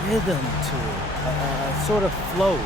rhythm to it, a sort of flow.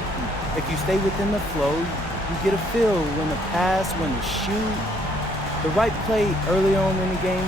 If you stay within the flow, you get a feel when to pass, when to shoot. The right play early on in the game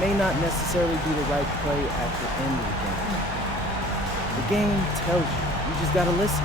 may not necessarily be the right play at the end of the game. The game tells you. You just got to listen.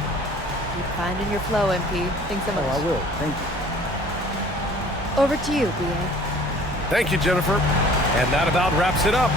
Keep finding your flow, MP. Thanks so much. Oh, I will. Thank you. Over to you, BA. Thank you, Jennifer. And that about wraps it up.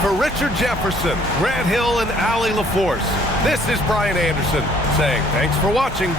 For Richard Jefferson, Grant Hill, and Allie LaForce, this is Brian Anderson saying thanks for watching.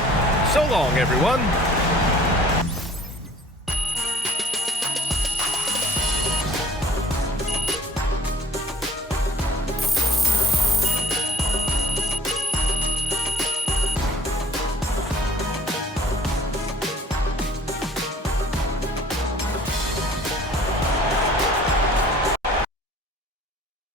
So long, everyone.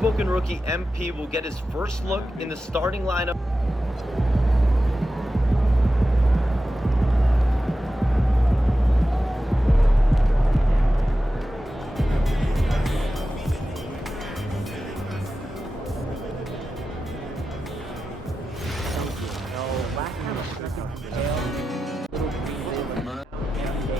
unspoken rookie MP will get his first look in the starting lineup.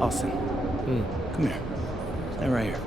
Austin, come here. Stand right here.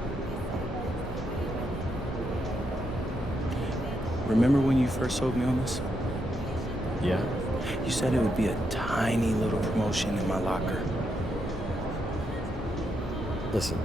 Remember when you first sold me on this? Yeah? You said it would be a tiny little promotion in my locker. Listen,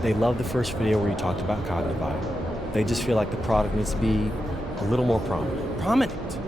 they love the first video where you talked about Cognivibe. They just feel like the product needs to be a little more prominent. Prominent?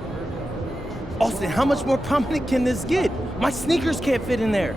Austin, how much more prominent can this get? My sneakers can't fit in there.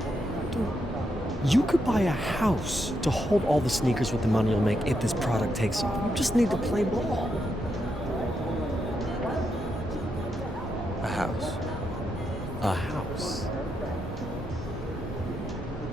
You could buy a house to hold all the sneakers with the money you'll make if this product takes off. You just need to play ball. A house? A house.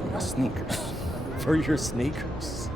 For my sneakers. For your sneakers?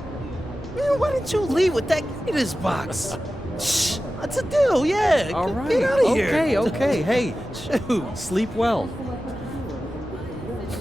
Man, why didn't you leave with that this box? Shh, that's a deal, yeah. All right. Get out of here. Okay. Hey, shoot. Sleep well.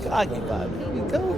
Cognivibe, here we go.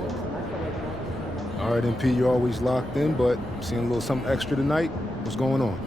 All right, MP, you're always locked in, but seeing a little something extra tonight. What's going on?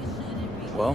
Well,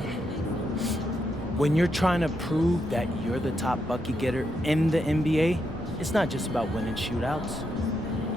when you're trying to prove that you're the top bucket getter in the NBA, it's not just about winning shootouts.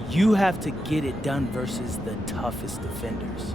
You have to get it done versus the toughest defenders.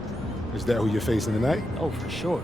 Is that who you're facing tonight? Oh, for sure.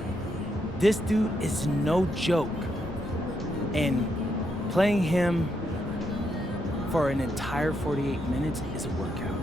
This dude is no joke. And playing him for an entire 48 minutes is a workout.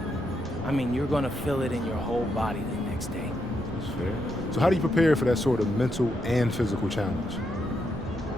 I mean, you're gonna feel it in your whole body the next day. That's fair. So how do you prepare for that sort of mental and physical challenge?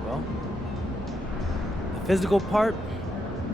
Well, the physical part,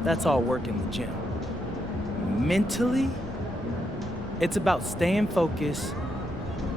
that's all work in the gym. Mentally, it's about staying focused,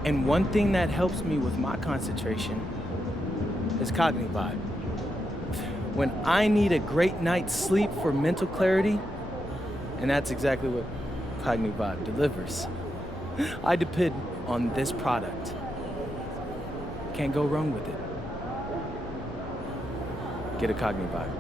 and one thing that helps me with my concentration is Cognivibe. When I need a great night's sleep for mental clarity, and that's exactly what Cognivibe delivers, I depend on this product. Can't go wrong with it. Get a Cognivibe.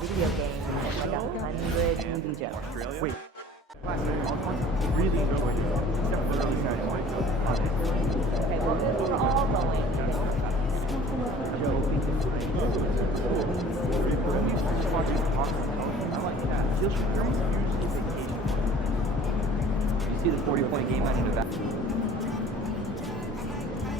Video games and like 100 movie jokes. Wait. Really enjoy it. Okay, well, we're all going. You see the 40-point game I need to back.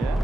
Yeah?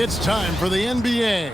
It's time for the NBA,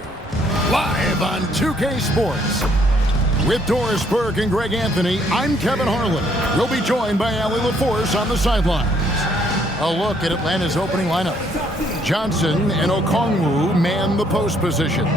live on 2K Sports. With Doris Burke and Greg Anthony, I'm Kevin Harlan. We'll be joined by Allie LaForce on the sidelines. A look at Atlanta's opening lineup. Johnson and Okongwu man the post positions.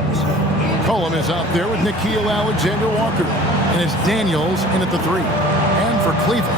Cullum is out there with Nickeil Alexander-Walker, and it's Daniels in at the 3. And for Cleveland,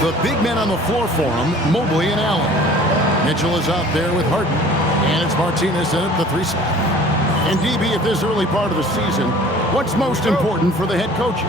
the big men on the floor for him, Mobley and Allen. Mitchell is out there with Harden, and it's Martinez in at the 3 spot. And DB, at this early part of the season, what's most important for the head coaches?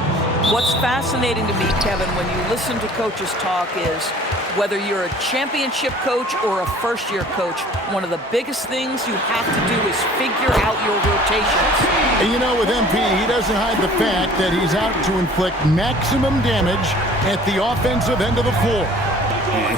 What's fascinating to me, Kevin, when you listen to coaches talk is whether you're a championship coach or a first-year coach, one of the biggest things you have to do is figure out your rotations. And you know, with MP, he doesn't hide the fact that he's out to inflict maximum damage at the offensive end of the floor.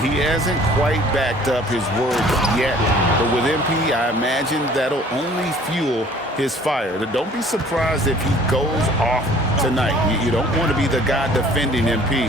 He hasn't quite backed up his words yet, but with MP, I imagine that'll only fuel his fire. Don't be surprised if he goes off tonight. You don't want to be the guy defending MP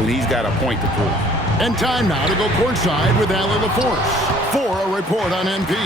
when he's got a point to prove. And time now to go courtside with Allie LaForce for a report on MP.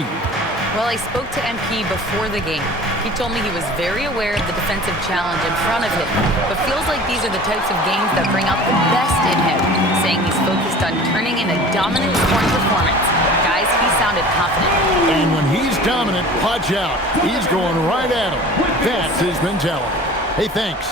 Well, I spoke to MP before the game. He told me he was very aware of the defensive challenge in front of him, but feels like these are the types of games that bring out the best in him, saying he's focused on turning in a dominant scoring performance. Guys, he sounded confident. And when he's dominant, watch out. He's going right at him. That's his mentality. Hey, thanks.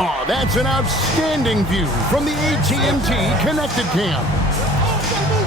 Oh, that's an outstanding view from the AT&T Connected Cam.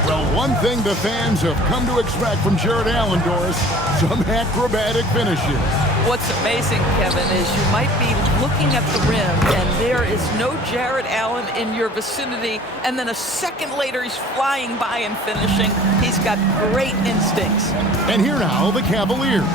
Well, one thing the fans have come to expect from Jared Allen, Doris, some acrobatic finishes. What's amazing, Kevin, is you might be looking at the rim and there is no Jared Allen in your vicinity, and then a second later he's flying by and finishing. He's got great instincts. And here now, the Cavaliers.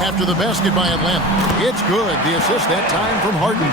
After the basket by Atlanta, it's good. The assist that time from Harden.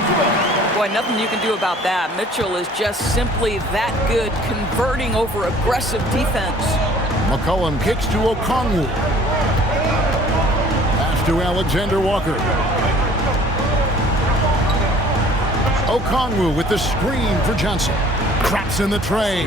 Boy, nothing you can do about that. Mitchell is just simply that good, converting over aggressive defense. McCollum kicks to Okongwu. Pass to Alexander-Walker. Okongwu with the screen for Johnson. Traps in the tray.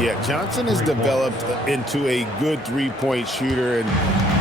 Yeah, Johnson has developed into a good three-point shooter, and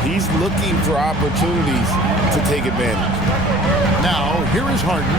he's looking for opportunities to take advantage. Now, here is Harden.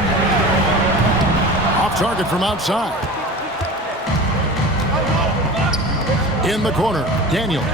Off target from outside. In the corner, Daniels.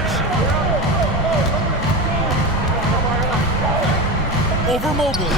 Over Mobley.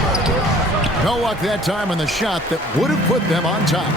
No luck that time on the shot that would have put them on top.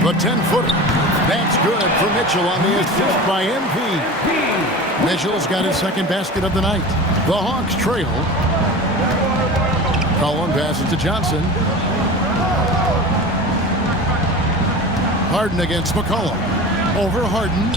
The 10-footer. That's good for Mitchell on the assist by MP. Mitchell's got his second basket of the night. The Hawks trail. Cullum passes to Johnson. Harden against McCollum. Over Harden.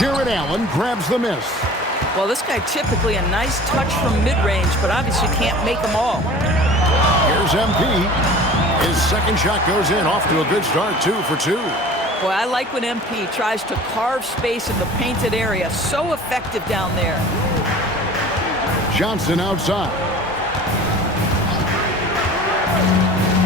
Jared Allen grabs the miss. Well, this guy typically a nice touch from mid-range, but obviously can't make them all. Here's MP. His second shot goes in, off to a good start, 2 for 2. Boy, I like when MP tries to carve space in the painted area. So effective down there. Johnson outside.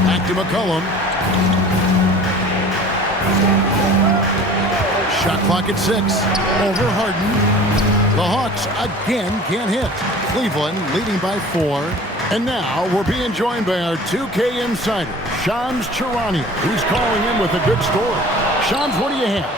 Back to McCollum. Shot clock at 6. Over Harden. The Hawks again can't hit. Cleveland leading by 4. And now we're being joined by our 2K insider, Shams Charania, who's calling in with a good story. Shams, what do you have?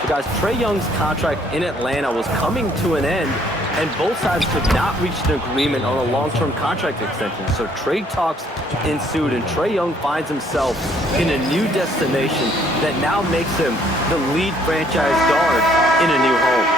So guys, Trae Young's contract in Atlanta was coming to an end, and both sides could not reach an agreement on a long-term contract extension. So trade talks ensued, and Trae Young finds himself in a new destination that now makes him the lead franchise guard in a new home.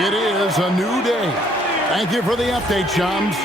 It is a new day. Thank you for the update, Shams.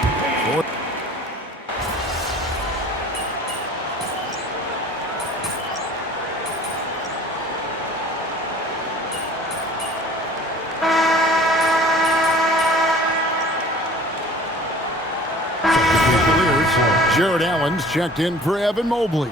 Jared Allen's checked in for Evan Mobley.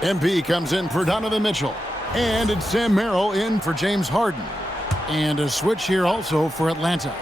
MP comes in for Donovan Mitchell. And it's Sam Merrill in for James Harden. And a switch here also for Atlanta.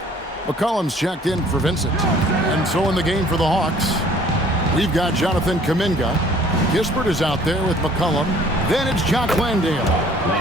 McCollum's checked in for Vincent. And so in the game for the Hawks, we've got Jonathan Kuminga. Kispert is out there with McCollum. Then it's Jock Landale.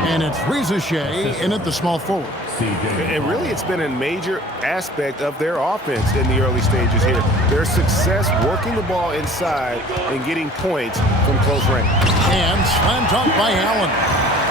And it's Rizachet in at the small forward. And really, it's been a major aspect of their offense in the early stages here. Their success working the ball inside and getting points from close range. And slam dunk by Allen.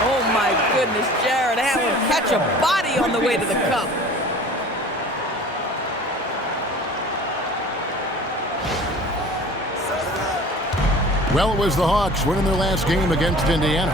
Oh, my goodness, Jared Allen catch a body on the way to the cup. Well, it was the Hawks winning their last game against Indiana.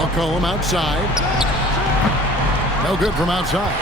McCollum outside. No good from outside.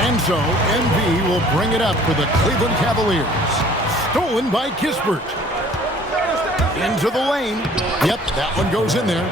And so, MV will bring it up for the Cleveland Cavaliers. Stolen by Kispert. Into the lane. Yep, that one goes in there.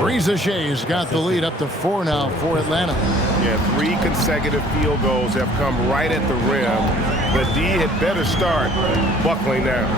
Rizachet's got the lead up to 4 now for Atlanta. Yeah, 3 consecutive field goals have come right at the rim. The D had better start buckling down.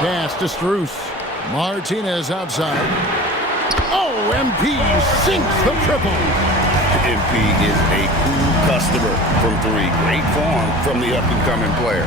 Pass to Str8. Martinez outside. Oh, MP sinks the triple. MP is a cool customer from 3. Great form from the up-and-coming player.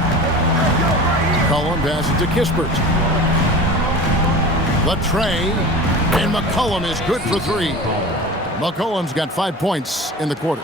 McCollum passes to Kispert. Latre, and McCollum is good for 3. McCollum's got 5 points in the quarter.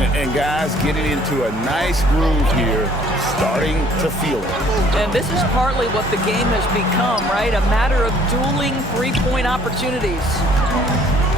And guys getting into a nice groove here, starting to feel it. And this is partly what the game has become, right? A matter of dueling three-point opportunities.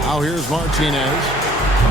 Now here's Martinez.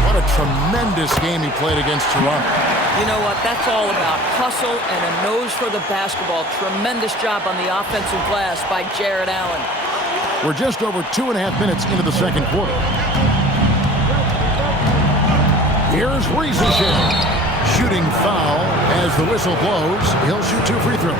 What a tremendous game he played against Toronto. You know what? That's all about hustle and a nose for the basketball. Tremendous job on the offensive glass by Jared Allen. We're just over 2.5 minutes into the second quarter. Here's Rizachet. Shooting foul as the whistle blows. He'll shoot 2 free throws.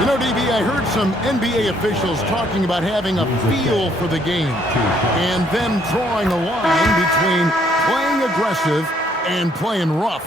You know, DB, I heard some NBA officials talking about having a feel for the game and then drawing a line between playing aggressive and playing rough.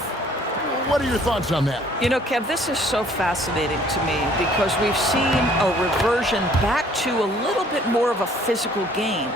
What are your thoughts on that? You know, Kev, this is so fascinating to me because we've seen a reversion back to a little bit more of a physical game.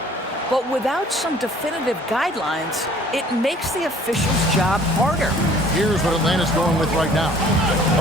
But without some definitive guidelines, it makes the official's job harder. Here's what Atlanta's going with right now.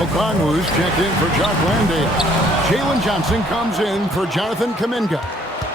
Okongwu's checked in for Jock Landale. Jalen Johnson comes in for Jonathan Kuminga.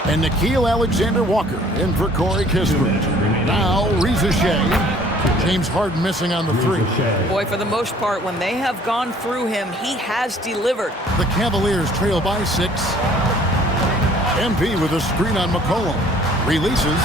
And Nickeil Alexander-Walker in for Corey Kispert. Now Rizachet. James Harden missing on the 3. Boy, for the most part, when they have gone through him, he has delivered. The Cavaliers trail by 6. MP with a screen on McCollum. Releases.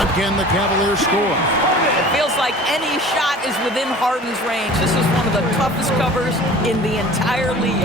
Again, the Cavaliers score. It feels like any shot is within Harden's range. This is one of the toughest covers in the entire league.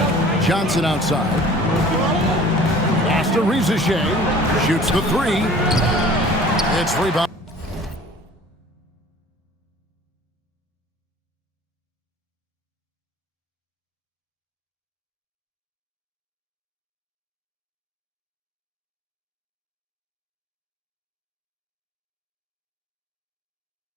Johnson outside. Pass to Rizachet. Shoots the 3. It's rebound.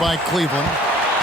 By Cleveland.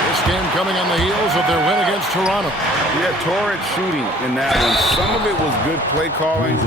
This game coming on the heels of their win against Toronto. Yeah, torrid shooting in that one. Some of it was good play calling.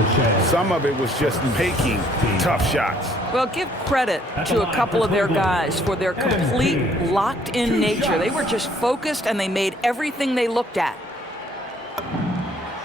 Some of it was just making tough shots. Well, give credit to a couple of their guys for their complete locked-in nature. They were just focused, and they made everything they looked at.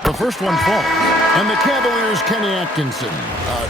The first one falls. And the Cavaliers' Kenny Atkinson.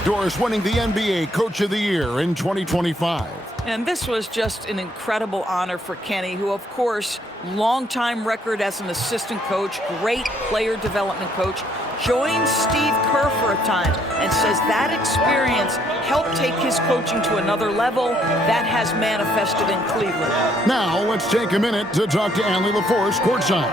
Doris winning the NBA Coach of the Year in 2025. And this was just an incredible honor for Kenny, who, of course, longtime record as an assistant coach, great player development coach, joined Steve Kerr for a time and says that experience helped take his coaching to another level. That has manifested in Cleveland. Now, let's take a minute to talk to Allie LaForce courtside.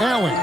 Allie.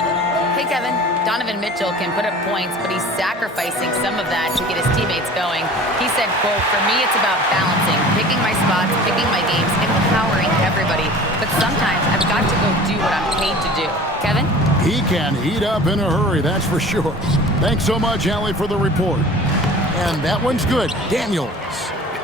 Hey, Kevin. Donovan Mitchell can put up points, but he's sacrificing some of that to get his teammates going. He said, quote, "For me, it's about balancing, picking my spots, picking my games, empowering everybody. But sometimes I've got to go go do what I'm paid to do. Kevin? He can heat up in a hurry, that's for sure. Thanks so much, Allie, for the report. And that one's good. Daniels.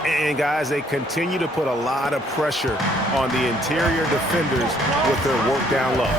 And guys, they continue to put a lot of pressure on the interior defenders with their work down low.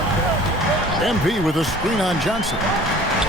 MP with a screen on Johnson.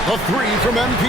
A three from MP.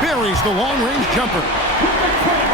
Buries the long-range jumper.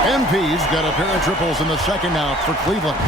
MP's got a pair of triples in the second now for Cleveland.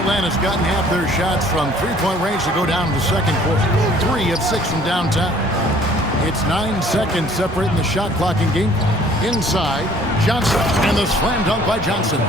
Atlanta's gotten half their shots from three-point range to go down in the second quarter. 3 of 6 from downtown. It's 9 seconds separating the shot clock and game clock. Inside, Johnson, and the slam dunk by Johnson.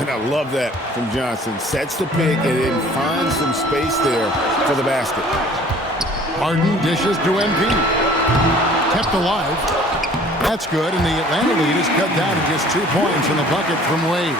And I love that from Johnson. Sets the pick and then finds some space there for the basket. Harden dishes to MP. Kept alive. That's good, and the Atlanta lead is cut down to just 2 points in the bucket from Wade.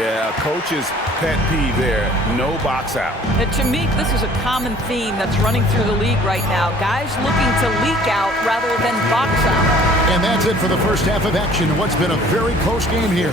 Yeah, coach's pet peeve there. No box out. And to me, this is a common theme that's running through the league right now. Guys looking to leak out rather than box out. And that's it for the first half of action. What's been a very close game here.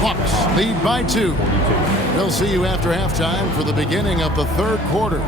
Bucks lead by 2. We'll see you after halftime for the beginning of the third quarter.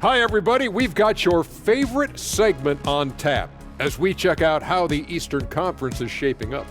Hi, everybody. We've got your favorite segment on tap as we check out how the Eastern Conference is shaping up.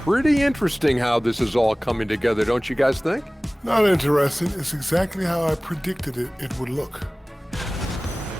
Pretty interesting how this is all coming together, don't you guys think? Not interesting. It's exactly how I predicted it would look.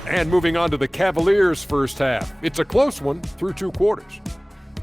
And moving on to the Cavaliers' first half. It's a close one through 2 quarters.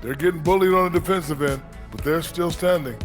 They're getting bullied on the defensive end, but they're still standing.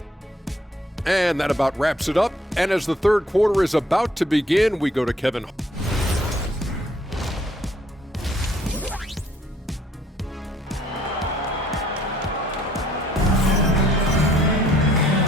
And that about wraps it up. And as the third quarter is about to begin, we go to Kevin.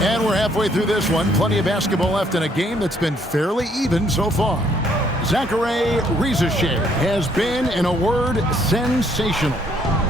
And we're halfway through this one. Plenty of basketball left in a game that's been fairly even so far. Zachary Rizashay has been, in a word, sensational.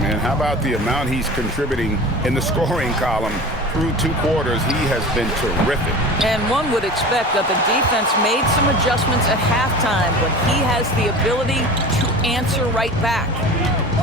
And how about the amount he's contributing in the scoring column? Through 2 quarters, he has been terrific. And one would expect that the defense made some adjustments at halftime, but he has the ability to answer right back.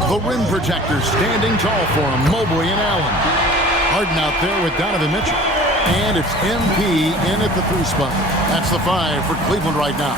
The rim protectors standing tall for him, Mobley and Allen. Harden out there with Donovan Mitchell. And it's MP in at the 3 spot. That's the 5 for Cleveland right now.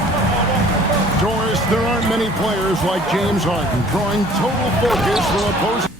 Doris, there aren't many players like James Harden drawing total focus from opposing.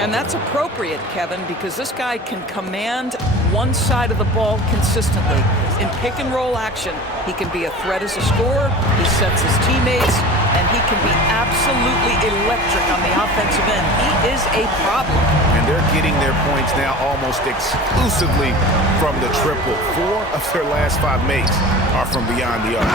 And that's appropriate, Kevin, because this guy can command one side of the ball consistently. In pick and roll action, he can be a threat as a scorer, he sets his teammates, and he can be absolutely electric on the offensive end. He is a problem. And they're getting their points now almost exclusively from the triple. 4 of their last 5 makes are from beyond the arc.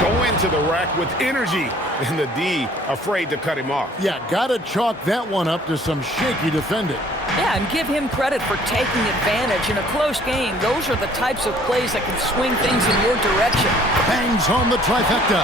Go into the rack with energy, and the D afraid to cut him off. Yeah, gotta chalk that one up to some shaky defending. Yeah, and give him credit for taking advantage in a close game. Those are the types of plays that can swing things in your direction. Bangs home the trifecta.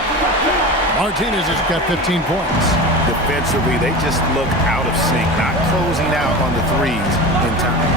Martinez has got 15 points. Defensively, they just look out of sync, not closing out on the threes in time.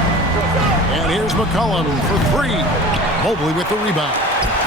And here's McCollum for 3. Mobley with the rebound.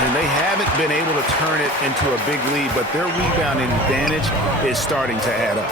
And they haven't been able to turn it into a big lead, but their rebounding advantage is starting to add up.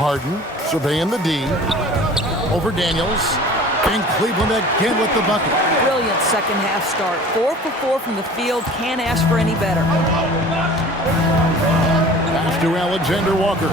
Harden surveying the D. Over Daniels. And Cleveland again with the bucket. Brilliant second half start. 4 for 4 from the field. Can't ask for any better. Pass to Alexander Walker.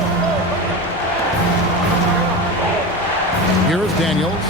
Here's Daniels.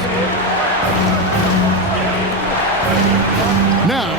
Now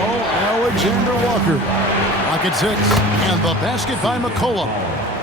Alexander Walker. Pocket 6. And the basket by McCollum.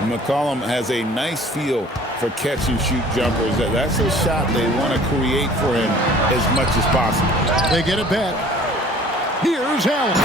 McCollum has a nice feel for catch-and-shoot jumpers. That's a shot they want to create for him as much as possible. They get it back. Here's Allen.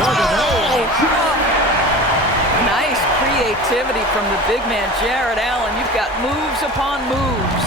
Nice creativity from the big man, Jared Allen. You've got moves upon moves.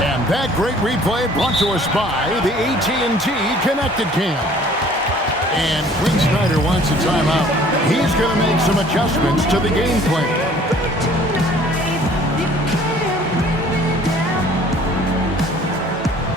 And that great replay brought to us by the AT&T Connected Cam. And Quinn Snyder wants a timeout. He's going to make some adjustments to the game plan.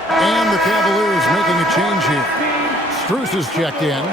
And the Cavaliers making a change here. Str8 is checked in.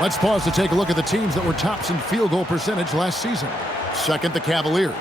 Let's pause to take a look at the teams that were tops in field goal percentage last season. Second, the Cavaliers.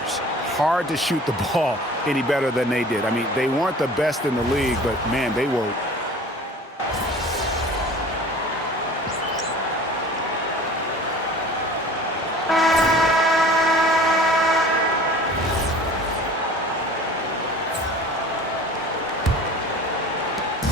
Hard to shoot the ball any better than they did. I mean, they weren't the best in the league, but, man, they were.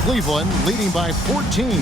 Cleveland leading by 14.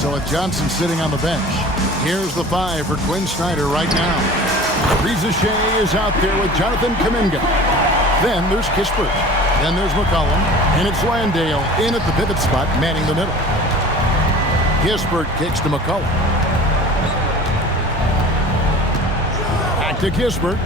So with Johnson sitting on the bench, here's the 5 for Quinn Snyder right now. Shea is out there with Jonathan Kuminga. Then there's Kispert. Then there's McCollum. And it's Landale in at the pivot spot, manning the middle. Kispert kicks to McCollum. Back to Kispert.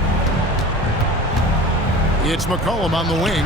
It's McCollum on the wing.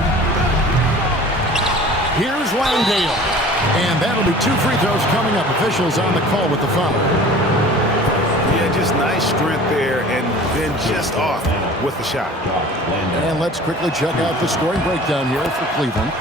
Here's Landale. And that'll be 2 free throws coming up. Officials on the call with the foul. Yeah, just nice strength there, and then just off with the shot. And let's quickly check out the scoring breakdown here for Cleveland.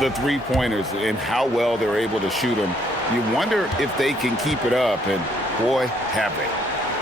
The three-pointers and how well they're able to shoot them. You wonder if they can keep it up, and boy, have they.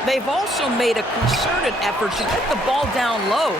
They've also made a concerted effort to get the ball down low.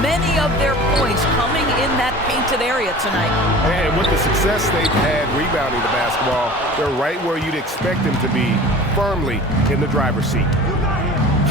Many of their points coming in that painted area tonight. And with the success they've had rebounding the basketball, they're right where you'd expect them to be, firmly in the driver's seat.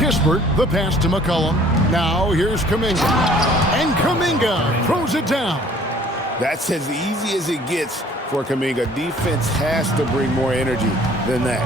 Kispert, the pass to McCollum. Now here's Kuminga. And Kuminga throws it down. That's as easy as it gets for Kuminga. Defense has to bring more energy than that.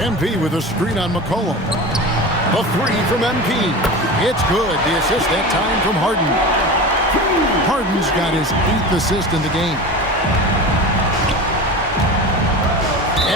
MP with a screen on McCollum. The 3 from MP. It's good. The assist that time from Harden. Harden's got his 8th assist in the game.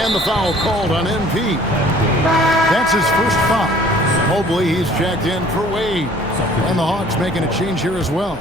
And the foul called on MP. That's his first foul. Mobley, he's checked in for Wade. And the Hawks making a change here as well.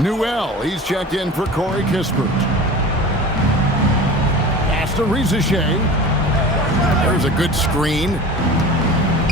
Newell, he's checked in for Corey Kispert. Pass to Shea. There's a good screen.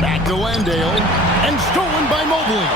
Back to Landale. And stolen by Mobley.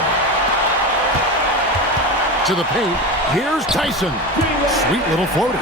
To the paint. Here's Tyson. Sweet little floater.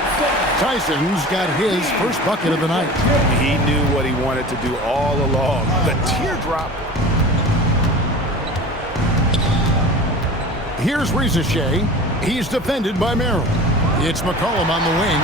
Tyson's got his first bucket of the night. He knew what he wanted to do all along. The teardrop. Here's Shea. He's defended by Merrill. It's McCollum on the wing.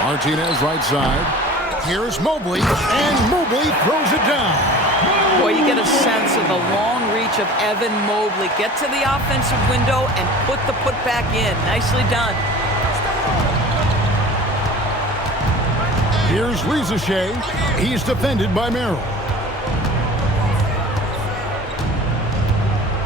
Martinez right side. Here's Mobley, and Mobley throws it down. Boy, you get a sense of the long reach of Evan Mobley. Get to the offensive window and put the putback in. Nicely done. Here's Shea. He's defended by Merrill.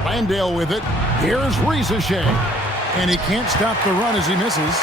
Landale with it. Here's Shea. And he can't stop the run as he misses.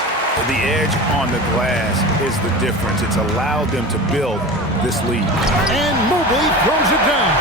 The edge on the glass is the difference. It's allowed them to build this lead. And Mobley throws it down.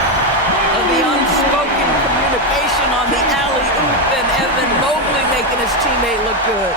The unspoken communication on the alley-oop, and Evan Mobley making his teammate look good.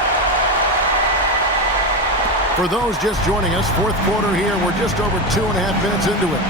For those just joining us, fourth quarter here. We're just over 2.5 minutes into it.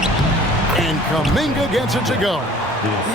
And Kuminga gets it to go.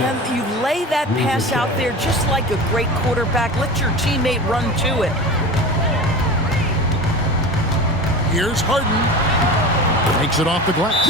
Man, you lay that pass out there just like a great quarterback. Let your teammate run to it. Here's Harden. Takes it off the glass.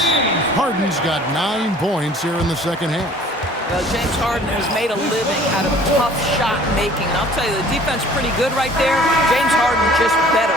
Harden's got 9 points here in the second half. Well, James Harden has made a living out of tough shot making. And I'll tell you, the defense pretty good right there. James Harden just better.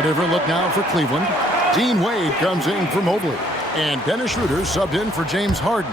A different look now for Cleveland. Dean Wade comes in for Mobley. And Dennis Schroeder subbed in for James Harden.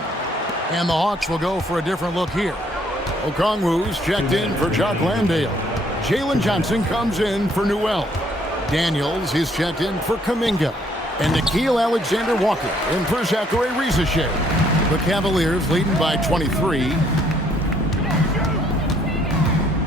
And the Hawks will go for a different look here. Okongwu's checked in for Jock Landale. Jalen Johnson comes in for Newell. Daniels, he's checked in for Kuminga. And Nickeil Alexander-Walker in for Zachary Shea. The Cavaliers leading by 23.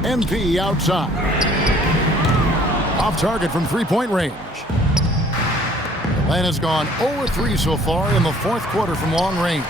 MP outside. Off target from three-point range. Atlanta's gone 0-3 so far in the fourth quarter from long range.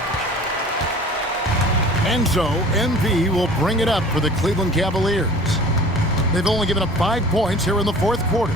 And so MP will bring it up for the Cleveland Cavaliers. They've only given up 5 points here in the fourth quarter.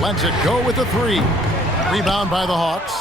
Lets it go with the 3. Rebound by the Hawks.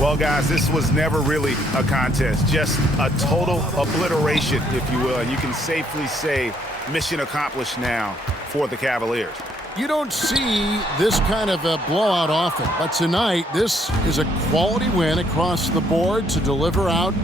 Well, guys, this was never really a contest, just a total obliteration, if you will. And you can safely say mission accomplished now for the Cavaliers. You don't see this kind of a blowout often, but tonight this is a quality win across the board to deliver out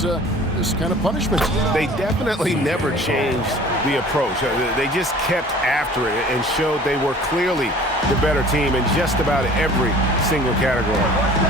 this kind of punishment. They definitely never changed the approach. They just kept after it and showed they were clearly the better team in just about every single category.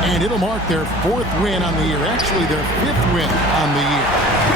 And it'll mark their 4th win on the year, actually their 5th win on the year.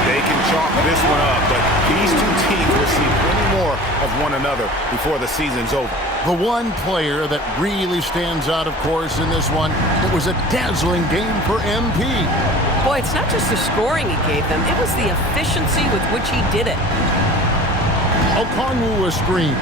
They can chalk this one up, but these two teams will see plenty more of one another before the season's over. The one player that really stands out, of course, in this one, it was a dazzling game for MP. Boy, it's not just the scoring he gave them, it was the efficiency with which he did it. Okongwu a screen.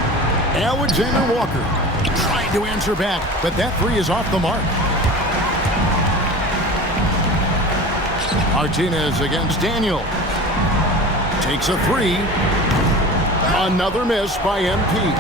Alexander Walker trying to answer back, but that 3 is off the mark. Martinez against Daniel. Takes a 3. Another miss by MP.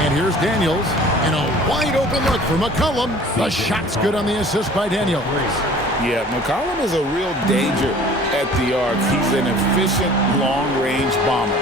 And here's Daniels, and a wide-open look for McCollum. The shot's good on the assist by Daniel. Yeah, McCollum is a real danger at the arc. He's an efficient, long-range bomber.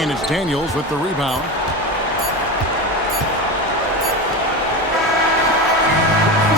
And it's Daniels with the rebound.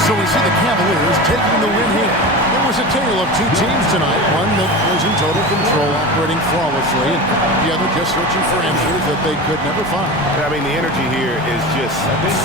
So we see the Cavaliers taking the win here. It was a tale of two teams tonight. One that was in total control, operating flawlessly, and the other just searching for answers that they could never find. I mean, the energy here is just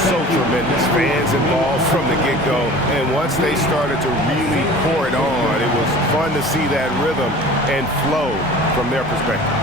so tremendous. Fans involved from the get-go, and once they started to really pour it on, it was fun to see that rhythm and flow from their perspective.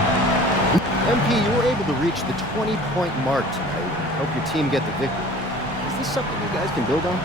MP, you were able to reach the 20-point mark tonight. Hope your team get the victory. Is this something you guys can build on?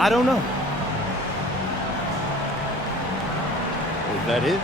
I don't know. Is that it?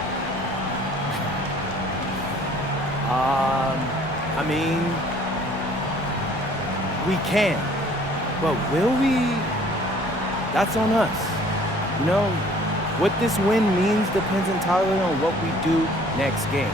I mean, we can, but will we? That's on us. You know, what this win means depends entirely on what we do next game.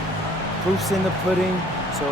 Proof's in the pudding, so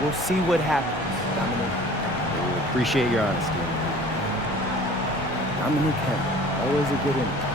we'll see what happens, Dominic. We appreciate your honesty. Dominic Kevin, always a good interview.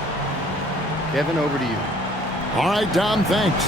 Kevin, over to you. All right, Dom, thanks.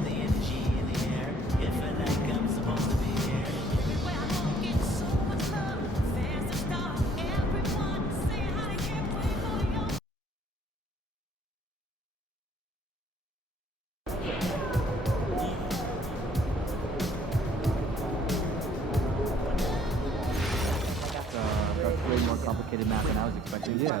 complicated math than I was expecting. Yeah,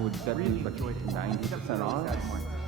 would that be like 90% off?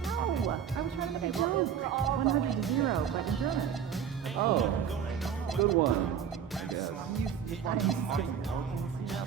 No, I was trying to make a joke. 100 to 0, but in German. Oh, good one, I guess.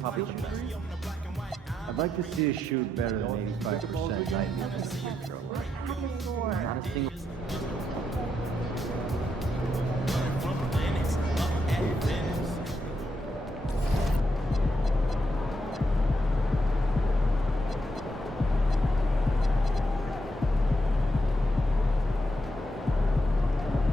Probably should. I'd like to see us shoot better than 85% nightly from the free throw line. Not a single.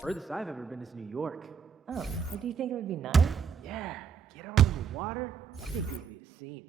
Furthest I've ever been is New York. Oh, well, do you think it would be nice? Yeah, get out on the water. I think it would be a scene.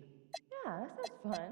Yeah, that sounds fun.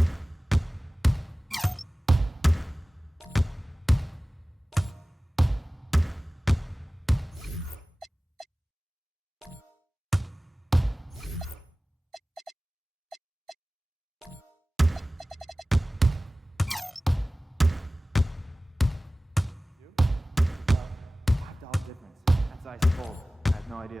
Ice cold. I had no idea.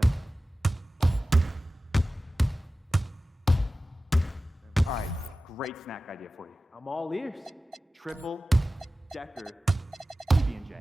All right, great snack idea for you. I'm all ears. Triple decker PB&J.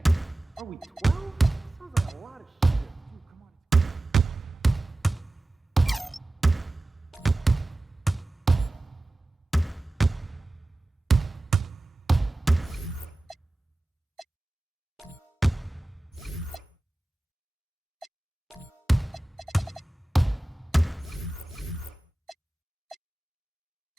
Are we 12? Sounds like a lot of sugar. Dude, come on.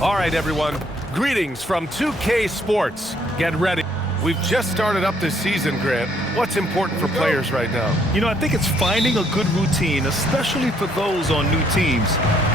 All right, everyone. Greetings from 2K Sports. Get ready. We've just started up this season, Grant. What's important for players right now? You know, I think it's finding a good routine, especially for those on new teams.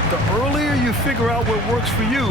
The earlier you figure out what works for you,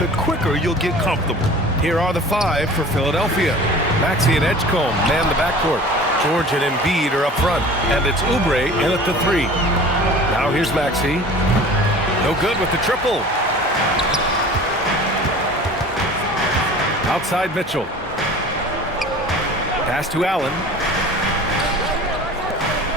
the quicker you'll get comfortable. Here are the 5 for Philadelphia. Maxey and Edgecombe man the backcourt. George and Embiid are up front, and it's Oubre in at the 3. Now here's Maxey. No good with the triple. Outside Mitchell. Pass to Allen.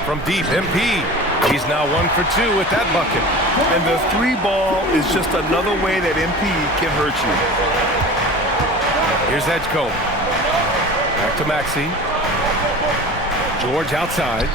From deep, MP. He's now 1 for 2 with that bucket. And the 3 ball is just another way that MP can hurt you. Here's Edgecombe. Back to Maxey. George outside.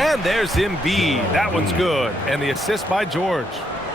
And there's Embiid. That one's good. And the assist by George.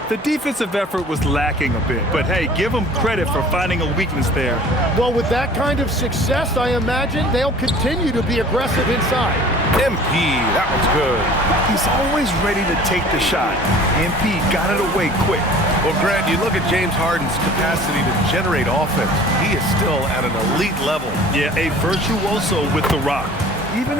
The defensive effort was lacking a bit, but hey, give them credit for finding a weakness there. Well, with that kind of success, I imagine they'll continue to be aggressive inside. MP, that one's good. He's always ready to take the shot. MP got it away quick. Well, Grant, you look at James Harden's capacity to generate offense. He is still at an elite level. Yeah, a virtuoso with the rock. Even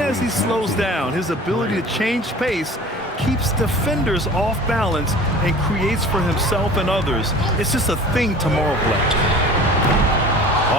as he slows down, his ability to change pace keeps defenders off balance and creates for himself and others. It's just a thing tomorrow play.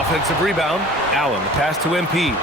Offensive rebound. Allen, the pass to MP.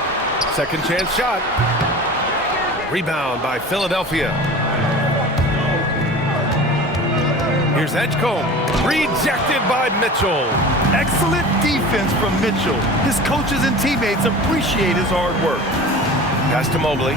Second chance shot. Rebound by Philadelphia. Here's Edgecombe. Rejected by Mitchell. Excellent defense from Mitchell. His coaches and teammates appreciate his hard work. Pass to Mobley.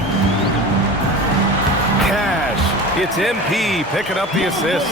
Cash. It's MP picking up the assist.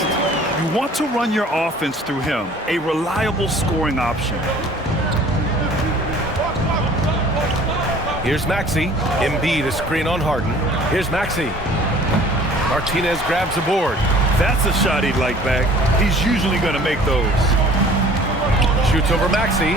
You want to run your offense through him, a reliable scoring option. Here's Maxey. Embiid a screen on Harden. Here's Maxey. Martinez grabs the board. That's a shot he'd like back. He's usually going to make those. Shoots over Maxey.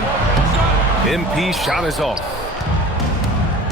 MP shot is off.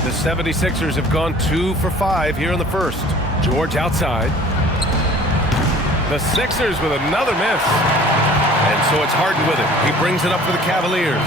The 76ers have gone 2 for 5 here in the first. George outside. The Sixers with another miss. And so it's Harden with it. He brings it up for the Cavaliers.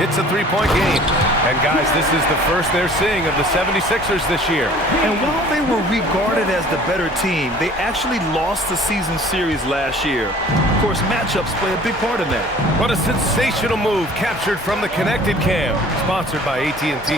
It's a three-point game. And guys, this is the first they're seeing of the 76ers this year. And while they were regarded as the better team, they actually lost the season series last year. Of course, matchups play a big part in that. What a sensational move captured from the connected cam, sponsored by AT&T.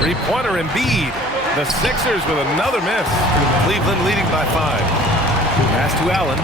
Three-pointer Embiid. The Sixers with another miss. Cleveland leading by 5. Pass to Allen,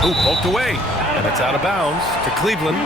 who poked away. And it's out of bounds to Cleveland.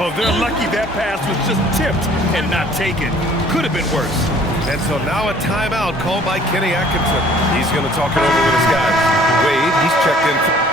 Oh, they're lucky that pass was just tipped and not taken. Could have been worse. And so now a timeout called by Kenny Atkinson. He's going to talk it over with his guys. Wade, he's checked in.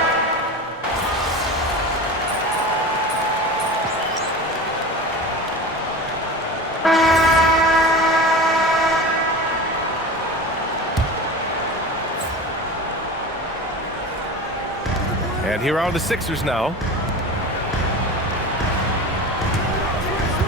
And here are the Sixers now.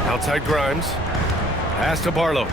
Outside Grimes. Pass to Barlow.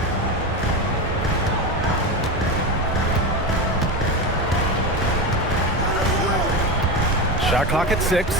Shot clock at 6.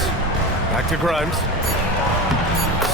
Back to Grimes.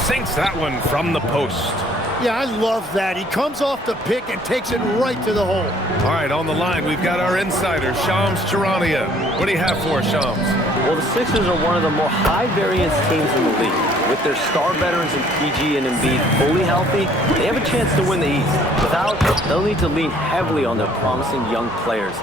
Sinks that one from the post. Yeah, I love that. He comes off the pick and takes it right to the hole. All right, on the line, we've got our insider, Shams Charania. What do you have for us, Shams? Well, the Sixers are one of the more high-variance teams in the league. With their star veterans in PG and Embiid fully healthy, they have a chance to win the East. Without, they'll need to lean heavily on their promising young players.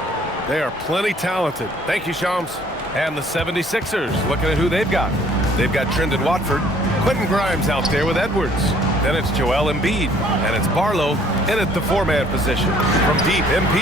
They are plenty talented. Thank you, Shams. And the 76ers, looking at who they've got. They've got Trendon Watford, Quentin Grimes out there with Edwards. Then it's Joel Embiid, and it's Barlow in at the 4-man position. From deep, MP.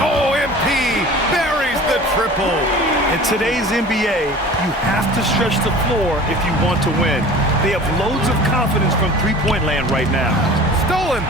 Oh, MP buries the triple. In today's NBA, you have to stretch the floor if you want to win. They have loads of confidence from three-point land right now. Stolen.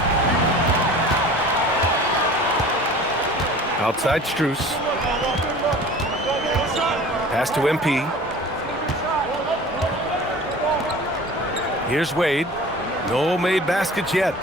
Outside Strus. Pass to MP. Here's Wade. No made baskets yet.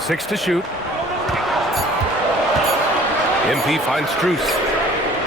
6 to shoot. MP finds Strus.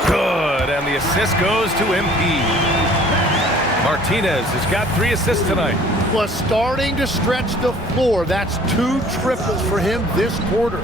Good, and the assist goes to MP. Martinez has got 3 assists tonight. Was starting to stretch the floor. That's 2 triples for him this quarter.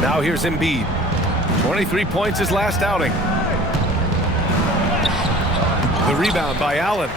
Now here's Embiid. 23 points his last outing. The rebound by Allen.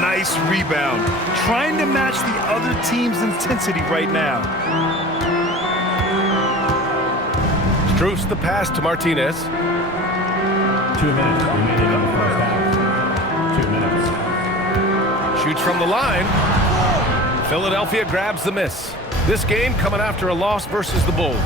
Nice rebound. Trying to match the other team's intensity right now. Strus the pass to Martinez. 2 minutes remaining in the first half. 2 minutes. Shoots from the line. Philadelphia grabs the miss. This game coming after a loss versus the Bulls.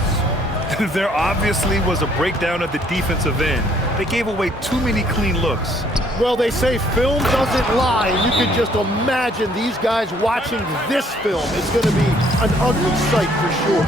There obviously was a breakdown at the defensive end. They gave away too many clean looks. Well, they say film doesn't lie. You can just imagine these guys watching this film. It's going to be an ugly sight for sure.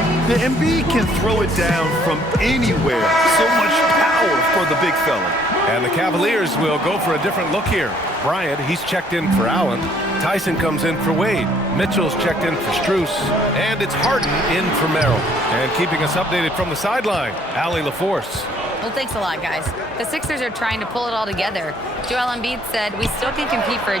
The Embiid can throw it down from anywhere. So much power for the big fella. And the Cavaliers will go for a different look here. Bryant, he's checked in for Allen. Tyson comes in for Wade. Mitchell's checked in for Strus. And it's Harden in for Merrill. And keeping us updated from the sideline, Allie LaForce. Well, thanks a lot, guys. The Sixers are trying to pull it all together. Joel Embiid said, we still can compete for a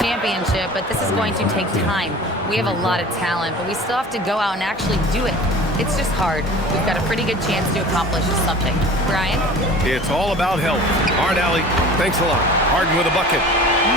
championship, but this is going to take time. We have a lot of talent, but we still have to go out and actually do it. It's just hard. We've got a pretty good chance to accomplish something. Brian? It's all about health. All right, Allie. Thanks a lot. Harden with a bucket.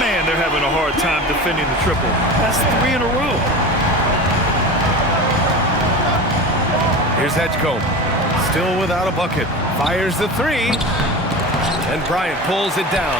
Man, they're having a hard time defending the triple. That's 3 in a row. Here's Edgecombe. Still without a bucket. Fires the 3. And Bryant pulls it down.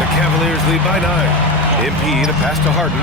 The Cavaliers lead by 9. MP, the pass to Harden.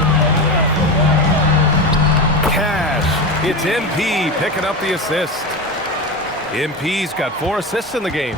Cash. It's MP picking up the assist. MP's got 4 assists in the game.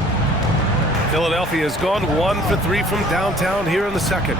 Philadelphia has gone 1 for 3 from downtown here in the second.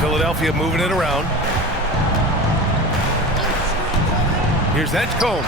Philadelphia moving it around. Here's Edgecombe.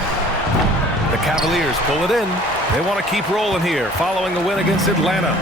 The Cavaliers pull it in. They want to keep rolling here following the win against Atlanta.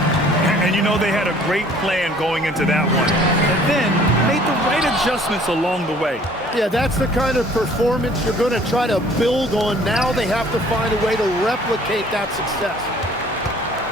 And you know they had a great plan going into that one. And then made the right adjustments along the way. Yeah, that's the kind of performance you're going to try to build on. Now they have to find a way to replicate that success.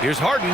Here's Harden.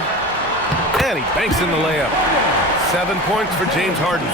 And he banks in the layup. 7 points for James Harden.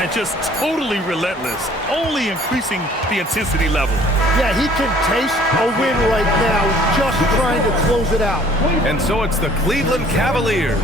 And just totally relentless, only increasing the intensity level. Yeah, he can taste a win right now, just trying to close it out. And so it's the Cleveland Cavaliers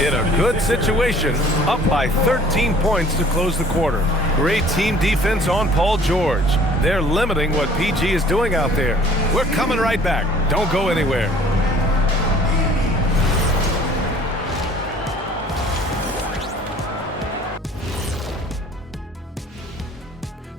in a good situation, up by 13 points to close the quarter. Great team defense on Paul George. They're limiting what PG is doing out there. We're coming right back. Don't go anywhere.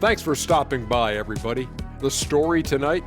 Thanks for stopping by, everybody. The story tonight,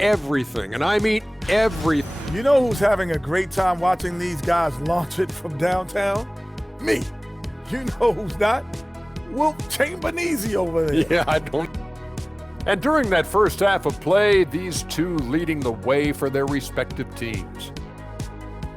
everything, and I mean everything. You know who's having a great time watching these guys launch it from downtown? Me. You know who's not? Wilt Chamberlain over there. Yeah, I don't. And during that first half of play, these two leading the way for their respective teams.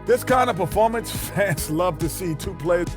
This kind of performance, fans love to see two players.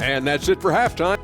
And that's it for halftime.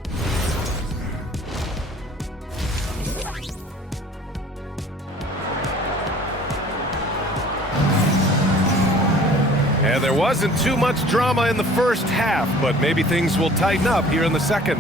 And there wasn't too much drama in the first half, but maybe things will tighten up here in the second.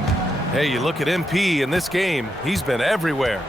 Hey, you look at MP in this game, he's been everywhere.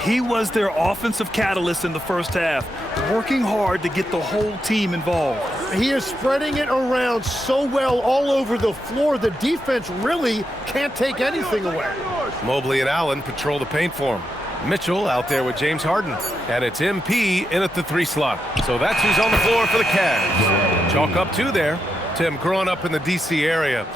He was their offensive catalyst in the first half, working hard to get the whole team involved. He is spreading it around so well all over the floor, the defense really can't take anything away. Mobley and Allen patrol the paint for him. Mitchell out there with James Harden. And it's MP in at the 3 slot. So that's who's on the floor for the Cavs. Chalk up 2 there. Tim, growing up in the D.C. area,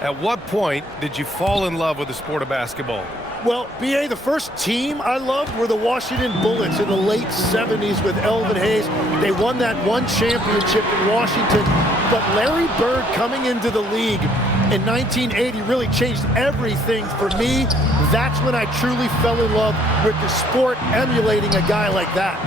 at what point did you fall in love with the sport of basketball? Well, B.A., the first team I loved were the Washington Bullets in the late 70s with Elvin Hayes. They won that one championship in Washington. But Larry Bird coming into the league in 1980 really changed everything for me. That's when I truly fell in love with the sport, emulating a guy like that.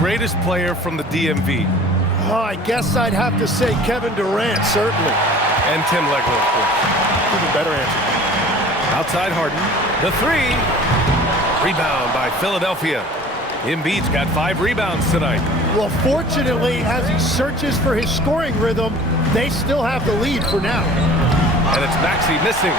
Greatest player from the DMV? Oh, I guess I'd have to say Kevin Durant, certainly. And Tim Legler, of course. Even better answer. Outside Harden, the 3. Rebound by Philadelphia. Embiid's got 5 rebounds tonight. Well, fortunately, as he searches for his scoring rhythm, they still have the lead for now. And it's Maxey missing.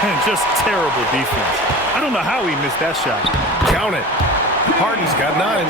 And just terrible defense. I don't know how he missed that shot. Count it. Harden's got 9.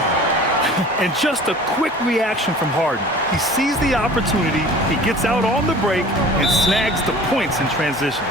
And just a quick reaction from Harden. He sees the opportunity, he gets out on the break, and snags the points in transition.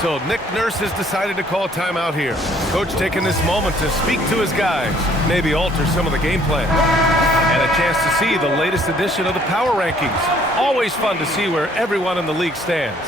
So Nick Nurse has decided to call timeout here. Coach taking this moment to speak to his guys, maybe alter some of the game plan. And a chance to see the latest edition of the power rankings. Always fun to see where everyone in the league stands.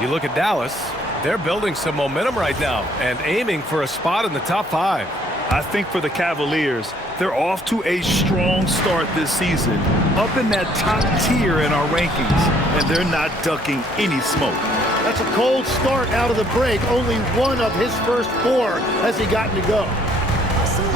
You look at Dallas, they're building some momentum right now and aiming for a spot in the top 5. I think for the Cavaliers, they're off to a strong start this season, up in that top tier in our rankings, and they're not ducking any smoke. That's a cold start out of the break. Only one of his first 4 has he gotten to go.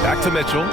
Back to Mitchell.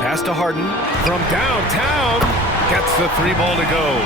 Pass to Harden from downtown. Gets the 3 ball to go.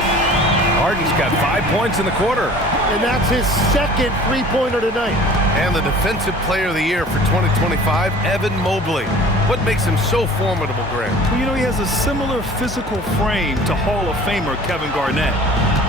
Harden's got 5 points in the quarter. And that's his second 3-pointer tonight. And the Defensive Player of the Year for 2025, Evan Mobley. What makes him so formidable, Grant? Well, you know, he has a similar physical frame to Hall of Famer Kevin Garnett.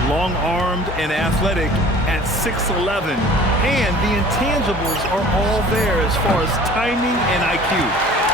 Long-armed and athletic at 6'11". And the intangibles are all there as far as timing and IQ.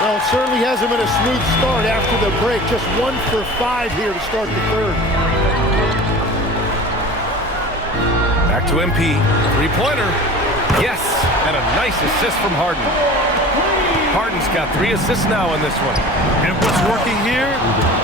Well, it certainly has him in a smooth start after the break. Just 1 for 5 here to start the third. Back to MP. 3-pointer. Yes, and a nice assist from Harden. Harden's got 3 assists now in this one. And what's working here?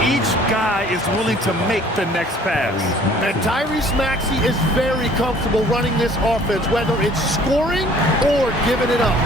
Each guy is willing to make the next pass. And Tyrese Maxey is very comfortable running this offense, whether it's scoring or giving it up.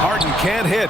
Harden can't hit.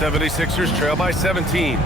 76ers trail by 17.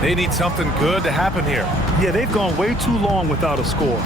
They need something good to happen here. Yeah, they've gone way too long without a score.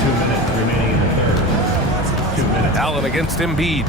2 minutes remaining in the third. 2 minutes. Allen against Embiid.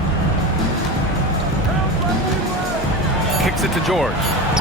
Kicks it to George.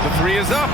The 3 is up.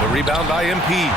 The rebound by MP.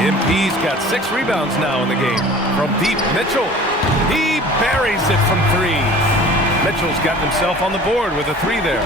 MP's got 6 rebounds now in the game. From deep, Mitchell. He buries it from 3. Mitchell's gotten himself on the board with a 3 there.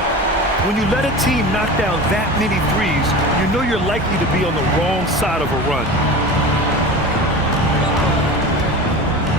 When you let a team knock down that many threes, you know you're likely to be on the wrong side of a run.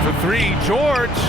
for three, George.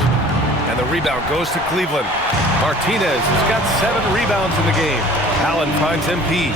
And the rebound goes to Cleveland. Martinez has got 7 rebounds in the game. Allen finds MP.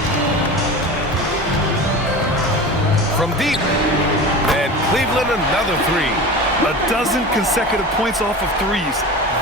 From deep. And Cleveland another three. A dozen consecutive points off of threes.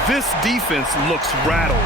This defense looks rattled.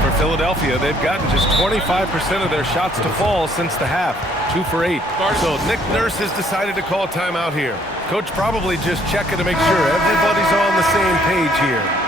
For Philadelphia, they've gotten just 25% of their shots to fall since the half. 2 for 8. So Nick Nurse has decided to call timeout here. Coach probably just checking to make sure everybody's on the same page here.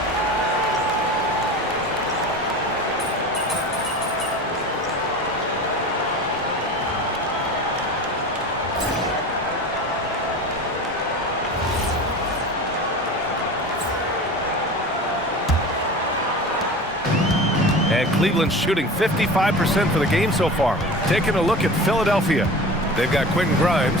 And Cleveland's shooting 55% for the game so far. Taking a look at Philadelphia. They've got Quentin Grimes.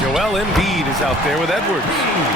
Joel Embiid is out there with Edwards.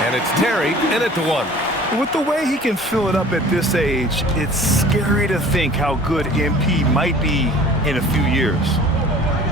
And it's Terry in it to 1. With the way he can fill it up at this age, it's scary to think how good MP might be in a few years.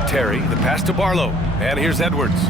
Terry, the pass to Barlow. And here's Edwards.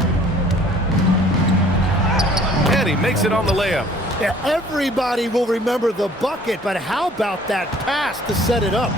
And he makes it on the layup. Yeah, everybody will remember the bucket, but how about that pass to set it up?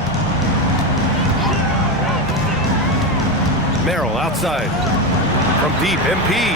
Merrill outside. From deep, MP.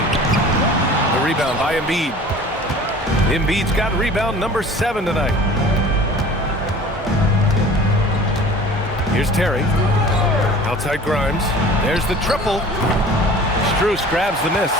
The rebound by Embiid. Embiid's got rebound number 7 tonight. Here's Terry. Outside Grimes. There's the triple. Str8 grabs the miss.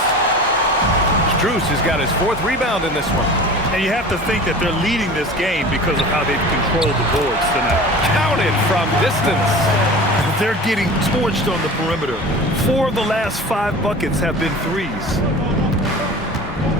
Str8 has got his 4th rebound in this one. And you have to think that they're leading this game because of how they've controlled the boards tonight. Counted from distance. They're getting torched on the perimeter. 4 of the last 5 buckets have been threes.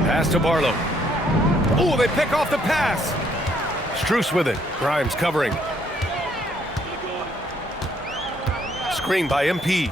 Pass to Barlow. Oh, they pick off the pass. Str8 with it. Grimes covering. Screen by MP.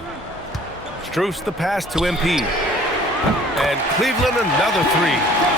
Str8 the pass to MP. And Cleveland another 3.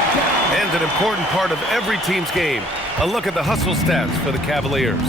And an important part of every team's game. A look at the hustle stats for the Cavaliers.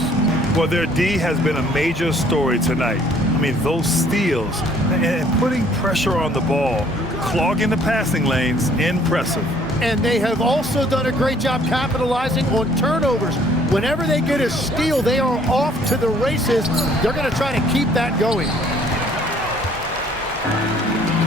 Well, their D has been a major story tonight. I mean, those steals and putting pressure on the ball, clogging the passing lanes, impressive. And they have also done a great job capitalizing on turnovers. Whenever they get a steal, they are off to the races. They're going to try to keep that going.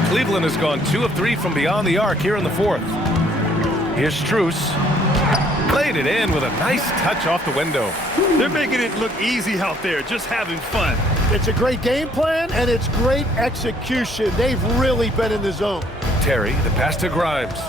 Cleveland has gone 2 of 3 from beyond the arc here in the 4th. Here's Str8. Played it in with a nice touch off the window. They're making it look easy out there, just having fun. It's a great game plan, and it's great execution. They've really been in the zone. Terry, the pass to Grimes.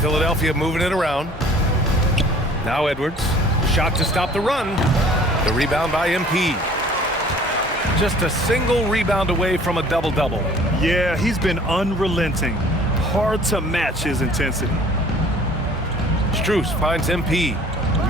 Philadelphia moving it around. Now Edwards. Shot to stop the run. The rebound by MP. Just a single rebound away from a double-double. Yeah, he's been unrelenting. Hard to match his intensity. Str8 finds MP.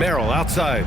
Merrill outside.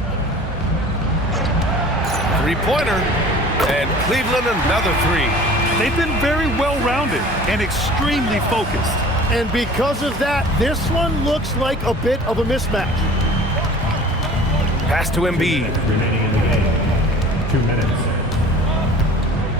3-pointer. And Cleveland another 3. They've been very well-rounded and extremely focused. And because of that, this one looks like a bit of a mismatch. Pass to Embiid. Remaining in the game. 2 minutes.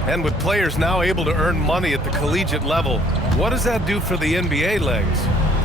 And with players now able to earn money at the collegiate level, what does that do for the NBA legs?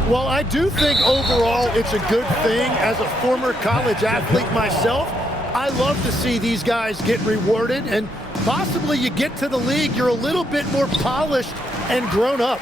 Well, I do think overall it's a good thing. As a former college athlete myself, I love to see these guys get rewarded, and possibly you get to the league, you're a little bit more polished and grown up.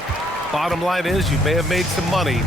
Bottom line is you may have made some money,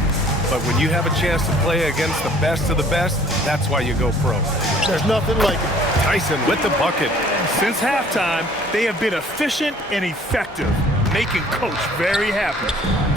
but when you have a chance to play against the best of the best, that's why you go pro. There's nothing like it. Tyson with the bucket. Since halftime, they have been efficient and effective, making Coach very happy.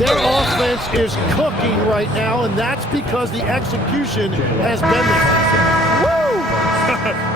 Their offense is cooking right now, and that's because the execution has been there. Woo!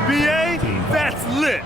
BA, that's lit.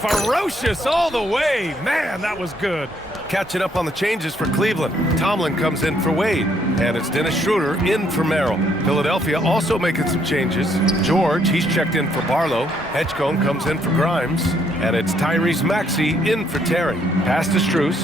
Ferocious all the way. Man, that was good. Catching up on the changes for Cleveland. Tomlin comes in for Wade, and it's Dennis Schroeder in for Merrill. Philadelphia also making some changes. George, he's checked in for Barlow. Hedgecombe comes in for Grimes, and it's Tyrese Maxey in for Terry. Pass to Str8.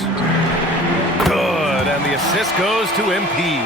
Good, and the assist goes to MP.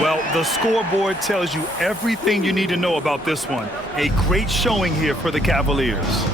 Well, the scoreboard tells you everything you need to know about this one. A great showing here for the Cavaliers.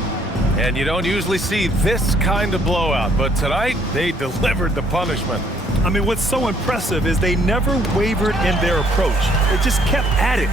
And you don't usually see this kind of blowout, but tonight they delivered the punishment. I mean, what's so impressive is they never wavered in their approach. They just kept at it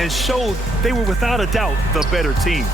and showed they were without a doubt the better team.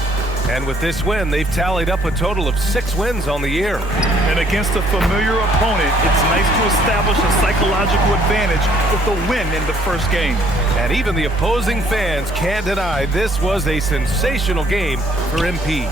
And with this win, they've tallied up a total of 6 wins on the year. And against a familiar opponent, it's nice to establish a psychological advantage with the win in the first game. And even the opposing fans can't deny this was a sensational game for MP.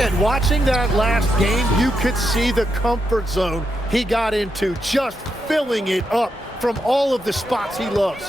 And watching that last game, you could see the comfort zone he got into, just filling it up from all of the spots he loves.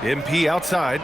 MP outside.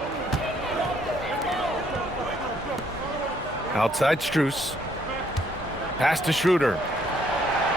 Outside Str8. Pass to Schroeder.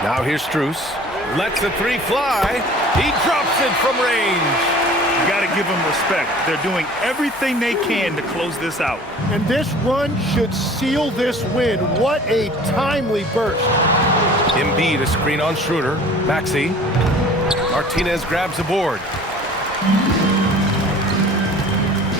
Now here's Str8. Lets the 3 fly. He drops it from range. You got to give them respect. They're doing everything they can to close this out. And this run should seal this win. What a timely burst. Embiid a screen on Schroeder. Maxey. Martinez grabs the board.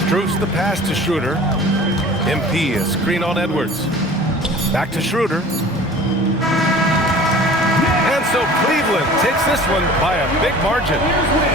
Str8 the pass to Schroeder. MP a screen on Edwards. Back to Schroeder. And so Cleveland takes this one by a big margin,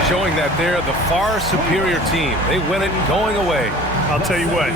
showing that they're the far superior team. They win it going away. I'll tell you what,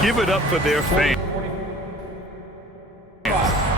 give it up for their fans.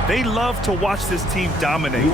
They love to watch this team dominate.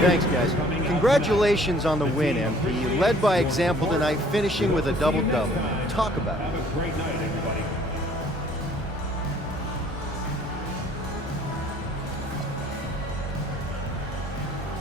Thanks, guys. Congratulations on the win, MP. You led by example tonight, finishing with a double-double. Talk about it.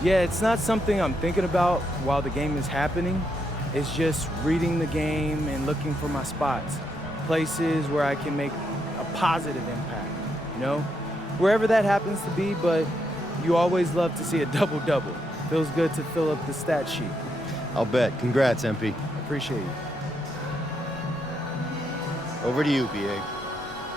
Yeah, it's not something I'm thinking about while the game is happening. It's just reading the game and looking for my spots, places where I can make a positive impact, you know? Wherever that happens to be, but you always love to see a double-double. Feels good to fill up the stat sheet. I'll bet. Congrats, MP. Appreciate you. Over to you, BA.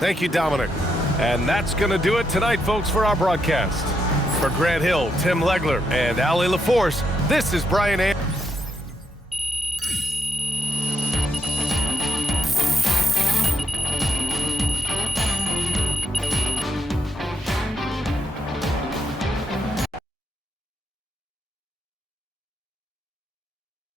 Thank you, Dominic. And that's going to do it tonight, folks, for our broadcast. For Grant Hill, Tim Legler, and Ali LaForce, this is Brian Anderson.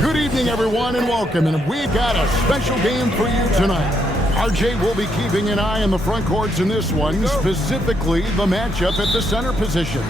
Good evening, everyone, and welcome. And we've got a special game for you tonight. RJ will be keeping an eye on the front courts in this one, specifically the matchup at the center position.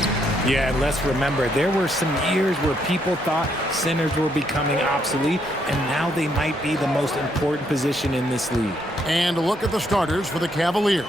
Yeah, and let's remember, there were some years where people thought centers were becoming obsolete, and now they might be the most important position in this league. And a look at the starters for the Cavaliers.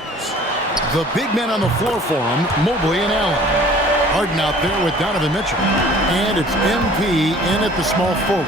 The big men on the floor for them, Mobley and Allen. Harden out there with Donovan Mitchell. And it's MP in at the small forward.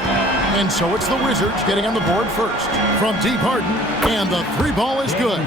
And so it's the Wizards getting on the board first. From deep, Harden, and the 3 ball is good.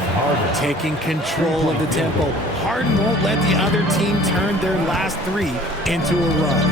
Taking control of the tempo. Harden won't let the other team turn their last 3 into a run.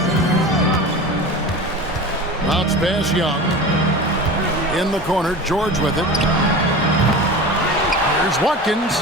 Bounce pass, Young. In the corner, George with it. Here's Watkins,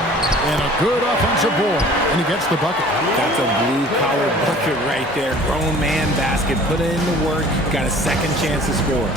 and a good offensive board, and he gets the bucket. That's a blue-collar bucket right there. Grown man basket. Put in the work. Got a second chance to score.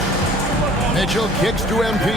Mitchell kicks to MP.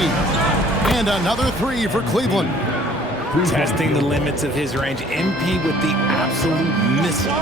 And another three for Cleveland. Testing the limits of his range. MP with the absolute missile.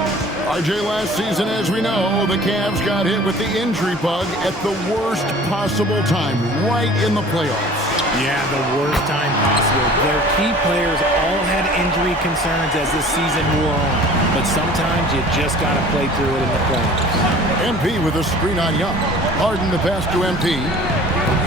RJ, last season, as we know, the Cavs got hit with the injury bug at the worst possible time, right in the playoffs. Yeah, the worst time possible. Their key players all had injury concerns as the season wore on. But sometimes you just got to play through it in the playoffs. MP with a screen on Young. Harden the pass to MP.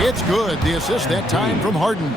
It's good. The assist that time from Harden.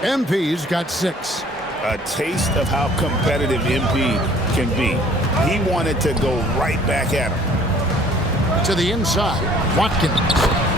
MP's got 6. A taste of how competitive MP can be. He wanted to go right back at him. To the inside. Watkins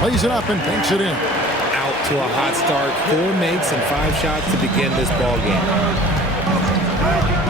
plays it up and banks it in. Out to a hot start. 4 makes and 5 shots to begin this ball game.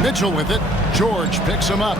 Mitchell with it. George picks him up.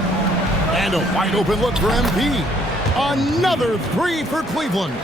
And a wide open look for MP. Another 3 for Cleveland.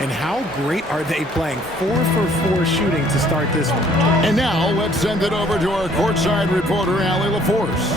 And how great are they playing? 4 for 4 shooting to start this one. And now let's send it over to our courtside reporter, Allie LaForce.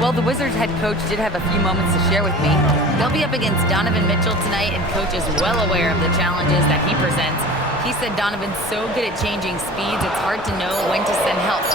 Well, the Wizards head coach did have a few moments to share with me. They'll be up against Donovan Mitchell tonight, and coach is well aware of the challenges that he presents. He said Donovan's so good at changing speeds, it's hard to know when to send help.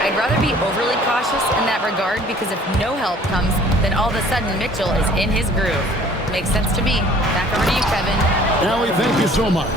I'd rather be overly cautious in that regard, because if no help comes, then all of a sudden Mitchell is in his groove. Makes sense to me. Back over to you, Kevin. Allie, thank you so much.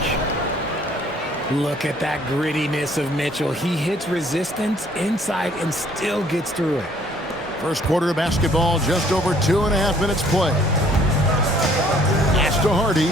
Look at that grittiness of Mitchell. He hits resistance inside and still gets through it. First quarter of basketball, just over 2.5 minutes play. Pass to Hardy.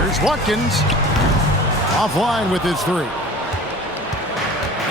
Here's Watkins. Offline with his 3.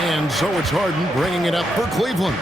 And so it's Harden bringing it up for Cleveland.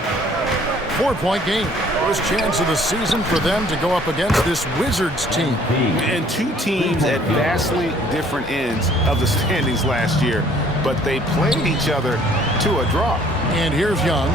4-point game. First chance of the season for them to go up against this Wizards team. And 2 teams at vastly different ends of the standings last year, but they played each other to a draw. And here's Young,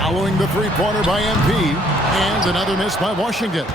following the 3-pointer by MP, and another miss by Washington.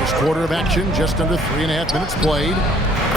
First quarter of action, just under 3.5 minutes played.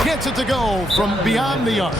Gets it to go from beyond the arc.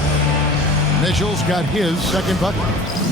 Mitchell's got his second bucket.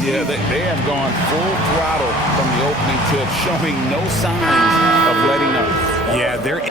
Yeah, they have gone full throttle from the opening tip, showing no signs of letting up. Yeah, they're...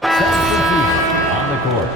On the court.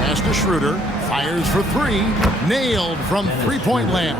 Pass to Schroeder. Fires for 3. Nailed from 3-point land.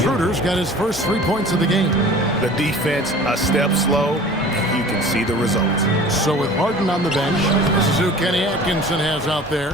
Schroeder's got his first 3 points of the game. The defense a step slow, and you can see the results. So with Harden on the bench, this is who Kenny Atkinson has out there.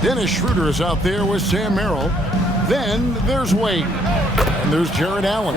Dennis Schroeder is out there with Sam Merrill. Then there's Wade. And there's Jared Allen.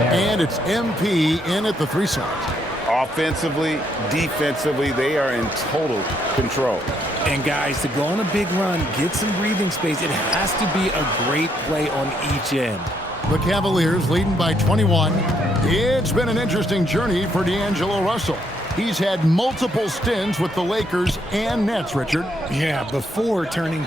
And it's MP in at the 3 side. Offensively, defensively, they are in total control. And guys, to go on a big run, get some breathing space, it has to be a great play on each end. The Cavaliers leading by 21. It's been an interesting journey for D'Angelo Russell. He's had multiple stints with the Lakers and Nets, Richard. Yeah, before turning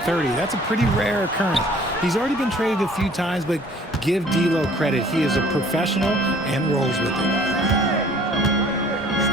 30. That's a pretty rare occurrence. He's already been traded a few times, but give D'Lo credit. He is a professional and rolls with it.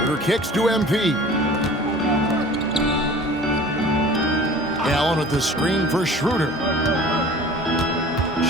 Schroeder kicks to MP. Allen with the screen for Schroeder.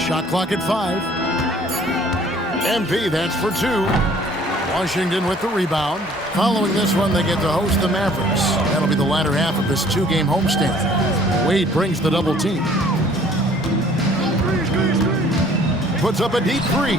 Shot clock at 5. MP, that's for 2. Washington with the rebound. Following this one, they get to host the Mavericks. That'll be the latter half of this 2-game homestand. Wade brings the double team. Puts up a deep 3.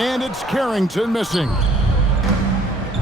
And it's Carrington missing.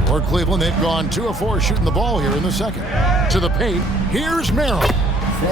For Cleveland, they've gone 2 of 4 shooting the ball here in the second. To the paint, here's Merrill.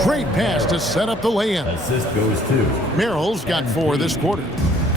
Great pass to set up the lay-in. Assist goes to Merrill's got 4 this quarter.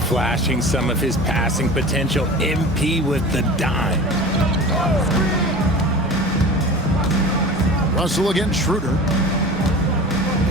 Flashing some of his passing potential. MP with the dime. Russell against Schroeder.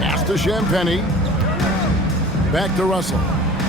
Pass to Champagnie. Back to Russell.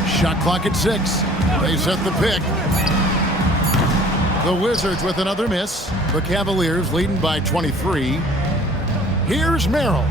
Shot clock at 6. They set the pick. The Wizards with another miss. The Cavaliers leading by 23. Here's Merrill.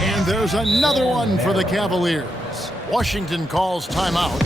And there's another one for the Cavaliers. Washington calls timeout.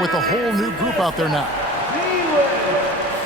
with a whole new group out there now.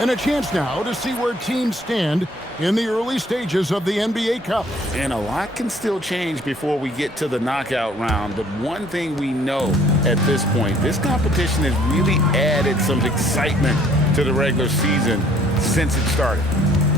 And a chance now to see where teams stand in the early stages of the NBA Cup. And a lot can still change before we get to the knockout round. But one thing we know at this point, this competition has really added some excitement to the regular season since it started.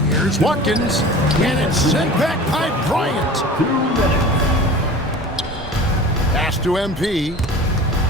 Here's Watkins, and it's sent back by Bryant. Pass to MP,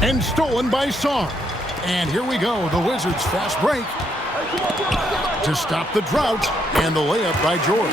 and stolen by Song. And here we go, the Wizards fast break to stop the drought, and the layup by George.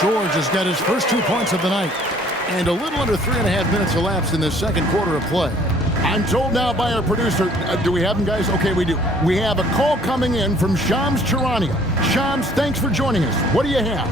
George has got his first 2 points of the night, and a little under 3.5 minutes elapsed in the second quarter of play. I'm told now by our producer, do we have him, guys? Okay, we do. We have a call coming in from Shams Charania. Shams, thanks for joining us. What do you have?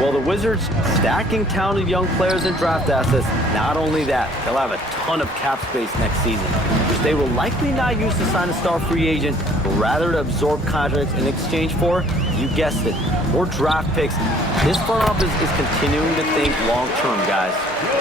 Well, the Wizards stacking talented young players and draft assets. Not only that, they'll have a ton of cap space next season, which they will likely not use to sign a star free agent, but rather to absorb contracts in exchange for, you guessed it, more draft picks. This front office is continuing to think long-term, guys.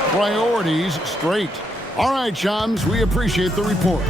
Priorities straight. All right, Shams, we appreciate the report.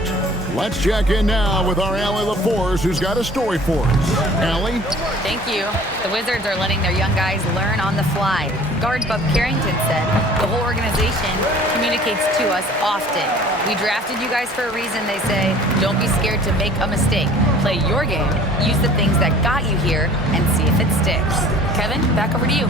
Let's check in now with our Allie LaForce, who's got a story for us. Allie? Thank you. The Wizards are letting their young guys learn on the fly. Guard Bub Carrington said, the whole organization communicates to us often. We drafted you guys for a reason, they say. Don't be scared to make a mistake. Play your game, use the things that got you here, and see if it sticks. Kevin, back over to you.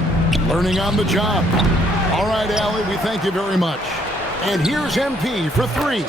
Learning on the job. All right, Allie, we thank you very much. And here's MP for three.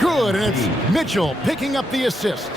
Good, and it's Mitchell picking up the assist.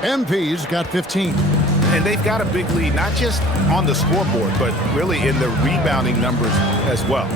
MP's got 15. And they've got a big lead, not just on the scoreboard, but really in the rebounding numbers as well.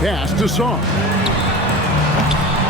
Pass to Song.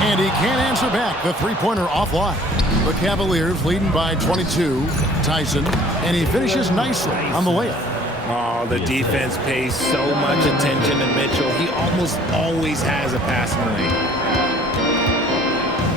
And he can't answer back. The three-pointer offline. The Cavaliers leading by 22. Tyson, and he finishes nicely on the layup. Oh, the defense pays so much attention to Mitchell. He almost always has a passing lane.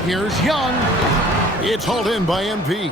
Here's Young. It's hauled in by MP.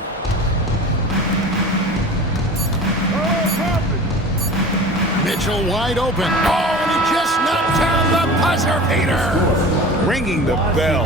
Mitchell wide open. Oh, and he just knocked down the buzzer beater. Ringing the bell.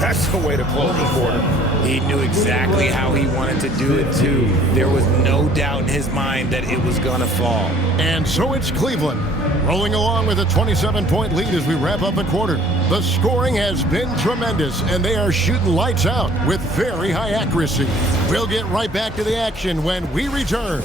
That's the way to close the quarter. He knew exactly how he wanted to do it, too. There was no doubt in his mind that it was going to fall. And so it's Cleveland, rolling along with a 27-point lead as we wrap up the quarter. The scoring has been tremendous, and they are shooting lights out with very high accuracy. We'll get right back to the action when we return.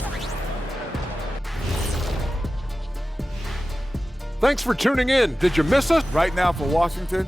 Thanks for tuning in. Did you miss us? Right now for Washington,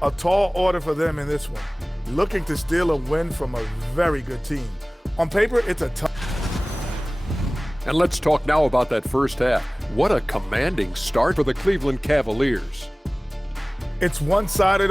a tall order for them in this one. Looking to steal a win from a very good team. On paper, it's a tough. And let's talk now about that first half. What a commanding start for the Cleveland Cavaliers. It's one-sided.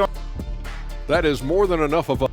That is more than enough of a...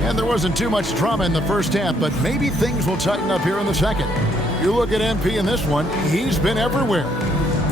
And there wasn't too much drama in the first half, but maybe things will tighten up here in the second. You look at MP in this one, he's been everywhere.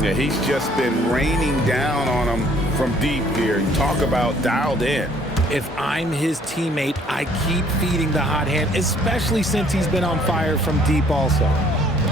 Yeah, he's just been raining down on him from deep here. Talk about dialed in. If I'm his teammate, I keep feeding the hot hand, especially since he's been on fire from deep also.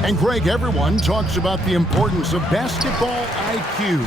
And Greg, everyone talks about the importance of basketball IQ.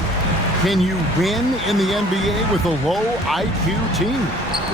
Can you win in the NBA with a low IQ team?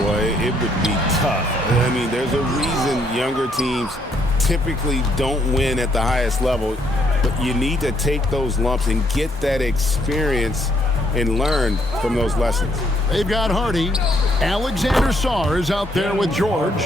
Boy, it would be tough. I mean, there's a reason younger teams typically don't win at the highest level, but you need to take those lumps and get that experience and learn from those lessons. They've got Hardy. Alexander Sarr is out there with George.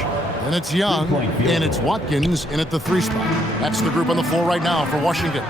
And it's Young, and it's Watkins in at the three spot. That's the group on the floor right now for Washington.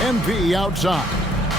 MP outside.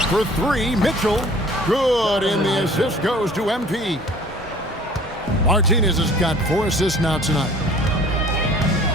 For three, Mitchell. Good, and the assist goes to MP. Martinez has got 4 assists now tonight.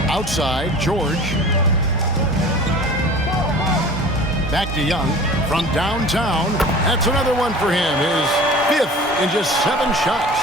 Outside, George. Back to Young from downtown. That's another one for him. His 5th in just 7 shots.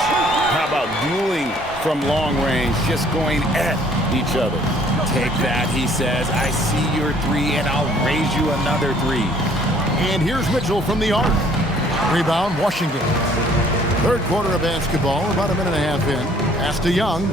How about dueling from long range, just going at each other? Take that, he says. I see your 3, and I'll raise you another 3. And here's Mitchell from the arc. Rebound, Washington. Third quarter of basketball, about a minute and a half in. Pass to Young.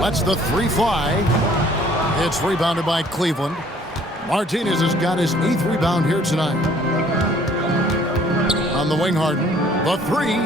Lets the three fly. It's rebounded by Cleveland. Martinez has got his 8th rebound here tonight. On the wing, Harden. The three.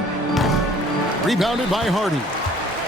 Rebounded by Hardy.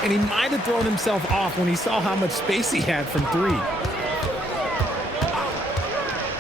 And he might have thrown himself off when he saw how much space he had from three.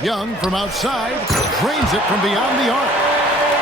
Young from outside drains it from beyond the arc.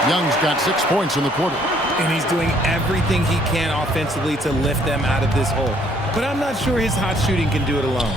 Young's got 6 points in the quarter. And he's doing everything he can offensively to lift them out of this hole. But I'm not sure his hot shooting can do it alone.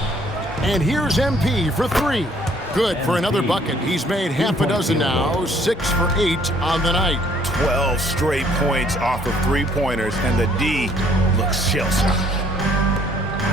And here's MP for three. Good for another bucket. He's made half a dozen now, 6 for 8 on the night. 12 straight points off of three-pointers, and the D looks shell-shocked.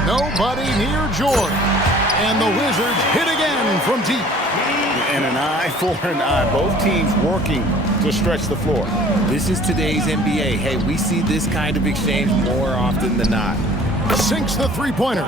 Nobody near George. And the Wizards hit again from deep. And an eye for an eye. Both teams working to stretch the floor. This is today's NBA. Hey, we see this kind of exchange more often than not. Sinks the three-pointer.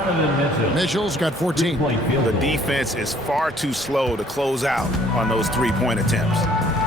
Mitchell's got 14. The defense is far too slow to close out on those three-point attempts.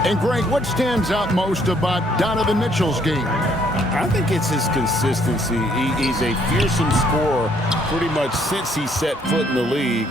And Greg, what stands out most about Donovan Mitchell's game? I think it's his consistency. He's a fearsome scorer pretty much since he set foot in the league.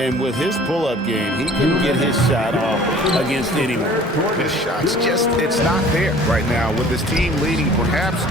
And with his pull-up game, he can get his shot off against anyone. His shot's just, it's not there right now. With his team leading, perhaps,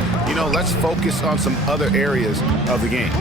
let's focus on some other areas of the game.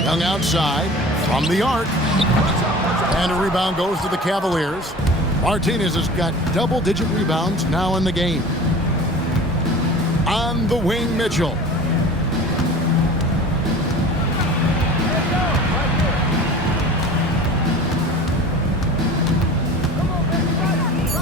Young outside from the arc. And a rebound goes to the Cavaliers. Martinez has got double-digit rebounds now in the game. On the wing, Mitchell.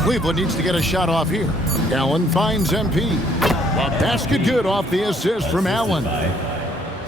Cleveland needs to get a shot off here. Allen finds MP. A basket good off the assist from Allen.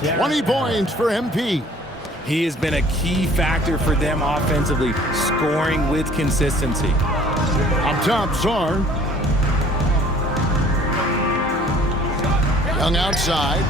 20 points for MP. He has been a key factor for them offensively, scoring with consistency. Up top, Sarr. Young outside.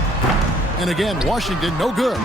And again, Washington, no good.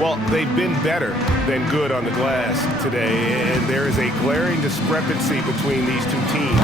Well, they've been better than good on the glass today, and there is a glaring discrepancy between these two teams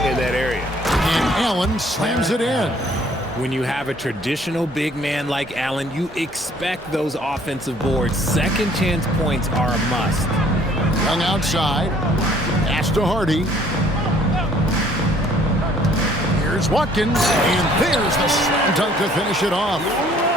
in that area. And Allen slams it in. When you have a traditional big man like Allen, you expect those offensive boards. Second chance points are a must. Young outside. Pass to Hardy. Here's Watkins. And there's the slam dunk to finish it off.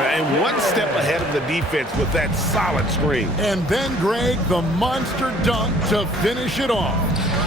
And one step ahead of the defense with that solid screen. And then, Greg, the monster dunk to finish it off.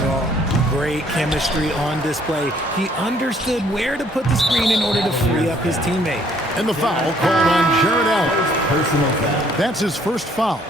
Well, great chemistry on display. He understood where to put the screen in order to free up his teammate. And the foul called on Jared Allen. Personal foul. That's his first foul.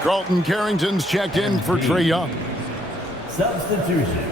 Carlton Carrington's checked in for Trae Young. Substitution.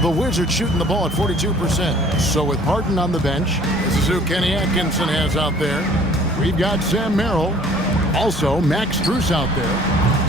The Wizards shooting the ball at 42%. So with Harden on the bench, this is who Kenny Atkinson has out there. We've got Sam Merrill. Also, Max Strus out there.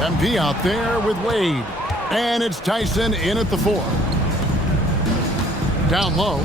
MP out there with Wade. And it's Tyson in at the 4. Down low.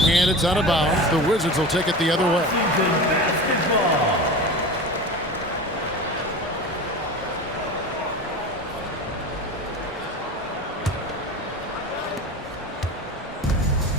And it's out of bounds. The Wizards will take it the other way.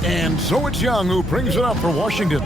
And so it's Young who brings it up for Washington.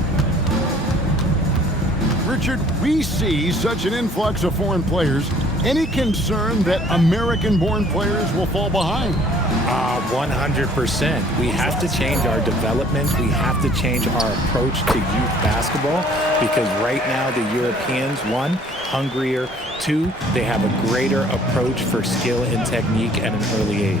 Richard, we see such an influx of foreign players. Any concern that American-born players will fall behind? 100%. We have to change our development. We have to change our approach to youth basketball because right now the Europeans, 1, hungrier, 2, they have a greater approach for skill and technique at an early age.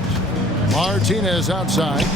Martinez outside.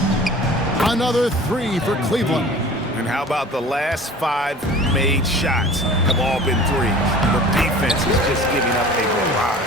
Another 3 for Cleveland. And how about the last 5 made shots have all been threes? The defense is just giving up a barrage.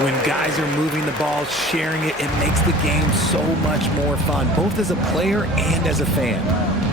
When guys are moving the ball, sharing it, it makes the game so much more fun, both as a player and as a fan.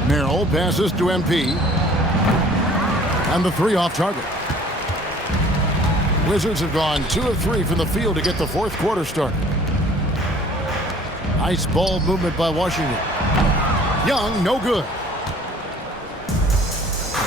Merrill passes to MP. And the 3 off target. Wizards have gone 2 of 3 from the field to get the 4th quarter started. Nice ball movement by Washington. Young, no good.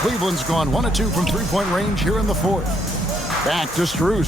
Cleveland's gone 1 of 2 from three-point range here in the fourth. Back to Str8.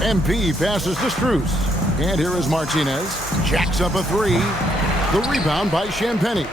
MP passes to Str8. And here is Martinez. Jacks up a three. The rebound by Champagnie.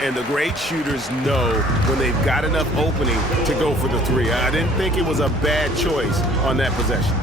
And the great shooters know when they've got enough opening to go for the three. I didn't think it was a bad choice on that possession.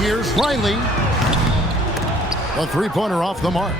Here's Riley. A three-pointer off the mark.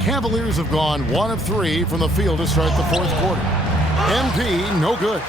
Cavaliers have gone 1 of 3 from the field to start the fourth quarter. MP, no good.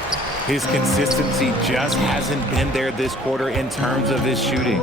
His consistency just hasn't been there this quarter in terms of his shooting.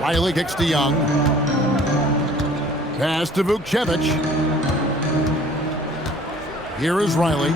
Riley kicks to Young. Pass to Vukcevic. Here is Riley.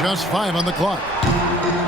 Just 5 on the clock.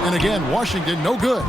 And again, Washington, no good.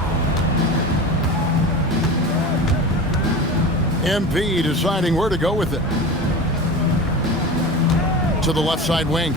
MP deciding where to go with it. To the left side wing.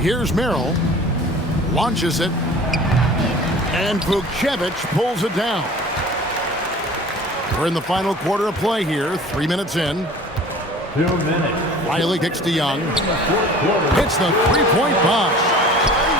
Here's Merrill. Launches it. And Vukcevic pulls it down. We're in the final quarter of play here. 3 minutes in. 2 minutes. Riley kicks to Young. Hits the three-point bomb.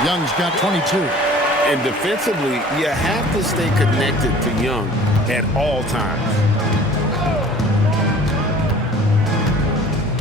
Young's got 22. And defensively, you have to stay connected to Young at all times.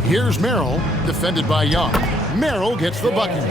Here's Merrill, defended by Young. Merrill gets the bucket.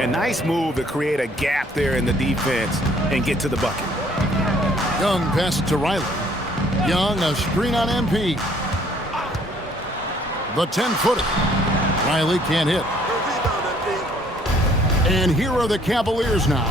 A nice move to create a gap there in the defense and get to the bucket. Young passes to Riley. Young, a screen on MP. The 10-footer. Riley can't hit. And here are the Cavaliers now.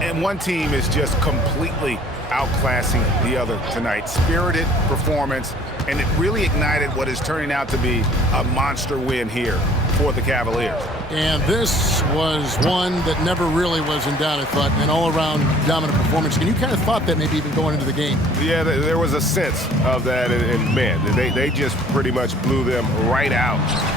And one team is just completely outclassing the other tonight. Spirited performance, and it really ignited what is turning out to be a monster win here for the Cavaliers. And this was one that never really was in doubt, I thought, an all-around dominant performance. And you kind of thought that maybe even going into the game. Yeah, there was a sense of that, and man, they just pretty much blew them right out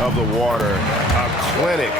of the water. A clinic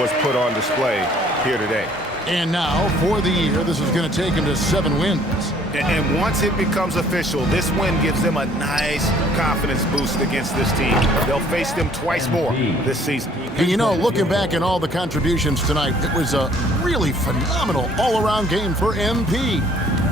was put on display here today. And now, for the year, this is going to take him to 7 wins. And once it becomes official, this win gives them a nice confidence boost against this team. They'll face them twice more this season. And you know, looking back at all the contributions tonight, it was a really phenomenal all-around game for MP.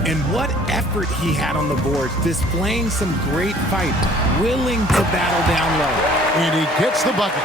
And what effort he had on the boards, displaying some great fight, willing to battle down low. And he gets the bucket.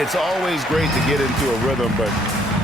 It's always great to get into a rhythm, but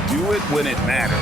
do it when it matters.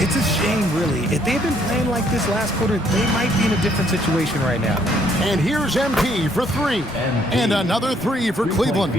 It's a shame, really. If they've been playing like this last quarter, they might be in a different situation right now. And here's MP for 3. And another 3 for Cleveland.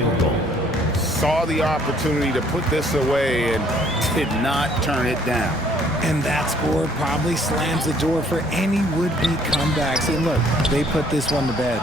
Saw the opportunity to put this away and did not turn it down. And that score probably slams the door for any would-be comebacks. And look, they put this one to bed.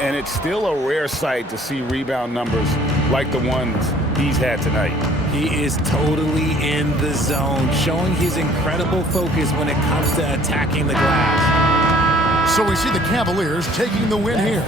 And it's still a rare sight to see rebound numbers like the ones he's had tonight. He is totally in the zone, showing his incredible focus when it comes to attacking the glass. So we see the Cavaliers taking the win here.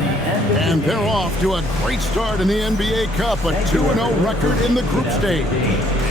And they're off to a great start in the NBA Cup, a 2-0 record in the group stage.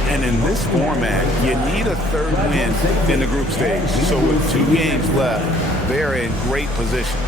And in this format, you need a third win in the group stage. So with 2 games left, they're in great position.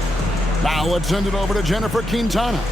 Now let's send it over to Jennifer Quintana.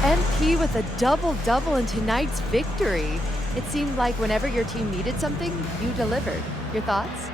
MP with a double-double in tonight's victory. It seemed like whenever your team needed something, you delivered. Your thoughts?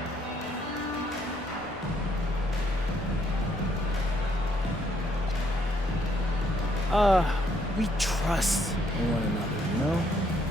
We trust in one another, you know?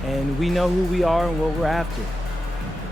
And we know who we are and what we're after.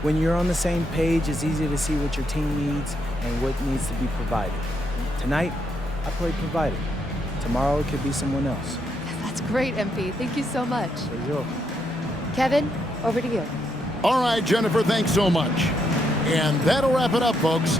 When you're on the same page, it's easy to see what your team needs and what needs to be provided. Tonight, I played provider. Tomorrow, it could be someone else. That's great, MP. Thank you so much. Sure. Kevin, over to you. All right, Jennifer, thanks so much. And that'll wrap it up, folks.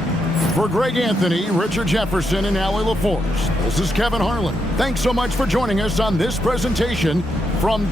For Greg Anthony, Richard Jefferson, and Allie LaForce, this is Kevin Harlan. Thanks so much for joining us on this presentation from...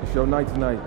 It's your night tonight.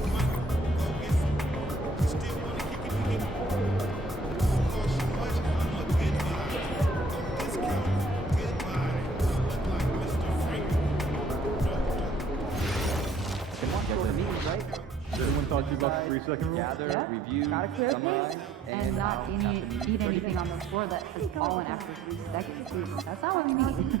Everyone talk to you about the 3-second rule? Gather, review, summarize, and not eat anything on the floor that has fallen after 3 seconds. That's not what we mean.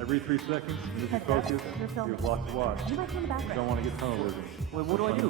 Every 3 seconds, move your focus, you have lots to watch. You don't want to get tunnel vision. Wait, what do I do?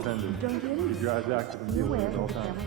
Keep your eyes active and deal with it at all times.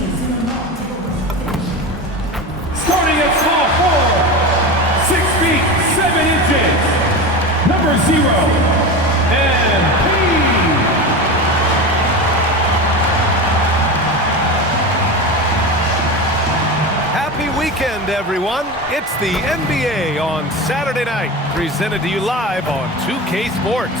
Weekend, everyone. It's the NBA on Saturday night, presented to you live on 2K Sports.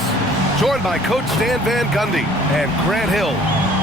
Joined by Coach Stan Van Gundy and Grant Hill,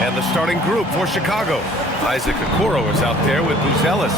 and the starting group for Chicago. Isaac Okoro is out there with Booz Ellis.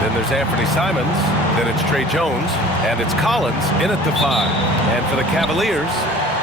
Then there's Anthony Simons. Then it's Trey Jones, and it's Collins in at the 5. And for the Cavaliers,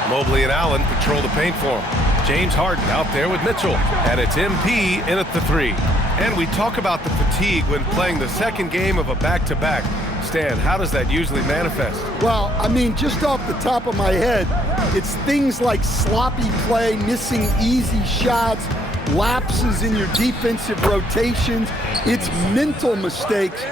Mobley and Allen patrol the paint for him. James Harden out there with Mitchell, and it's MP in at the 3. And we talk about the fatigue when playing the second game of a back-to-back. Stan, how does that usually manifest? Well, I mean, just off the top of my head, it's things like sloppy play, missing easy shots, lapses in your defensive rotations. It's mental mistakes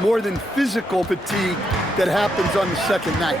more than physical fatigue that happens on the second night.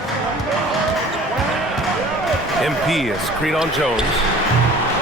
MP is screen on Jones.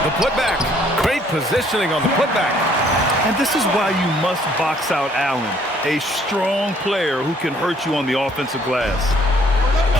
The putback. Great positioning on the putback. And this is why you must box out Allen, a strong player who can hurt you on the offensive glass.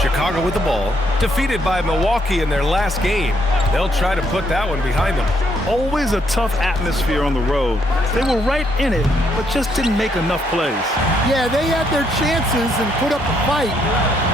Chicago with the ball, defeated by Milwaukee in their last game. They'll try to put that one behind them. Always a tough atmosphere on the road. They were right in it, but just didn't make enough plays. Yeah, they had their chances and put up a fight,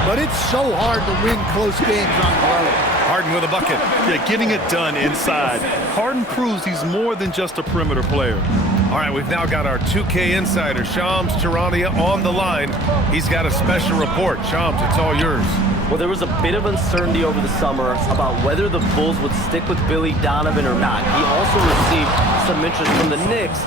but it's so hard to win close games on the road. Harden with a bucket. Yeah, getting it done inside. Harden proves he's more than just a perimeter player. All right, we've now got our 2K insider, Shams Charania, on the line. He's got a special report. Shams, it's all yours. Well, there was a bit of uncertainty over the summer about whether the Bulls would stick with Billy Donovan or not. He also received some interest from the Knicks,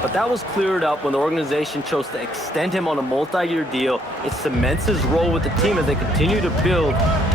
but that was cleared up when the organization chose to extend him on a multi-year deal. It cements his role with the team as they continue to build.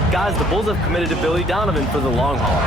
Guys, the Bulls have committed to Billy Donovan for the long haul.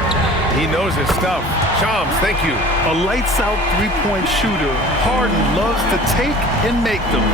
He knows his stuff. Shams, thank you. A lights-out three-point shooter, Harden loves to take and make them.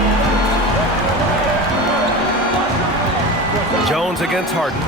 Jones against Harden.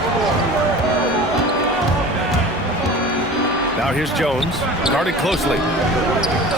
Now here's Jones, guarded closely.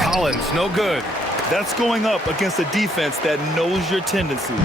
Collins, no good. That's going up against a defense that knows your tendencies.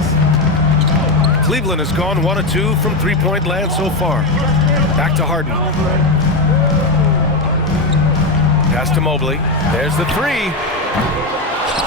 Cleveland has gone 1 of 2 from three-point land so far. Back to Harden. Pass to Mobley. There's the three.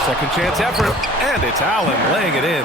Second chance effort, and it's Allen laying it in.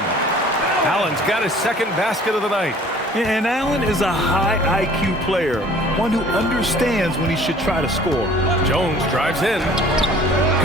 Allen's got his second basket of the night. And Allen is a high IQ player, one who understands when he should try to score. Jones drives in.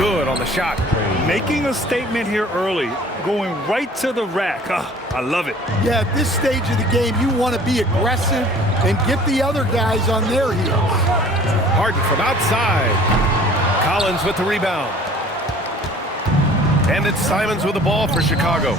Good on the shot. Making a statement here early, going right to the rack. I love it. Yeah, at this stage of the game, you want to be aggressive and get the other guys on their heels. Harden from outside. Collins with the rebound. And it's Simons with the ball for Chicago.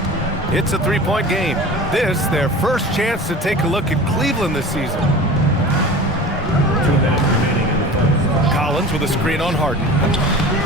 It's a three-point game. This, their first chance to take a look at Cleveland this season. 2 minutes remaining in the first. Collins with a screen on Harden.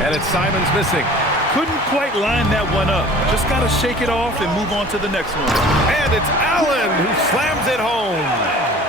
And it's Simons missing. Couldn't quite line that one up. Just got to shake it off and move on to the next one. And it's Allen who slams it home.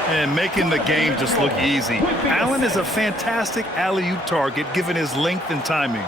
And making the game just look easy. Allen is a fantastic alley-oop target given his length and timing.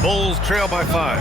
Bulls trail by 5.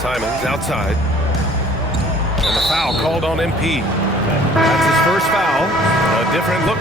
Simons outside. And the foul called on MP. That's his first foul. A different look.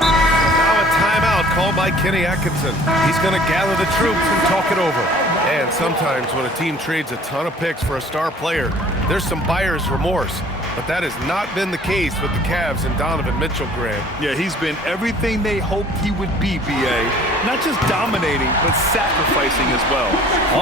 Now a timeout called by Kenny Atkinson. He's going to gather the troops and talk it over. And sometimes when a team trades a ton of picks for a star player, there's some buyer's remorse. But that has not been the case with the Cavs and Donovan Mitchell, Grant. Yeah, he's been everything they hoped he would be, B.A. Not just dominating, but sacrificing as well.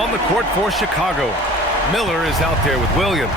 On the court for Chicago, Miller is out there with Williams.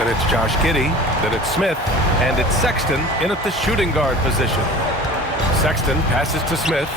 Then it's Josh Giddey, then it's Smith, and it's Sexton in at the shooting guard position. Sexton passes to Smith,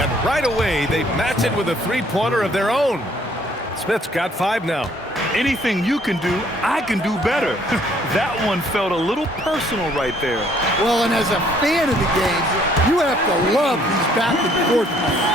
and right away they match it with a three-pointer of their own. Smith's got 5 now. Anything you can do, I can do better. That one felt a little personal right there. Well, and as a fan of the game, you have to love these back and forth plays.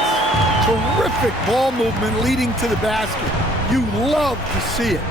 Terrific ball movement leading to the basket. You love to see it.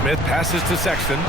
Smith passes to Sexton.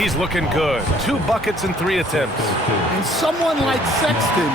He's looking good. 2 buckets and 3 attempts. And someone like Sexton,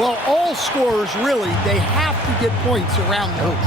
well, all scorers really, they have to get points around the hoop.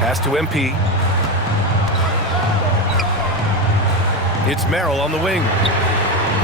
Pass to MP. It's Merrill on the wing.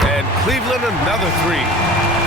And Cleveland another 3.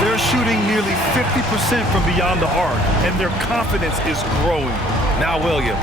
They're shooting nearly 50% from beyond the arc, and their confidence is growing. Now Williams.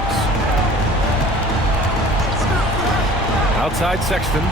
Outside Sexton.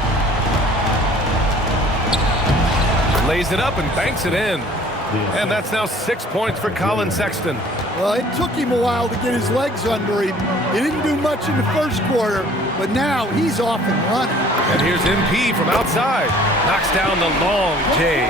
Lays it up and banks it in. And that's now 6 points for Colin Sexton. Well, it took him a while to get his legs under him. He didn't do much in the first quarter, but now he's off and running. And here's MP from outside. Knocks down the long J.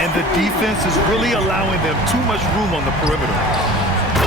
And the defense is really allowing them too much room on the perimeter.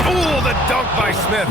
Oh, the dunk by Smith.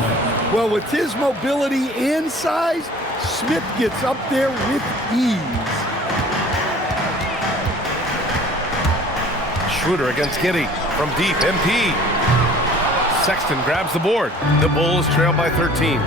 Well, with his mobility and size, Smith gets up there with ease. Schroeder against Giddey from deep. MP. Sexton grabs the board. The Bulls trail by 13.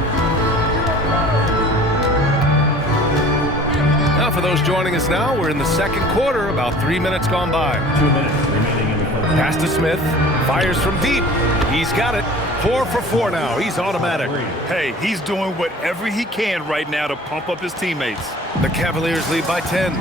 Now for those joining us now, we're in the second quarter, about 3 minutes gone by. 2 minutes remaining in the first. Pass to Smith. Fires from deep. He's got it. 4 for 4 now. He's automatic. Hey, he's doing whatever he can right now to pump up his teammates. The Cavaliers lead by 10.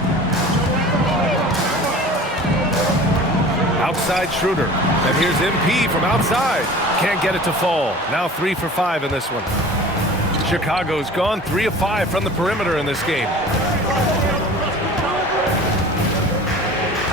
Outside Schroeder. And here's MP from outside. Can't get it to fall. Now 3 for 5 in this one. Chicago's gone 3 of 5 from the perimeter in this game.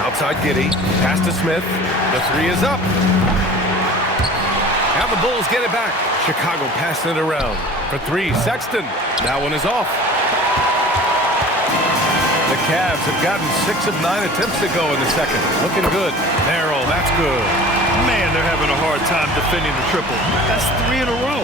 Outside Giddey. Pass to Smith. The 3 is up. Now the Bulls get it back. Chicago passing it around. For 3, Sexton. That one is off. The Cavs have gotten 6 of 9 attempts to go in the second. Looking good. Merrill, that's good. Man, they're having a hard time defending the triple. That's 3 in a row.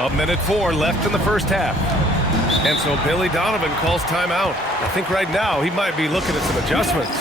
1:04 left in the first half. And so Billy Donovan calls timeout. I think right now he might be looking at some adjustments.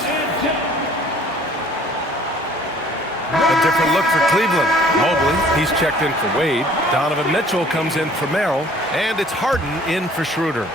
A different look for Cleveland. Mobley, he's checked in for Wade. Donovan Mitchell comes in for Merrill. And it's Harden in for Schroeder.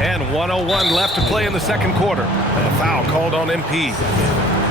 And 1:01 left to play in the second quarter. And a foul called on MP.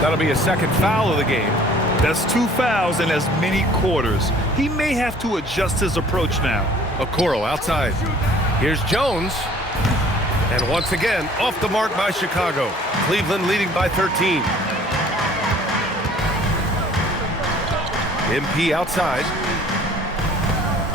That'll be a second foul of the game. That's 2 fouls in as many quarters. He may have to adjust his approach now. Okoro outside. Here's Jones. And once again, off the mark by Chicago. Cleveland leading by 13. MP outside.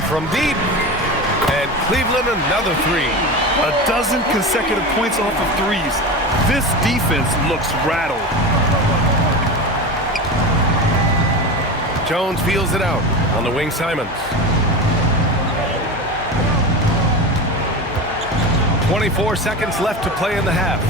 From deep. And Cleveland another 3. A dozen consecutive points off of threes. This defense looks rattled. Jones feels it out on the wing. Simons. 24 seconds left to play in the half.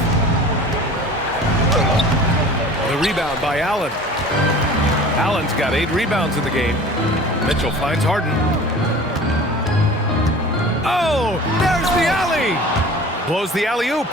The rebound by Allen. Allen's got 8 rebounds in the game. Mitchell finds Harden. Oh, there's the alley. Blows the alley-oop.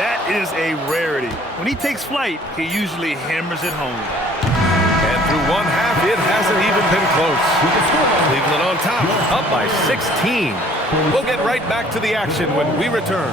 That is a rarity. When he takes flight, he usually hammers it home. And through one half, it hasn't even been close. Cleveland on top, up by 16. We'll get right back to the action when we return.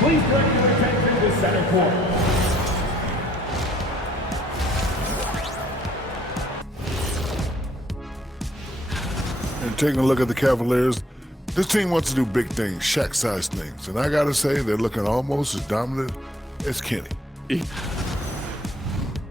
Please direct your attention to center court. And taking a look at the Cavaliers, this team wants to do big things, Shaq-sized things. And I got to say, they're looking almost as dominant as Kenny.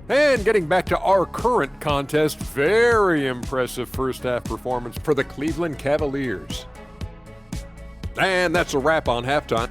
And getting back to our current contest, very impressive first half performance for the Cleveland Cavaliers. And that's a wrap on halftime.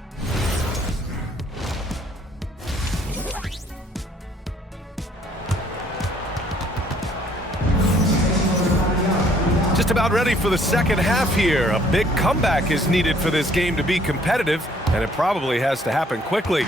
Just about ready for the second half here. A big comeback is needed for this game to be competitive, and it probably has to happen quickly.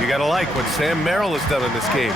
You gotta like what Sam Merrill has done in this game.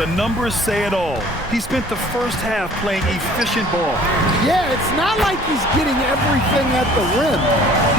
The numbers say it all. He spent the first half playing efficient ball. Yeah, it's not like he's getting everything at the rim.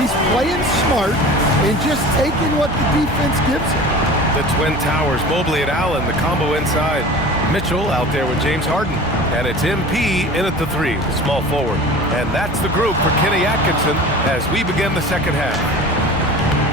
He's playing smart and just taking what the defense gives him. The Twin Towers, Mobley and Allen, the combo inside. Mitchell out there with James Harden. And it's MP in at the 3, the small forward. And that's the group for Kenny Atkinson as we begin the second half.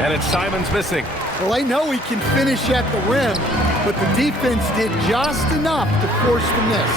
And it's Simons missing. Well, I know he can finish at the rim, but the defense did just enough to force the miss.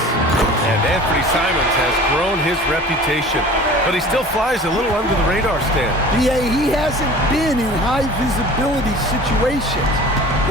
And Anthony Simons has grown his reputation, but he still flies a little under the radar stand. Yeah, he hasn't been in high visibility situations,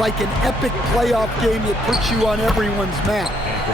like an epic playoff game that puts you on everyone's map.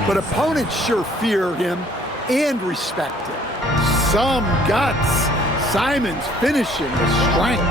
But opponents sure fear him and respect him. Some guts. Simons finishing with strength.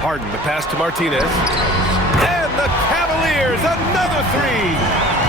Harden, the pass to Martinez. And the Cavaliers, another 3.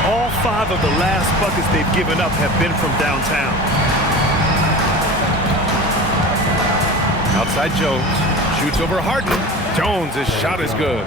All 5 of the last buckets they've given up have been from downtown. Outside Jones, shoots over Harden. Jones' shot is good.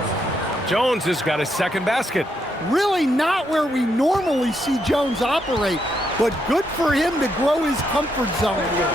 Jones has got his second basket. Really not where we normally see Jones operate, but good for him to grow his comfort zone here.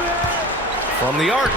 From the arc.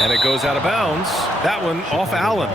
And it goes out of bounds. That one off Allen.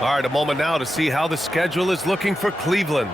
All right, a moment now to see how the schedule is looking for Cleveland.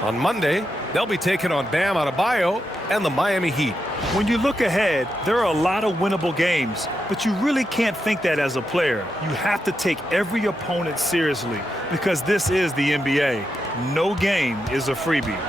On Monday, they'll be taking on Bam Adebayo and the Miami Heat. When you look ahead, there are a lot of winnable games, but you really can't think that as a player. You have to take every opponent seriously because this is the NBA. No game is a freebie.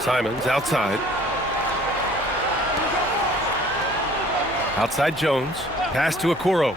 Simons outside. Outside Jones. Pass to Okoro.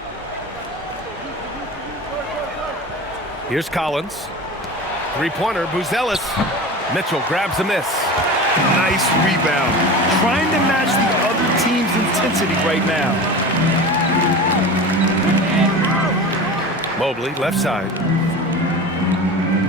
Here's Collins. Three-pointer, Buzelis. Mitchell grabs a miss. Nice rebound. Trying to match the other team's intensity right now. Mobley, left side.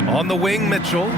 On the wing, Mitchell.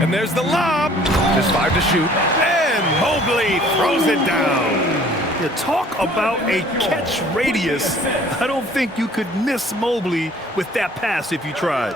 And there's the lob. Just 5 to shoot. And Mobley throws it down. You talk about a catch radius. I don't think you could miss Mobley with that pass if you tried.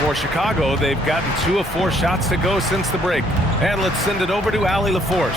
For Chicago, they've gotten 2 of 4 shots to go since the break. And let's send it over to Allie LaForce.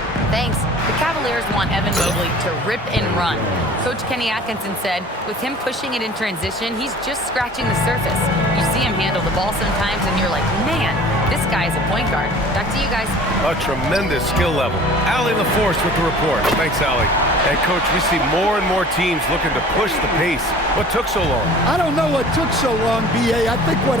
Thanks. The Cavaliers want Evan Mobley to rip and run. Coach Kenny Atkinson said, with him pushing it in transition, he's just scratching the surface. You see him handle the ball sometimes, and you're like, man, this guy is a point guard. Back to you guys. A tremendous skill level. Allie LaForce with the report. Thanks, Allie. And, Coach, we see more and more teams looking to push the pace. What took so long? I don't know what took so long, B.A. I think what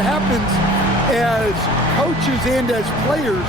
happens as coaches and as players,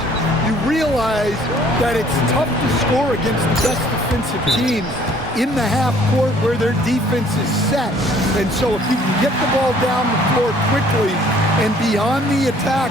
you realize that it's tough to score against the best defensive teams in the half court where their defense is set. And so if you can get the ball down the floor quickly and be on the attack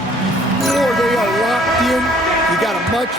before they are locked in, you got a much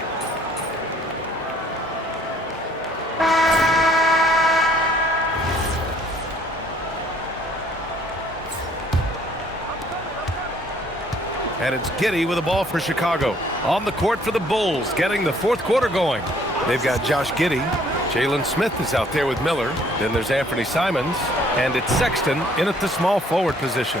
And it's Giddey with the ball for Chicago. On the court for the Bulls, getting the fourth quarter going. They've got Josh Giddey. Jalen Smith is out there with Miller. Then there's Anthony Simons. And it's Sexton in at the small forward position.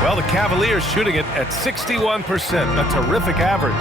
Well, the Cavaliers shooting it at 61%, a terrific average.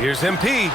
Here's MP.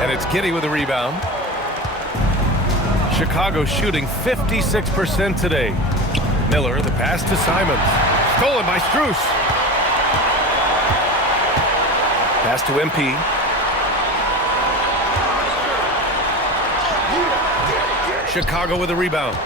And it's Giddey with a rebound. Chicago shooting 56% today. Miller, the pass to Simons. Stolen by Str8. Pass to MP. Chicago with a rebound.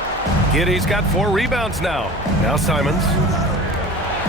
Giddey's got 4 rebounds now. Now Simons.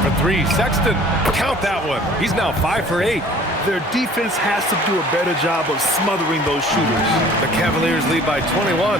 For 3, Sexton. Count that one. He's now 5 for 8. Their defense has to do a better job of smothering those shooters. The Cavaliers lead by 21.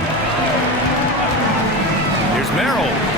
Here's Merrill.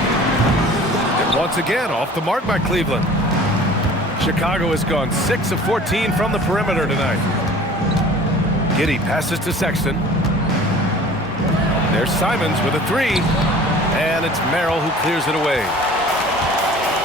Once again, off the mark by Cleveland. Chicago has gone 6 of 14 from the perimeter tonight. Giddey passes to Sexton. There's Simons with a 3. And it's Merrill who clears it away.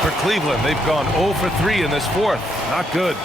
For Cleveland, they've gone 0 for 3 in this fourth. Not good.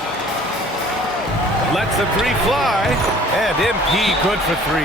Lets the 3 fly. And MP good for 3.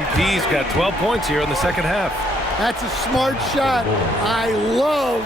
MP's got 12 points here in the second half. That's a smart shot. I love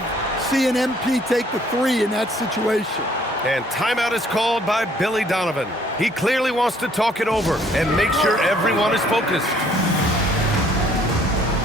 seeing MP take the 3 in that situation. And timeout is called by Billy Donovan. He clearly wants to talk it over and make sure everyone is focused.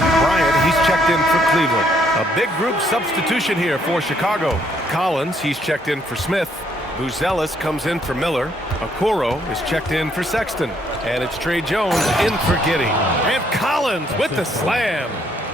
Bryant, he's checked in for Cleveland. A big group substitution here for Chicago. Collins, he's checked in for Smith. Buzelis comes in for Miller. Okoro is checked in for Sexton. And it's Tre Jones in for Giddey. And Collins with the slam.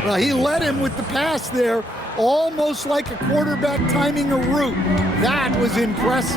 Well, he led him with the pass there, almost like a quarterback timing a route. That was impressive.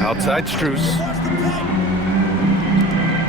Outside Str8.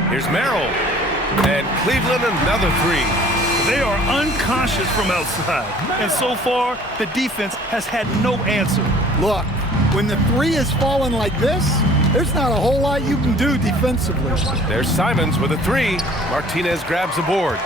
Here's Merrill. And Cleveland another 3. They are unconscious from outside. And so far, the defense has had no answer. Look, when the 3 is falling like this, there's not a whole lot you can do defensively. There's Simons with a 3. Martinez grabs the board.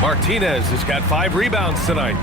Martinez has got 5 rebounds tonight.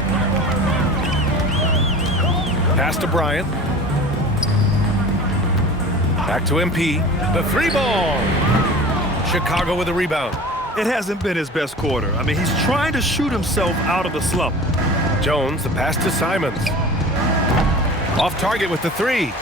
Pass to Bryant. Back to MP. The 3-ball. Chicago with a rebound. It hasn't been his best quarter. I mean, he's trying to shoot himself out of the slump. Jones, the pass to Simons. Off target with the 3.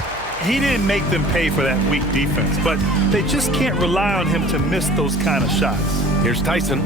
He didn't make them pay for that weak defense, but they just can't rely on him to miss those kind of shots. Here's Tyson.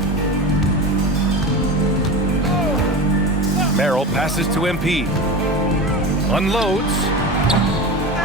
Merrill passes to MP. Unloads.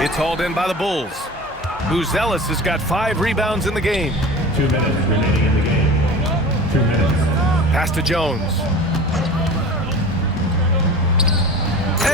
It's hauled in by the Bulls. Buzelis has got 5 rebounds in the game. 2 minutes remaining in the game. 2 minutes. Pass to Jones.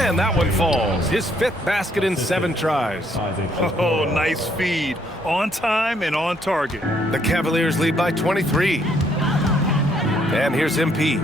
And that one falls. His 5th basket in 7 tries. Oh, nice feed. On time and on target. The Cavaliers lead by 23. And here's MP.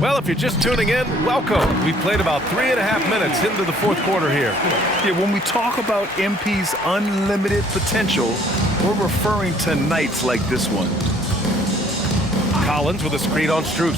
Well, if you're just tuning in, welcome. We've played about 3.5 minutes into the 4th quarter here. Yeah, when we talk about MP's unlimited potential, we're referring to nights like this one. Collins with a screen on Str8.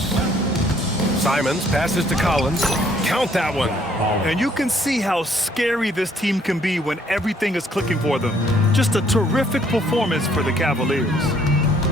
Simons passes to Collins. Count that one. And you can see how scary this team can be when everything is clicking for them. Just a terrific performance for the Cavaliers.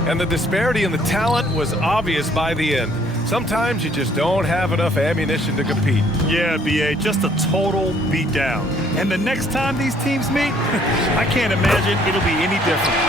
And the disparity in the talent was obvious by the end. Sometimes you just don't have enough ammunition to compete. Yeah, B.A., just a total beatdown. And the next time these teams meet, I can't imagine it'll be any different.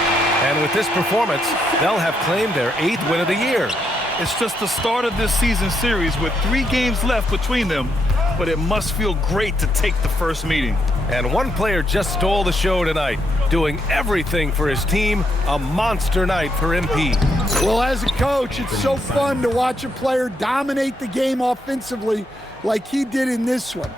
And with this performance, they'll have claimed their 8th win of the year. It's just the start of this season series with 3 games left between them, but it must feel great to take the first meeting. And one player just stole the show tonight, doing everything for his team. A monster night for MP. Well, as a coach, it's so fun to watch a player dominate the game offensively like he did in this one.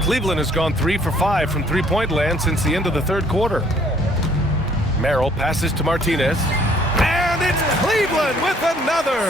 Cleveland has gone 3 for 5 from three-point land since the end of the 3rd quarter. Merrill passes to Martinez. And it's Cleveland with another.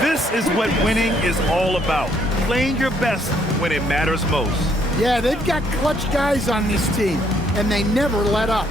This is what winning is all about. Playing your best when it matters most. Yeah, they've got clutch guys on this team, and they never let up.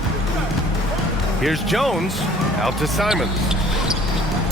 Here's Jones, out to Simons.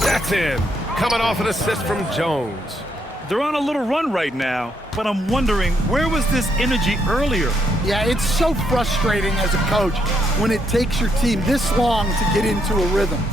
That's in. Coming off an assist from Jones. They're on a little run right now, but I'm wondering, where was this energy earlier? Yeah, it's so frustrating as a coach when it takes your team this long to get into a rhythm.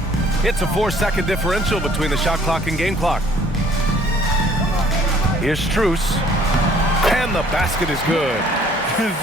It's a 4-second differential between the shot clock and game clock. Here's Str8. And the basket is good.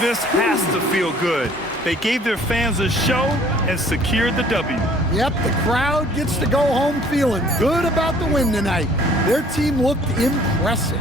This has to feel good. They gave their fans a show and secured the W. Yep, the crowd gets to go home feeling good about the win tonight. Their team looked impressive.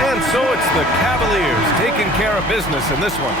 And so it's the Cavaliers taking care of business in this one.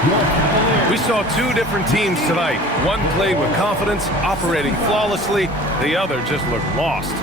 We saw 2 different teams tonight. One played with confidence, operating flawlessly. The other just looked lost.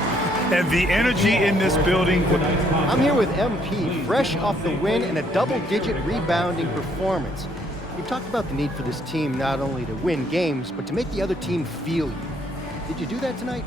And the energy in this building. I'm here with MP, fresh off the win and a double-digit rebounding performance. You talked about the need for this team not only to win games, but to make the other team feel you. Did you do that tonight?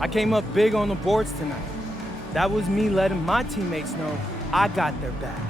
I came up big on the boards tonight. That was me letting my teammates know I got their back.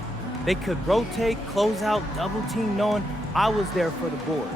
They could rotate, close out, double team, knowing I was there for the board.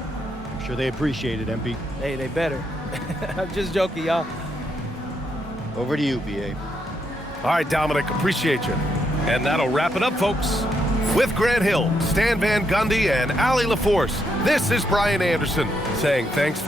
I'm sure they appreciate it, MP. Hey, they better. I'm just joking, y'all. Over to you, B.A. All right, Dominic, appreciate you. And that'll wrap it up, folks. With Grant Hill, Stan Van Gundy, and Allie LaForce, this is Brian Anderson saying thanks.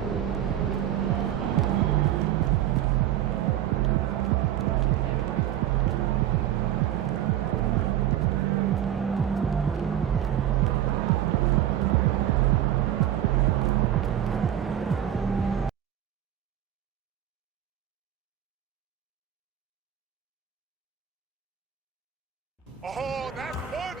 Oh, that's funny!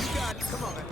You got it. Come on, man.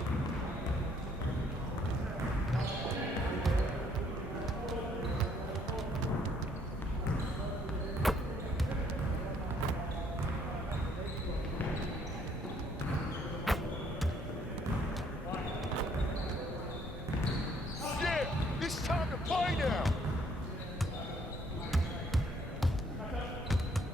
Yeah, it's time to play now!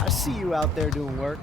I see you out there doing work.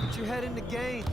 Put your head in the game.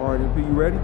All right, MP, you ready?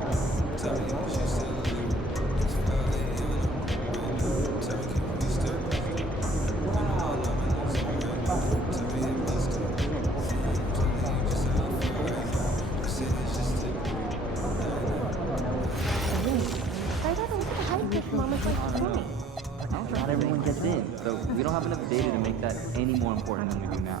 Not everyone gets in, so we don't have enough data to make that any more important than we do now.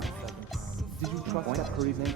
Did you trust that Curry's name?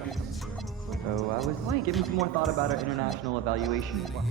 So I was giving some more thought about our international evaluation. So,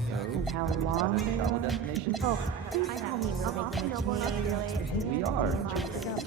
How long? travel destination. We We are.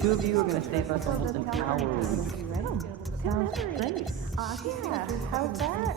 2 of you are going to stay for us almost an hour a week. Sounds great. Awesome. How's that?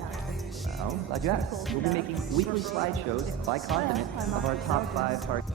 Well, glad you asked. We'll be making weekly slideshows by continent of our top 5 targets.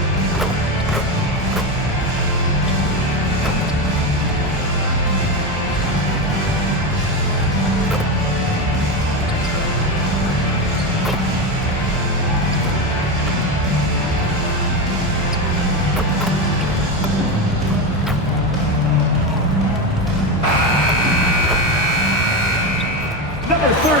Number 13.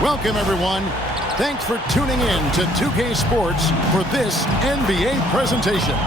Welcome, everyone. Thanks for tuning in to 2K Sports for this NBA presentation.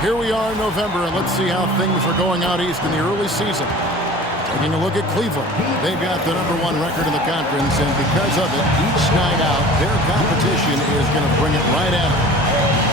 Here we are in November, and let's see how things are going out east in the early season. Taking a look at Cleveland. They've got the #1 record in the conference, and because of it, each night out, their competition is going to bring it right at them.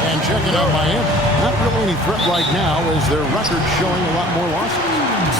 And checking out Miami. Not really any threat right now, as their record showing a lot more losses.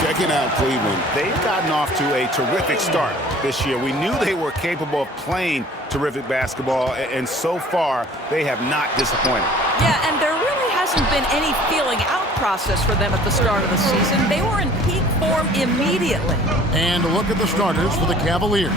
Checking out Cleveland. They've gotten off to a terrific start this year. We knew they were capable of playing terrific basketball, and so far, they have not disappointed. Yeah, and there really hasn't been any feeling out process for them at the start of the season. They were in peak form immediately. And look at the starters for the Cavaliers.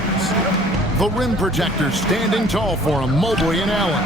The rim protectors standing tall for them, Mobley and Allen.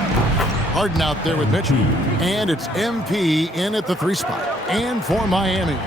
Harden out there with Mitchell. And it's MP in at the 3 spot. And for Miami,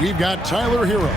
we've got Tyler Hero.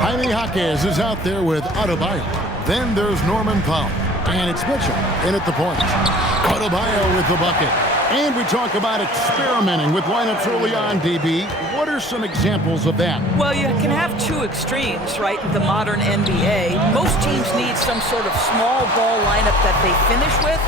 Jaime Jaquez is out there with Adebayo. Then there's Norman Powell. And it's Mitchell in at the point. Adebayo with the bucket. And we talk about experimenting with lineups early on, DB. What are some examples of that? Well, you can have 2 extremes, right, in the modern NBA. Most teams need some sort of small ball lineup that they finish with,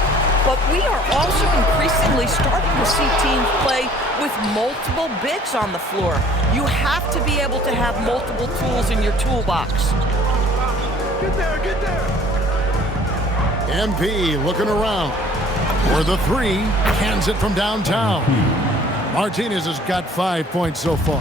but we are also increasingly starting to see teams play with multiple bigs on the floor. You have to be able to have multiple tools in your toolbox. Get there, get there! MP looking around. For the 3, cans it from downtown. Martinez has got 5 points so far.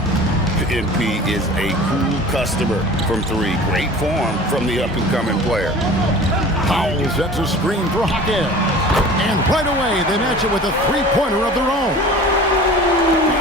MP is a cool customer from 3. Great form from the up-and-coming player. Powell sets a screen for Jaquez. And right away, they match it with a 3-pointer of their own.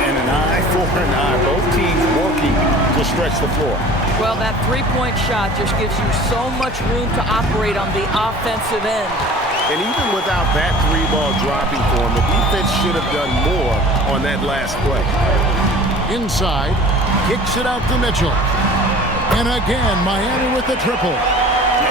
And an eye for an eye. Both teams working to stretch the floor. Well, that 3-point shot just gives you so much room to operate on the offensive end. And even without that 3-ball dropping for him, the defense should have done more on that last play. Inside, kicks it out to Mitchell. And again, Miami with the triple.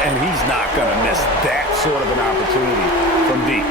And he's not going to miss that sort of an opportunity from deep.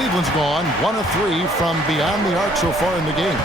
Cleveland's gone 1 of 3 from beyond the arc so far in the game.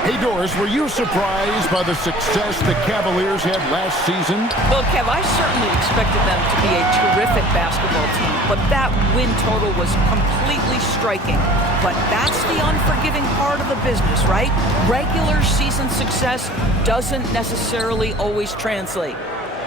Hey, Doris, were you surprised by the success the Cavaliers had last season? Well, Kev, I certainly expected them to be a terrific basketball team, but that win total was completely striking. But that's the unforgiving part of the business, right? Regular season success doesn't necessarily always translate.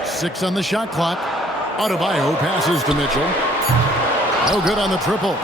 6 on the shot clock. Adebayo passes to Mitchell. No good on the triple.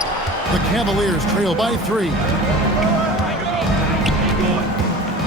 The Cavaliers trail by 3.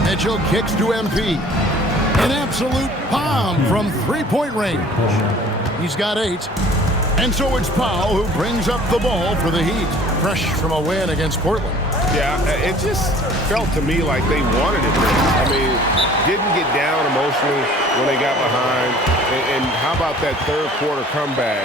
Mitchell kicks to MP. An absolute bomb from 3-point range. He's got 8. And so it's Powell who brings up the ball for the Heat. Fresh from a win against Portland. Yeah, it just felt to me like they wanted it. I mean, didn't get down emotionally when they got behind. And how about that third quarter comeback?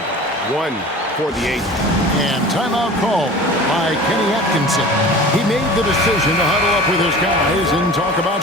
1 for the 8. And timeout call by Kenny Atkinson. He made the decision to huddle up with his guys and talk about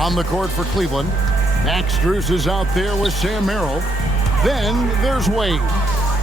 on the court for Cleveland. Max Strus is out there with Sam Merrill. Then there's Wade.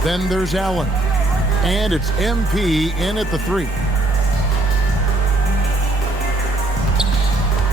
Then there's Allen. And it's MP in at the 3.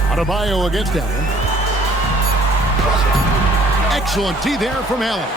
Adebayo against Allen. Excellent D there from Allen.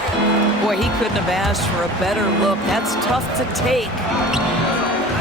Boy, he couldn't have asked for a better look. That's tough to take.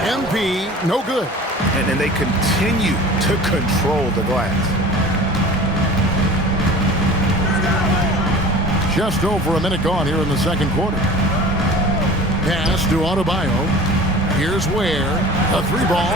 MP, no good. And then they continue to control the glass. Just over a minute gone here in the second quarter. Pass to Adebayo. Here's Ware. A 3-ball.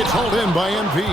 It's hauled in by MP.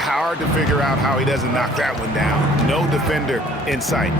Hard to figure out how he doesn't knock that one down. No defender in sight.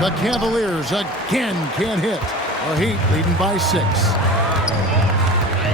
The Cavaliers again can't hit. The Heat leading by 6.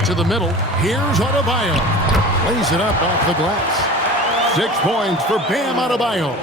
To the middle. Here's Adebayo. Lays it up off the glass. 6 points for Bam Adebayo.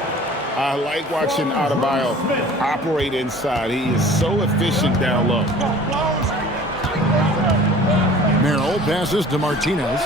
I like watching Adebayo operate inside. He is so efficient down low. Merrill passes to Martinez.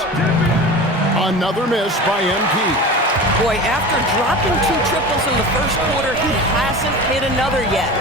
Another miss by MP. Boy, after dropping 2 triples in the first quarter, he hasn't hit another yet.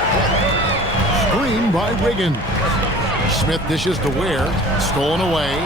Screen by Wiggins. Smith dishes to Ware. Stolen away.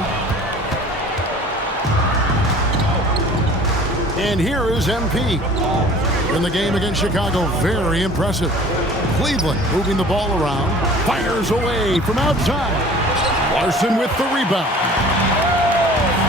And here is MP. In the game against Chicago, very impressive. Cleveland moving the ball around. Fires away from outside. Larson with the rebound.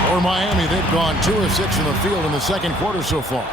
For Miami, they've gone 2 of 6 in the field in the second quarter so far.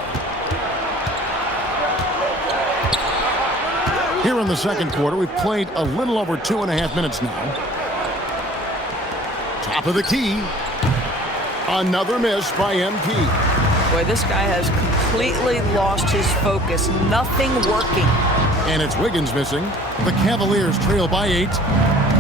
Here in the second quarter, we've played a little over 2.5 minutes now. Top of the key. Another miss by MP. Boy, this guy has completely lost his focus. Nothing working. And it's Wiggins missing. The Cavaliers trail by 8.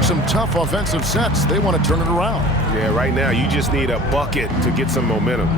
Some tough offensive sets. They want to turn it around. Yeah, right now you just need a bucket to get some momentum.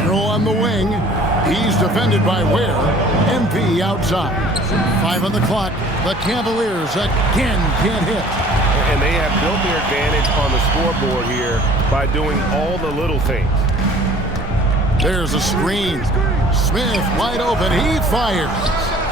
Harrell on the wing. He's defended by Ware. MP outside. 5 on the clock. The Cavaliers again can't hit. And they have built their advantage on the scoreboard here by doing all the little things. There's a screen. Smith wide open. He fires.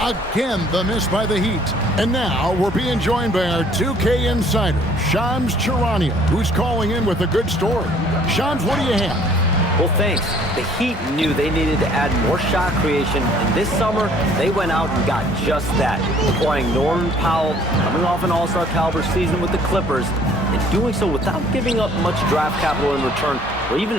Again, the miss by the Heat. And now we're being joined by our 2K insider, Shams Charania, who's calling in with a good story. Shams, what do you have? Well, thanks. The Heat knew they needed to add more shot creation, and this summer, they went out and got just that, acquiring Norman Powell, coming off an all-star caliber season with the Clippers, and doing so without giving up much draft capital in return, or even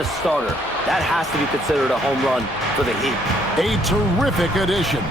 a starter. That has to be considered a home run for the Heat. A terrific addition.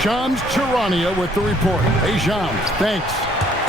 Shams Charania with the report. Hey, Shams, thanks.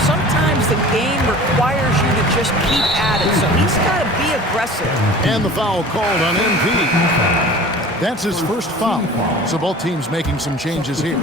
Sometimes the game requires you to just keep at it, so he's got to be aggressive. And the foul called on MP. That's his first foul, so both teams making some changes here.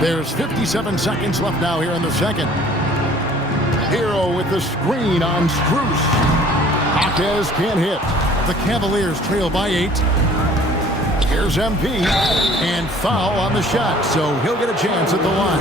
There's 57 seconds left now here in the second. Hero with the screen on Str8. Jaquez can't hit. The Cavaliers trail by 8. Here's MP, and foul on the shot, so he'll get a chance at the line.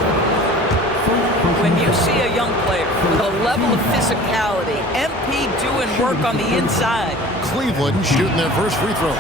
When you see a young player with a level of physicality, MP doing work on the inside. Cleveland shooting their first free throws.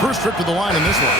First trip to the line in this one.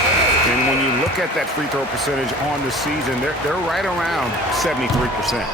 And when you look at that free throw percentage on the season, they're right around 73%.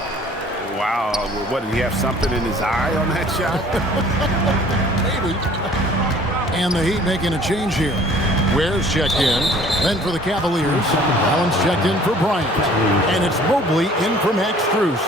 Wow, what, did he have something in his eye on that shot? Maybe. And the Heat making a change here. Ware's checked in. Then for the Cavaliers, Allen's checked in for Bryant. And it's Mobley in for Max Strus.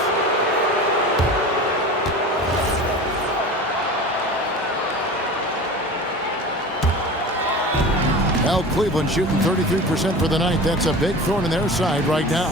Now Cleveland shooting 33% for the night. That's a big thorn in their side right now.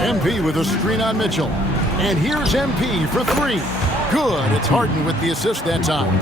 MP with a screen on Mitchell. And here's MP for 3. Good. It's Harden with the assist that time.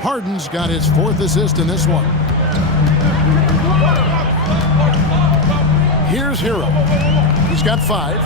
Harden's got his 4th assist in this one. Here's Hero. He's got 5.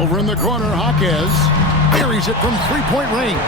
Over in the corner, Jaquez buries it from 3-point range.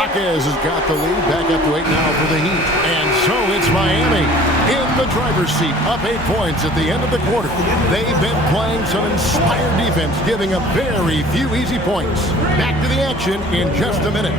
Jaquez has got the lead, back up to 8 now for the Heat. And so it's Miami in the driver's seat, up 8 points at the end of the quarter. They've been playing some inspired defense, giving up very few easy points. Back to the action in just a minute.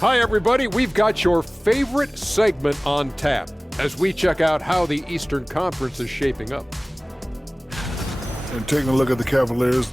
Hi, everybody. We've got your favorite segment on tap as we check out how the Eastern Conference is shaping up. And taking a look at the Cavaliers,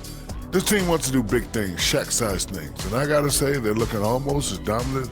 this team wants to do big things, Shaq-sized things. And I got to say, they're looking almost as dominant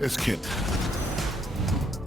as Kent.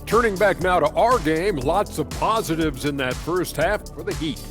Turning back now to our game, lots of positives in that first half for the Heat.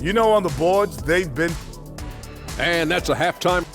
You know, on the boards, they've been... And that's a halftime.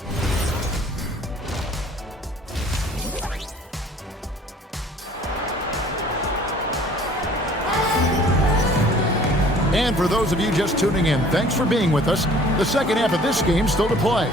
And for those of you just tuning in, thanks for being with us. The second half of this game still to play.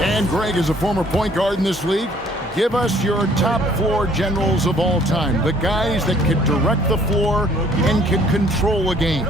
And Greg is a former point guard in this league. Give us your top floor generals of all time, the guys that could direct the floor and could control a game.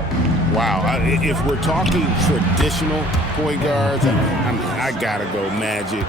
Wow, if we're talking traditional point guards, I gotta go Magic,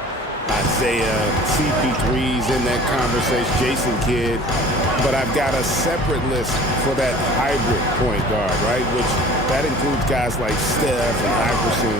Isaiah, CP3's in that conversation, Jason Kidd. But I've got a separate list for that hybrid point guard, right? Which that includes guys like Steph and Iverson,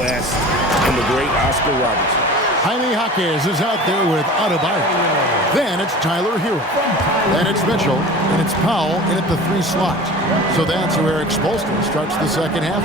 West, and the great Oscar Robertson. Jaime Jaquez is out there with Adebayo. Then it's Tyler Hero. Then it's Mitchell, and it's Powell in at the 3 slot. So that's where Eric Spoelstra starts the second half.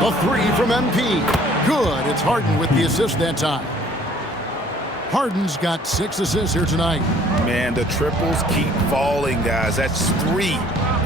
The The three from MP. Good. It's Harden with the assist that time. Harden's got 6 assists here tonight. Man, the triples keep falling, guys. That's 3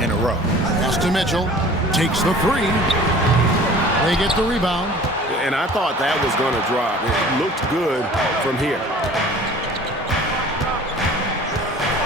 in a row. Pass to Mitchell. Takes the 3. They get the rebound. And I thought that was going to drop. It looked good from here.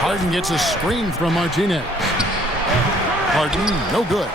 Harden gets a screen from Martinez. Harden, no good.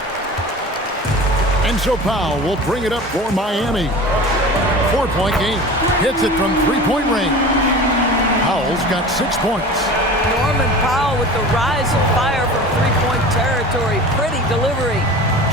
And so Powell will bring it up for Miami. 4-point game. Hits it from 3-point range. Powell's got 6 points. Norman Powell with the rise of fire from 3-point territory. Pretty delivery.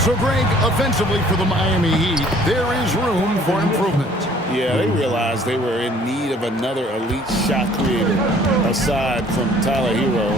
So, Greg, offensively for the Miami Heat, there is room for improvement. Yeah, they realized they were in need of another elite shot creator aside from Tyler Hero.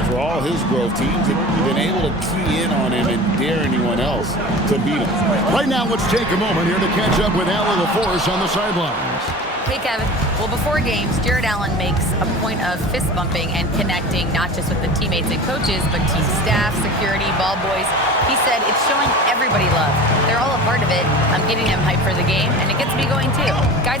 For all his growth, teams have been able to key in on him and dare anyone else to beat him. Right now, let's take a moment here to catch up with Allie LaForce on the sidelines. Hey, Kevin. Well, before games, Jared Allen makes a point of fist bumping and connecting not just with the teammates and coaches, but team staff, security, ball boys. He said it's showing everybody love. They're all a part of it. I'm getting them hyped for the game, and it gets me going too. Guys,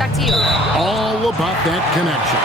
back to you. All about that connection.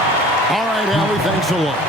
All right, Allie, thanks a lot.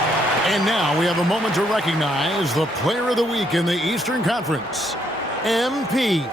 And now we have a moment to recognize the Player of the Week in the Eastern Conference, MP.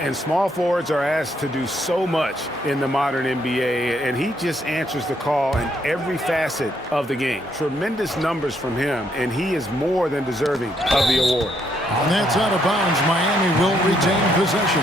And small forwards are asked to do so much in the modern NBA, and he just answers the call in every facet of the game. Tremendous numbers from him, and he is more than deserving of the award. And that's out of bounds. Miami will retain possession.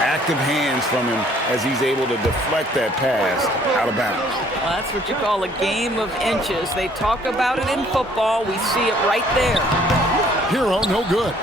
Active hands from him as he's able to deflect that pass out of bounds. Well, that's what you call a game of inches. They talk about it in football. We see it right there. Hero, no good.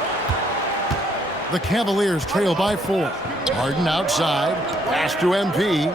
The Cavaliers trail by 4. Harden outside. Pass to MP.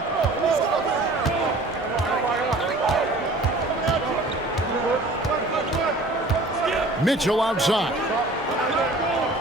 Mitchell outside.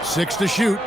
6 to shoot.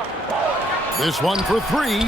This one for 3.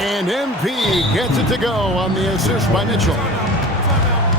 And MP gets it to go on the assist by Mitchell.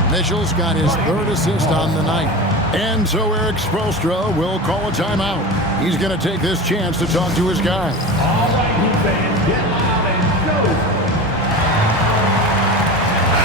Mitchell's got his 3rd assist on the night. And so Eric Spoelstra will call a timeout. He's going to take this chance to talk to his guy.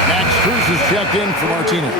Max Strus is checked in for Martinez.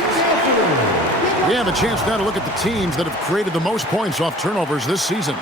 We have a chance now to look at the teams that have created the most points off turnovers this season.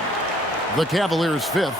The Cavaliers 5th.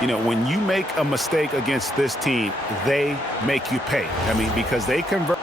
You know, when you make a mistake against this team, they make you pay. I mean, because they convert.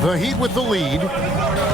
The Heat with the lead.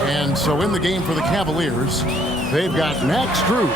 And so in the game for the Cavaliers, they've got Max Strus.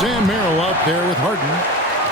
Sam Merrill out there with Harden.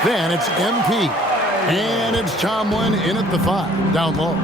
Then it's MP. And it's Tomlin in at the 5, down low.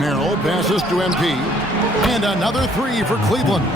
Merrill passes to MP. And another 3 for Cleveland.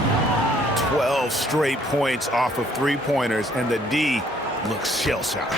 12 straight points off of 3-pointers, and the D looks shell-shocked.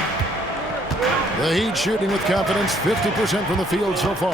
The Heat shooting with confidence, 50% from the field so far.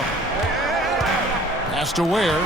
Pass to Ware.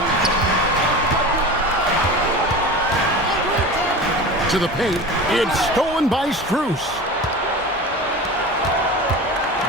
To the paint. It's stolen by Strus.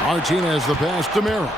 Martinez the pass to Merrill.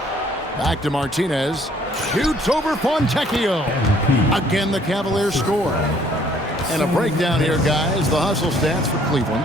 Back to Martinez. Shoots over Fontecchio. Again, the Cavaliers score. And a breakdown here, guys. The hustle stats for Cleveland.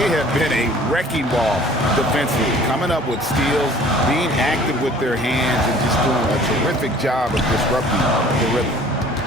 They have been a wrecking ball defensively, coming up with steals, being active with their hands, and just doing a terrific job of disrupting the rhythm.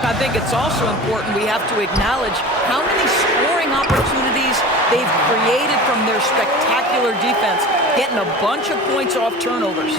I think it's also important we have to acknowledge how many scoring opportunities they've created from their spectacular defense, getting a bunch of points off turnovers.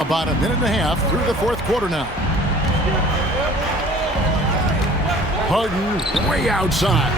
About a minute and a half through the 4th quarter now. Harden way outside.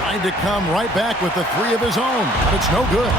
Trying to come right back with the 3 of his own, but it's no good.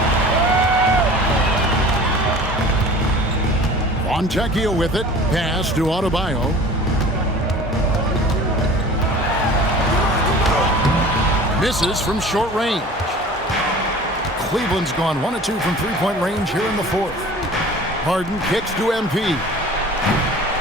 Fontecchio with it. Pass to Adebayo. Misses from short range. Cleveland's gone 1 of 2 from 3-point range here in the 4th. Harden kicks to MP.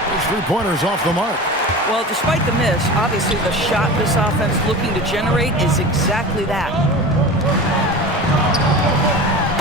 Those 3-pointers off the mark. Well, despite the miss, obviously the shot this offense looking to generate is exactly that.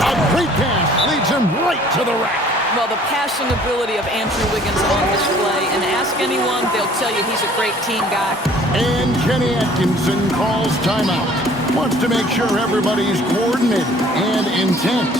A great pass leads him right to the rack. Well, the passing ability of Andrew Wiggins on display, and ask anyone, they'll tell you he's a great team guy. And Kenny Atkinson calls timeout. Wants to make sure everybody's coordinated and intent.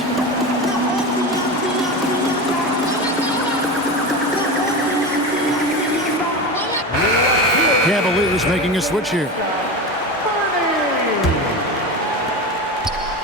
Cavaliers making a switch here.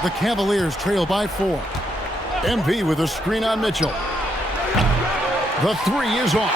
The Cavaliers trail by 4. MP with a screen on Mitchell. The 3 is off.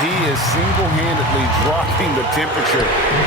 He is single-handedly dropping the temperature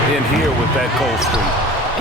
in here with that cold streak.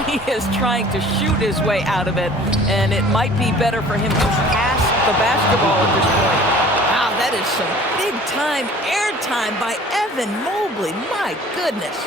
He is trying to shoot his way out of it, and it might be better for him to pass the basketball at this point. Wow, that is some big-time airtime by Evan Mobley. My goodness.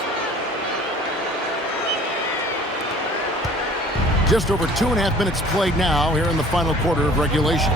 Just over 2.5 minutes played now here in the final quarter of regulation.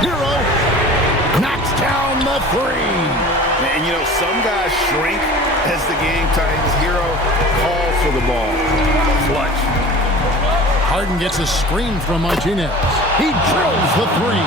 Hero knocks down the 3. And you know, some guys shrink as the game tightens. Hero calls for the ball. Clutch. Harden gets a screen from Martinez. He drills the 3.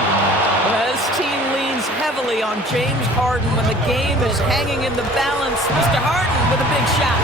This team leans heavily on James Harden when the game is hanging in the balance. Mr. Harden with a big shot.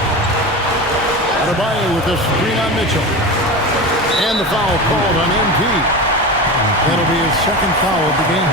Adebayo with a screen on Mitchell. And the foul called on MP. That'll be his second foul of the game.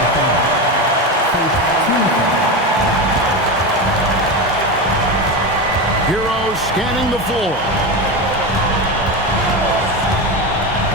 Hero scanning the floor.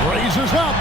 Raises up.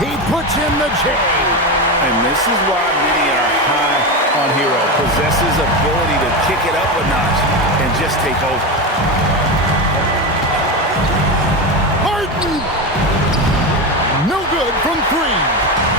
He puts in the J. And this is why many are high on Hero. Possesses ability to kick it up a notch and just take over. Harden! No good from 3.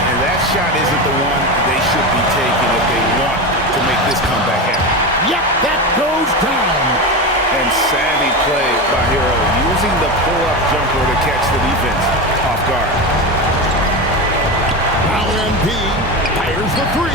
And that shot isn't the one they should be taking if they want to make this comeback happen. Yep, that goes down. And savvy play by Hero, using the pull-up jumper to catch the defense off guard. Now MP fires the 3.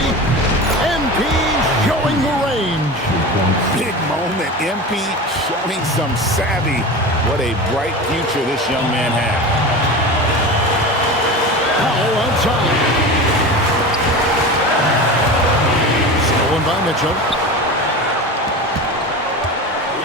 MP showing the range. Big moment. MP showing some savvy. What a bright future this young man has. Powell outside. Stolen by Mitchell.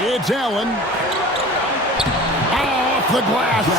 It's Allen. Off the glass.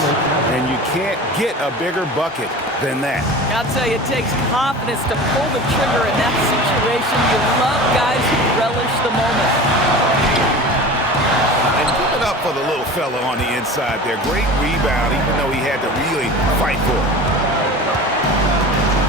And you can't get a bigger bucket than that. I'll tell you, it takes confidence to pull the trigger in that situation. You love guys who relish the moment. And give it up for the little fella on the inside there. Great rebound, even though he had to really fight for it.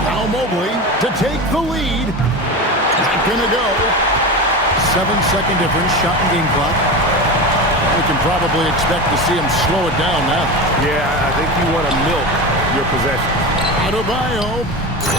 Now Mobley to take the lead. Not gonna go. 7-second difference, shot and game clock. We can probably expect to see him slow it down now. Yeah, I think you want to milk your possession. Adebayo.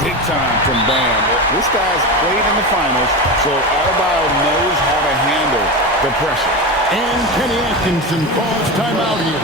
Big time from Bam. This guy's played in the finals, so Adebayo knows how to handle the pressure. And Kenny Atkinson calls timeout here.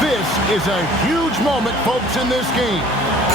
This is a huge moment, folks, in this game.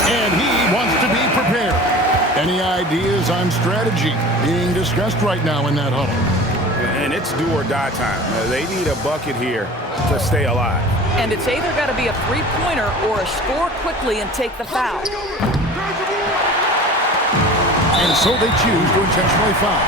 And he wants to be prepared. Any ideas on strategy being discussed right now in that huddle? And it's do or die time. They need a bucket here to stay alive. And it's either got to be a three-pointer or a score quickly and take the foul. And so they choose to intentionally foul.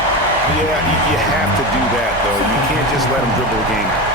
Yeah, you have to do that, though. You can't just let them dribble the game out.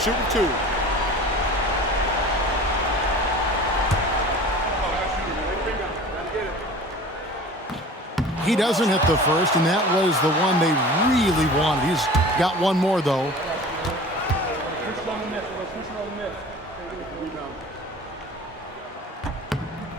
Shooting 2. He doesn't hit the first, and that was the one they really wanted. He's got one more, though.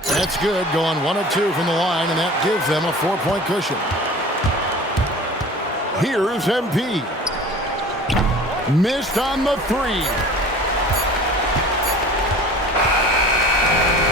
That's good, going 1 of 2 from the line, and that gives them a 4-point cushion. Here's MP. Missed on the 3.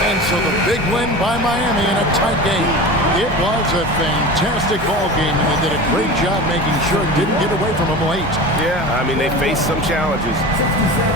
And so the big win by Miami in a tight game. It was a fantastic ball game, and they did a great job making sure it didn't get away from them late. Yeah, I mean, they faced some challenges.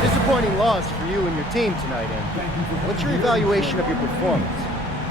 Disappointing loss for you and your team tonight, Andy. What's your evaluation of your performance?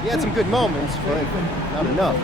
You had some good moments, but not enough.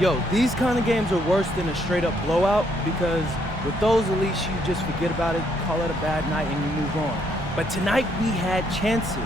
Yo, these kind of games are worse than a straight-up blowout because with those, at least you just forget about it, call it a bad night, and you move on. But tonight we had chances.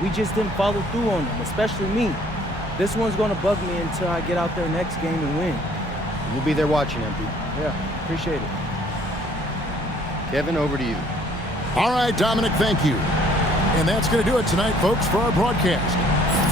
We just didn't follow through on them, especially me. This one's going to bug me until I get out there next game and win. We'll be there watching, MP. Yeah, appreciate it. Kevin, over to you. All right, Dominic, thank you. And that's going to do it tonight, folks, for our broadcast.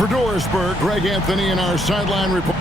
For Dorisburg, Greg Anthony and our sideline report.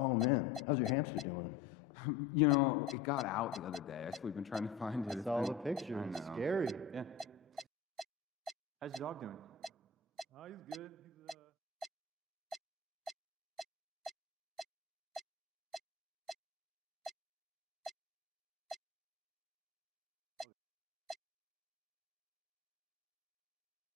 Oh, man. How's your hamster doing? You know, it got out the other day. We've been trying to find it. I saw the picture. It's scary. Yeah. How's your dog doing? Oh, he's good.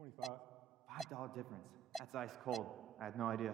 $25 difference. That's ice cold. I had no idea.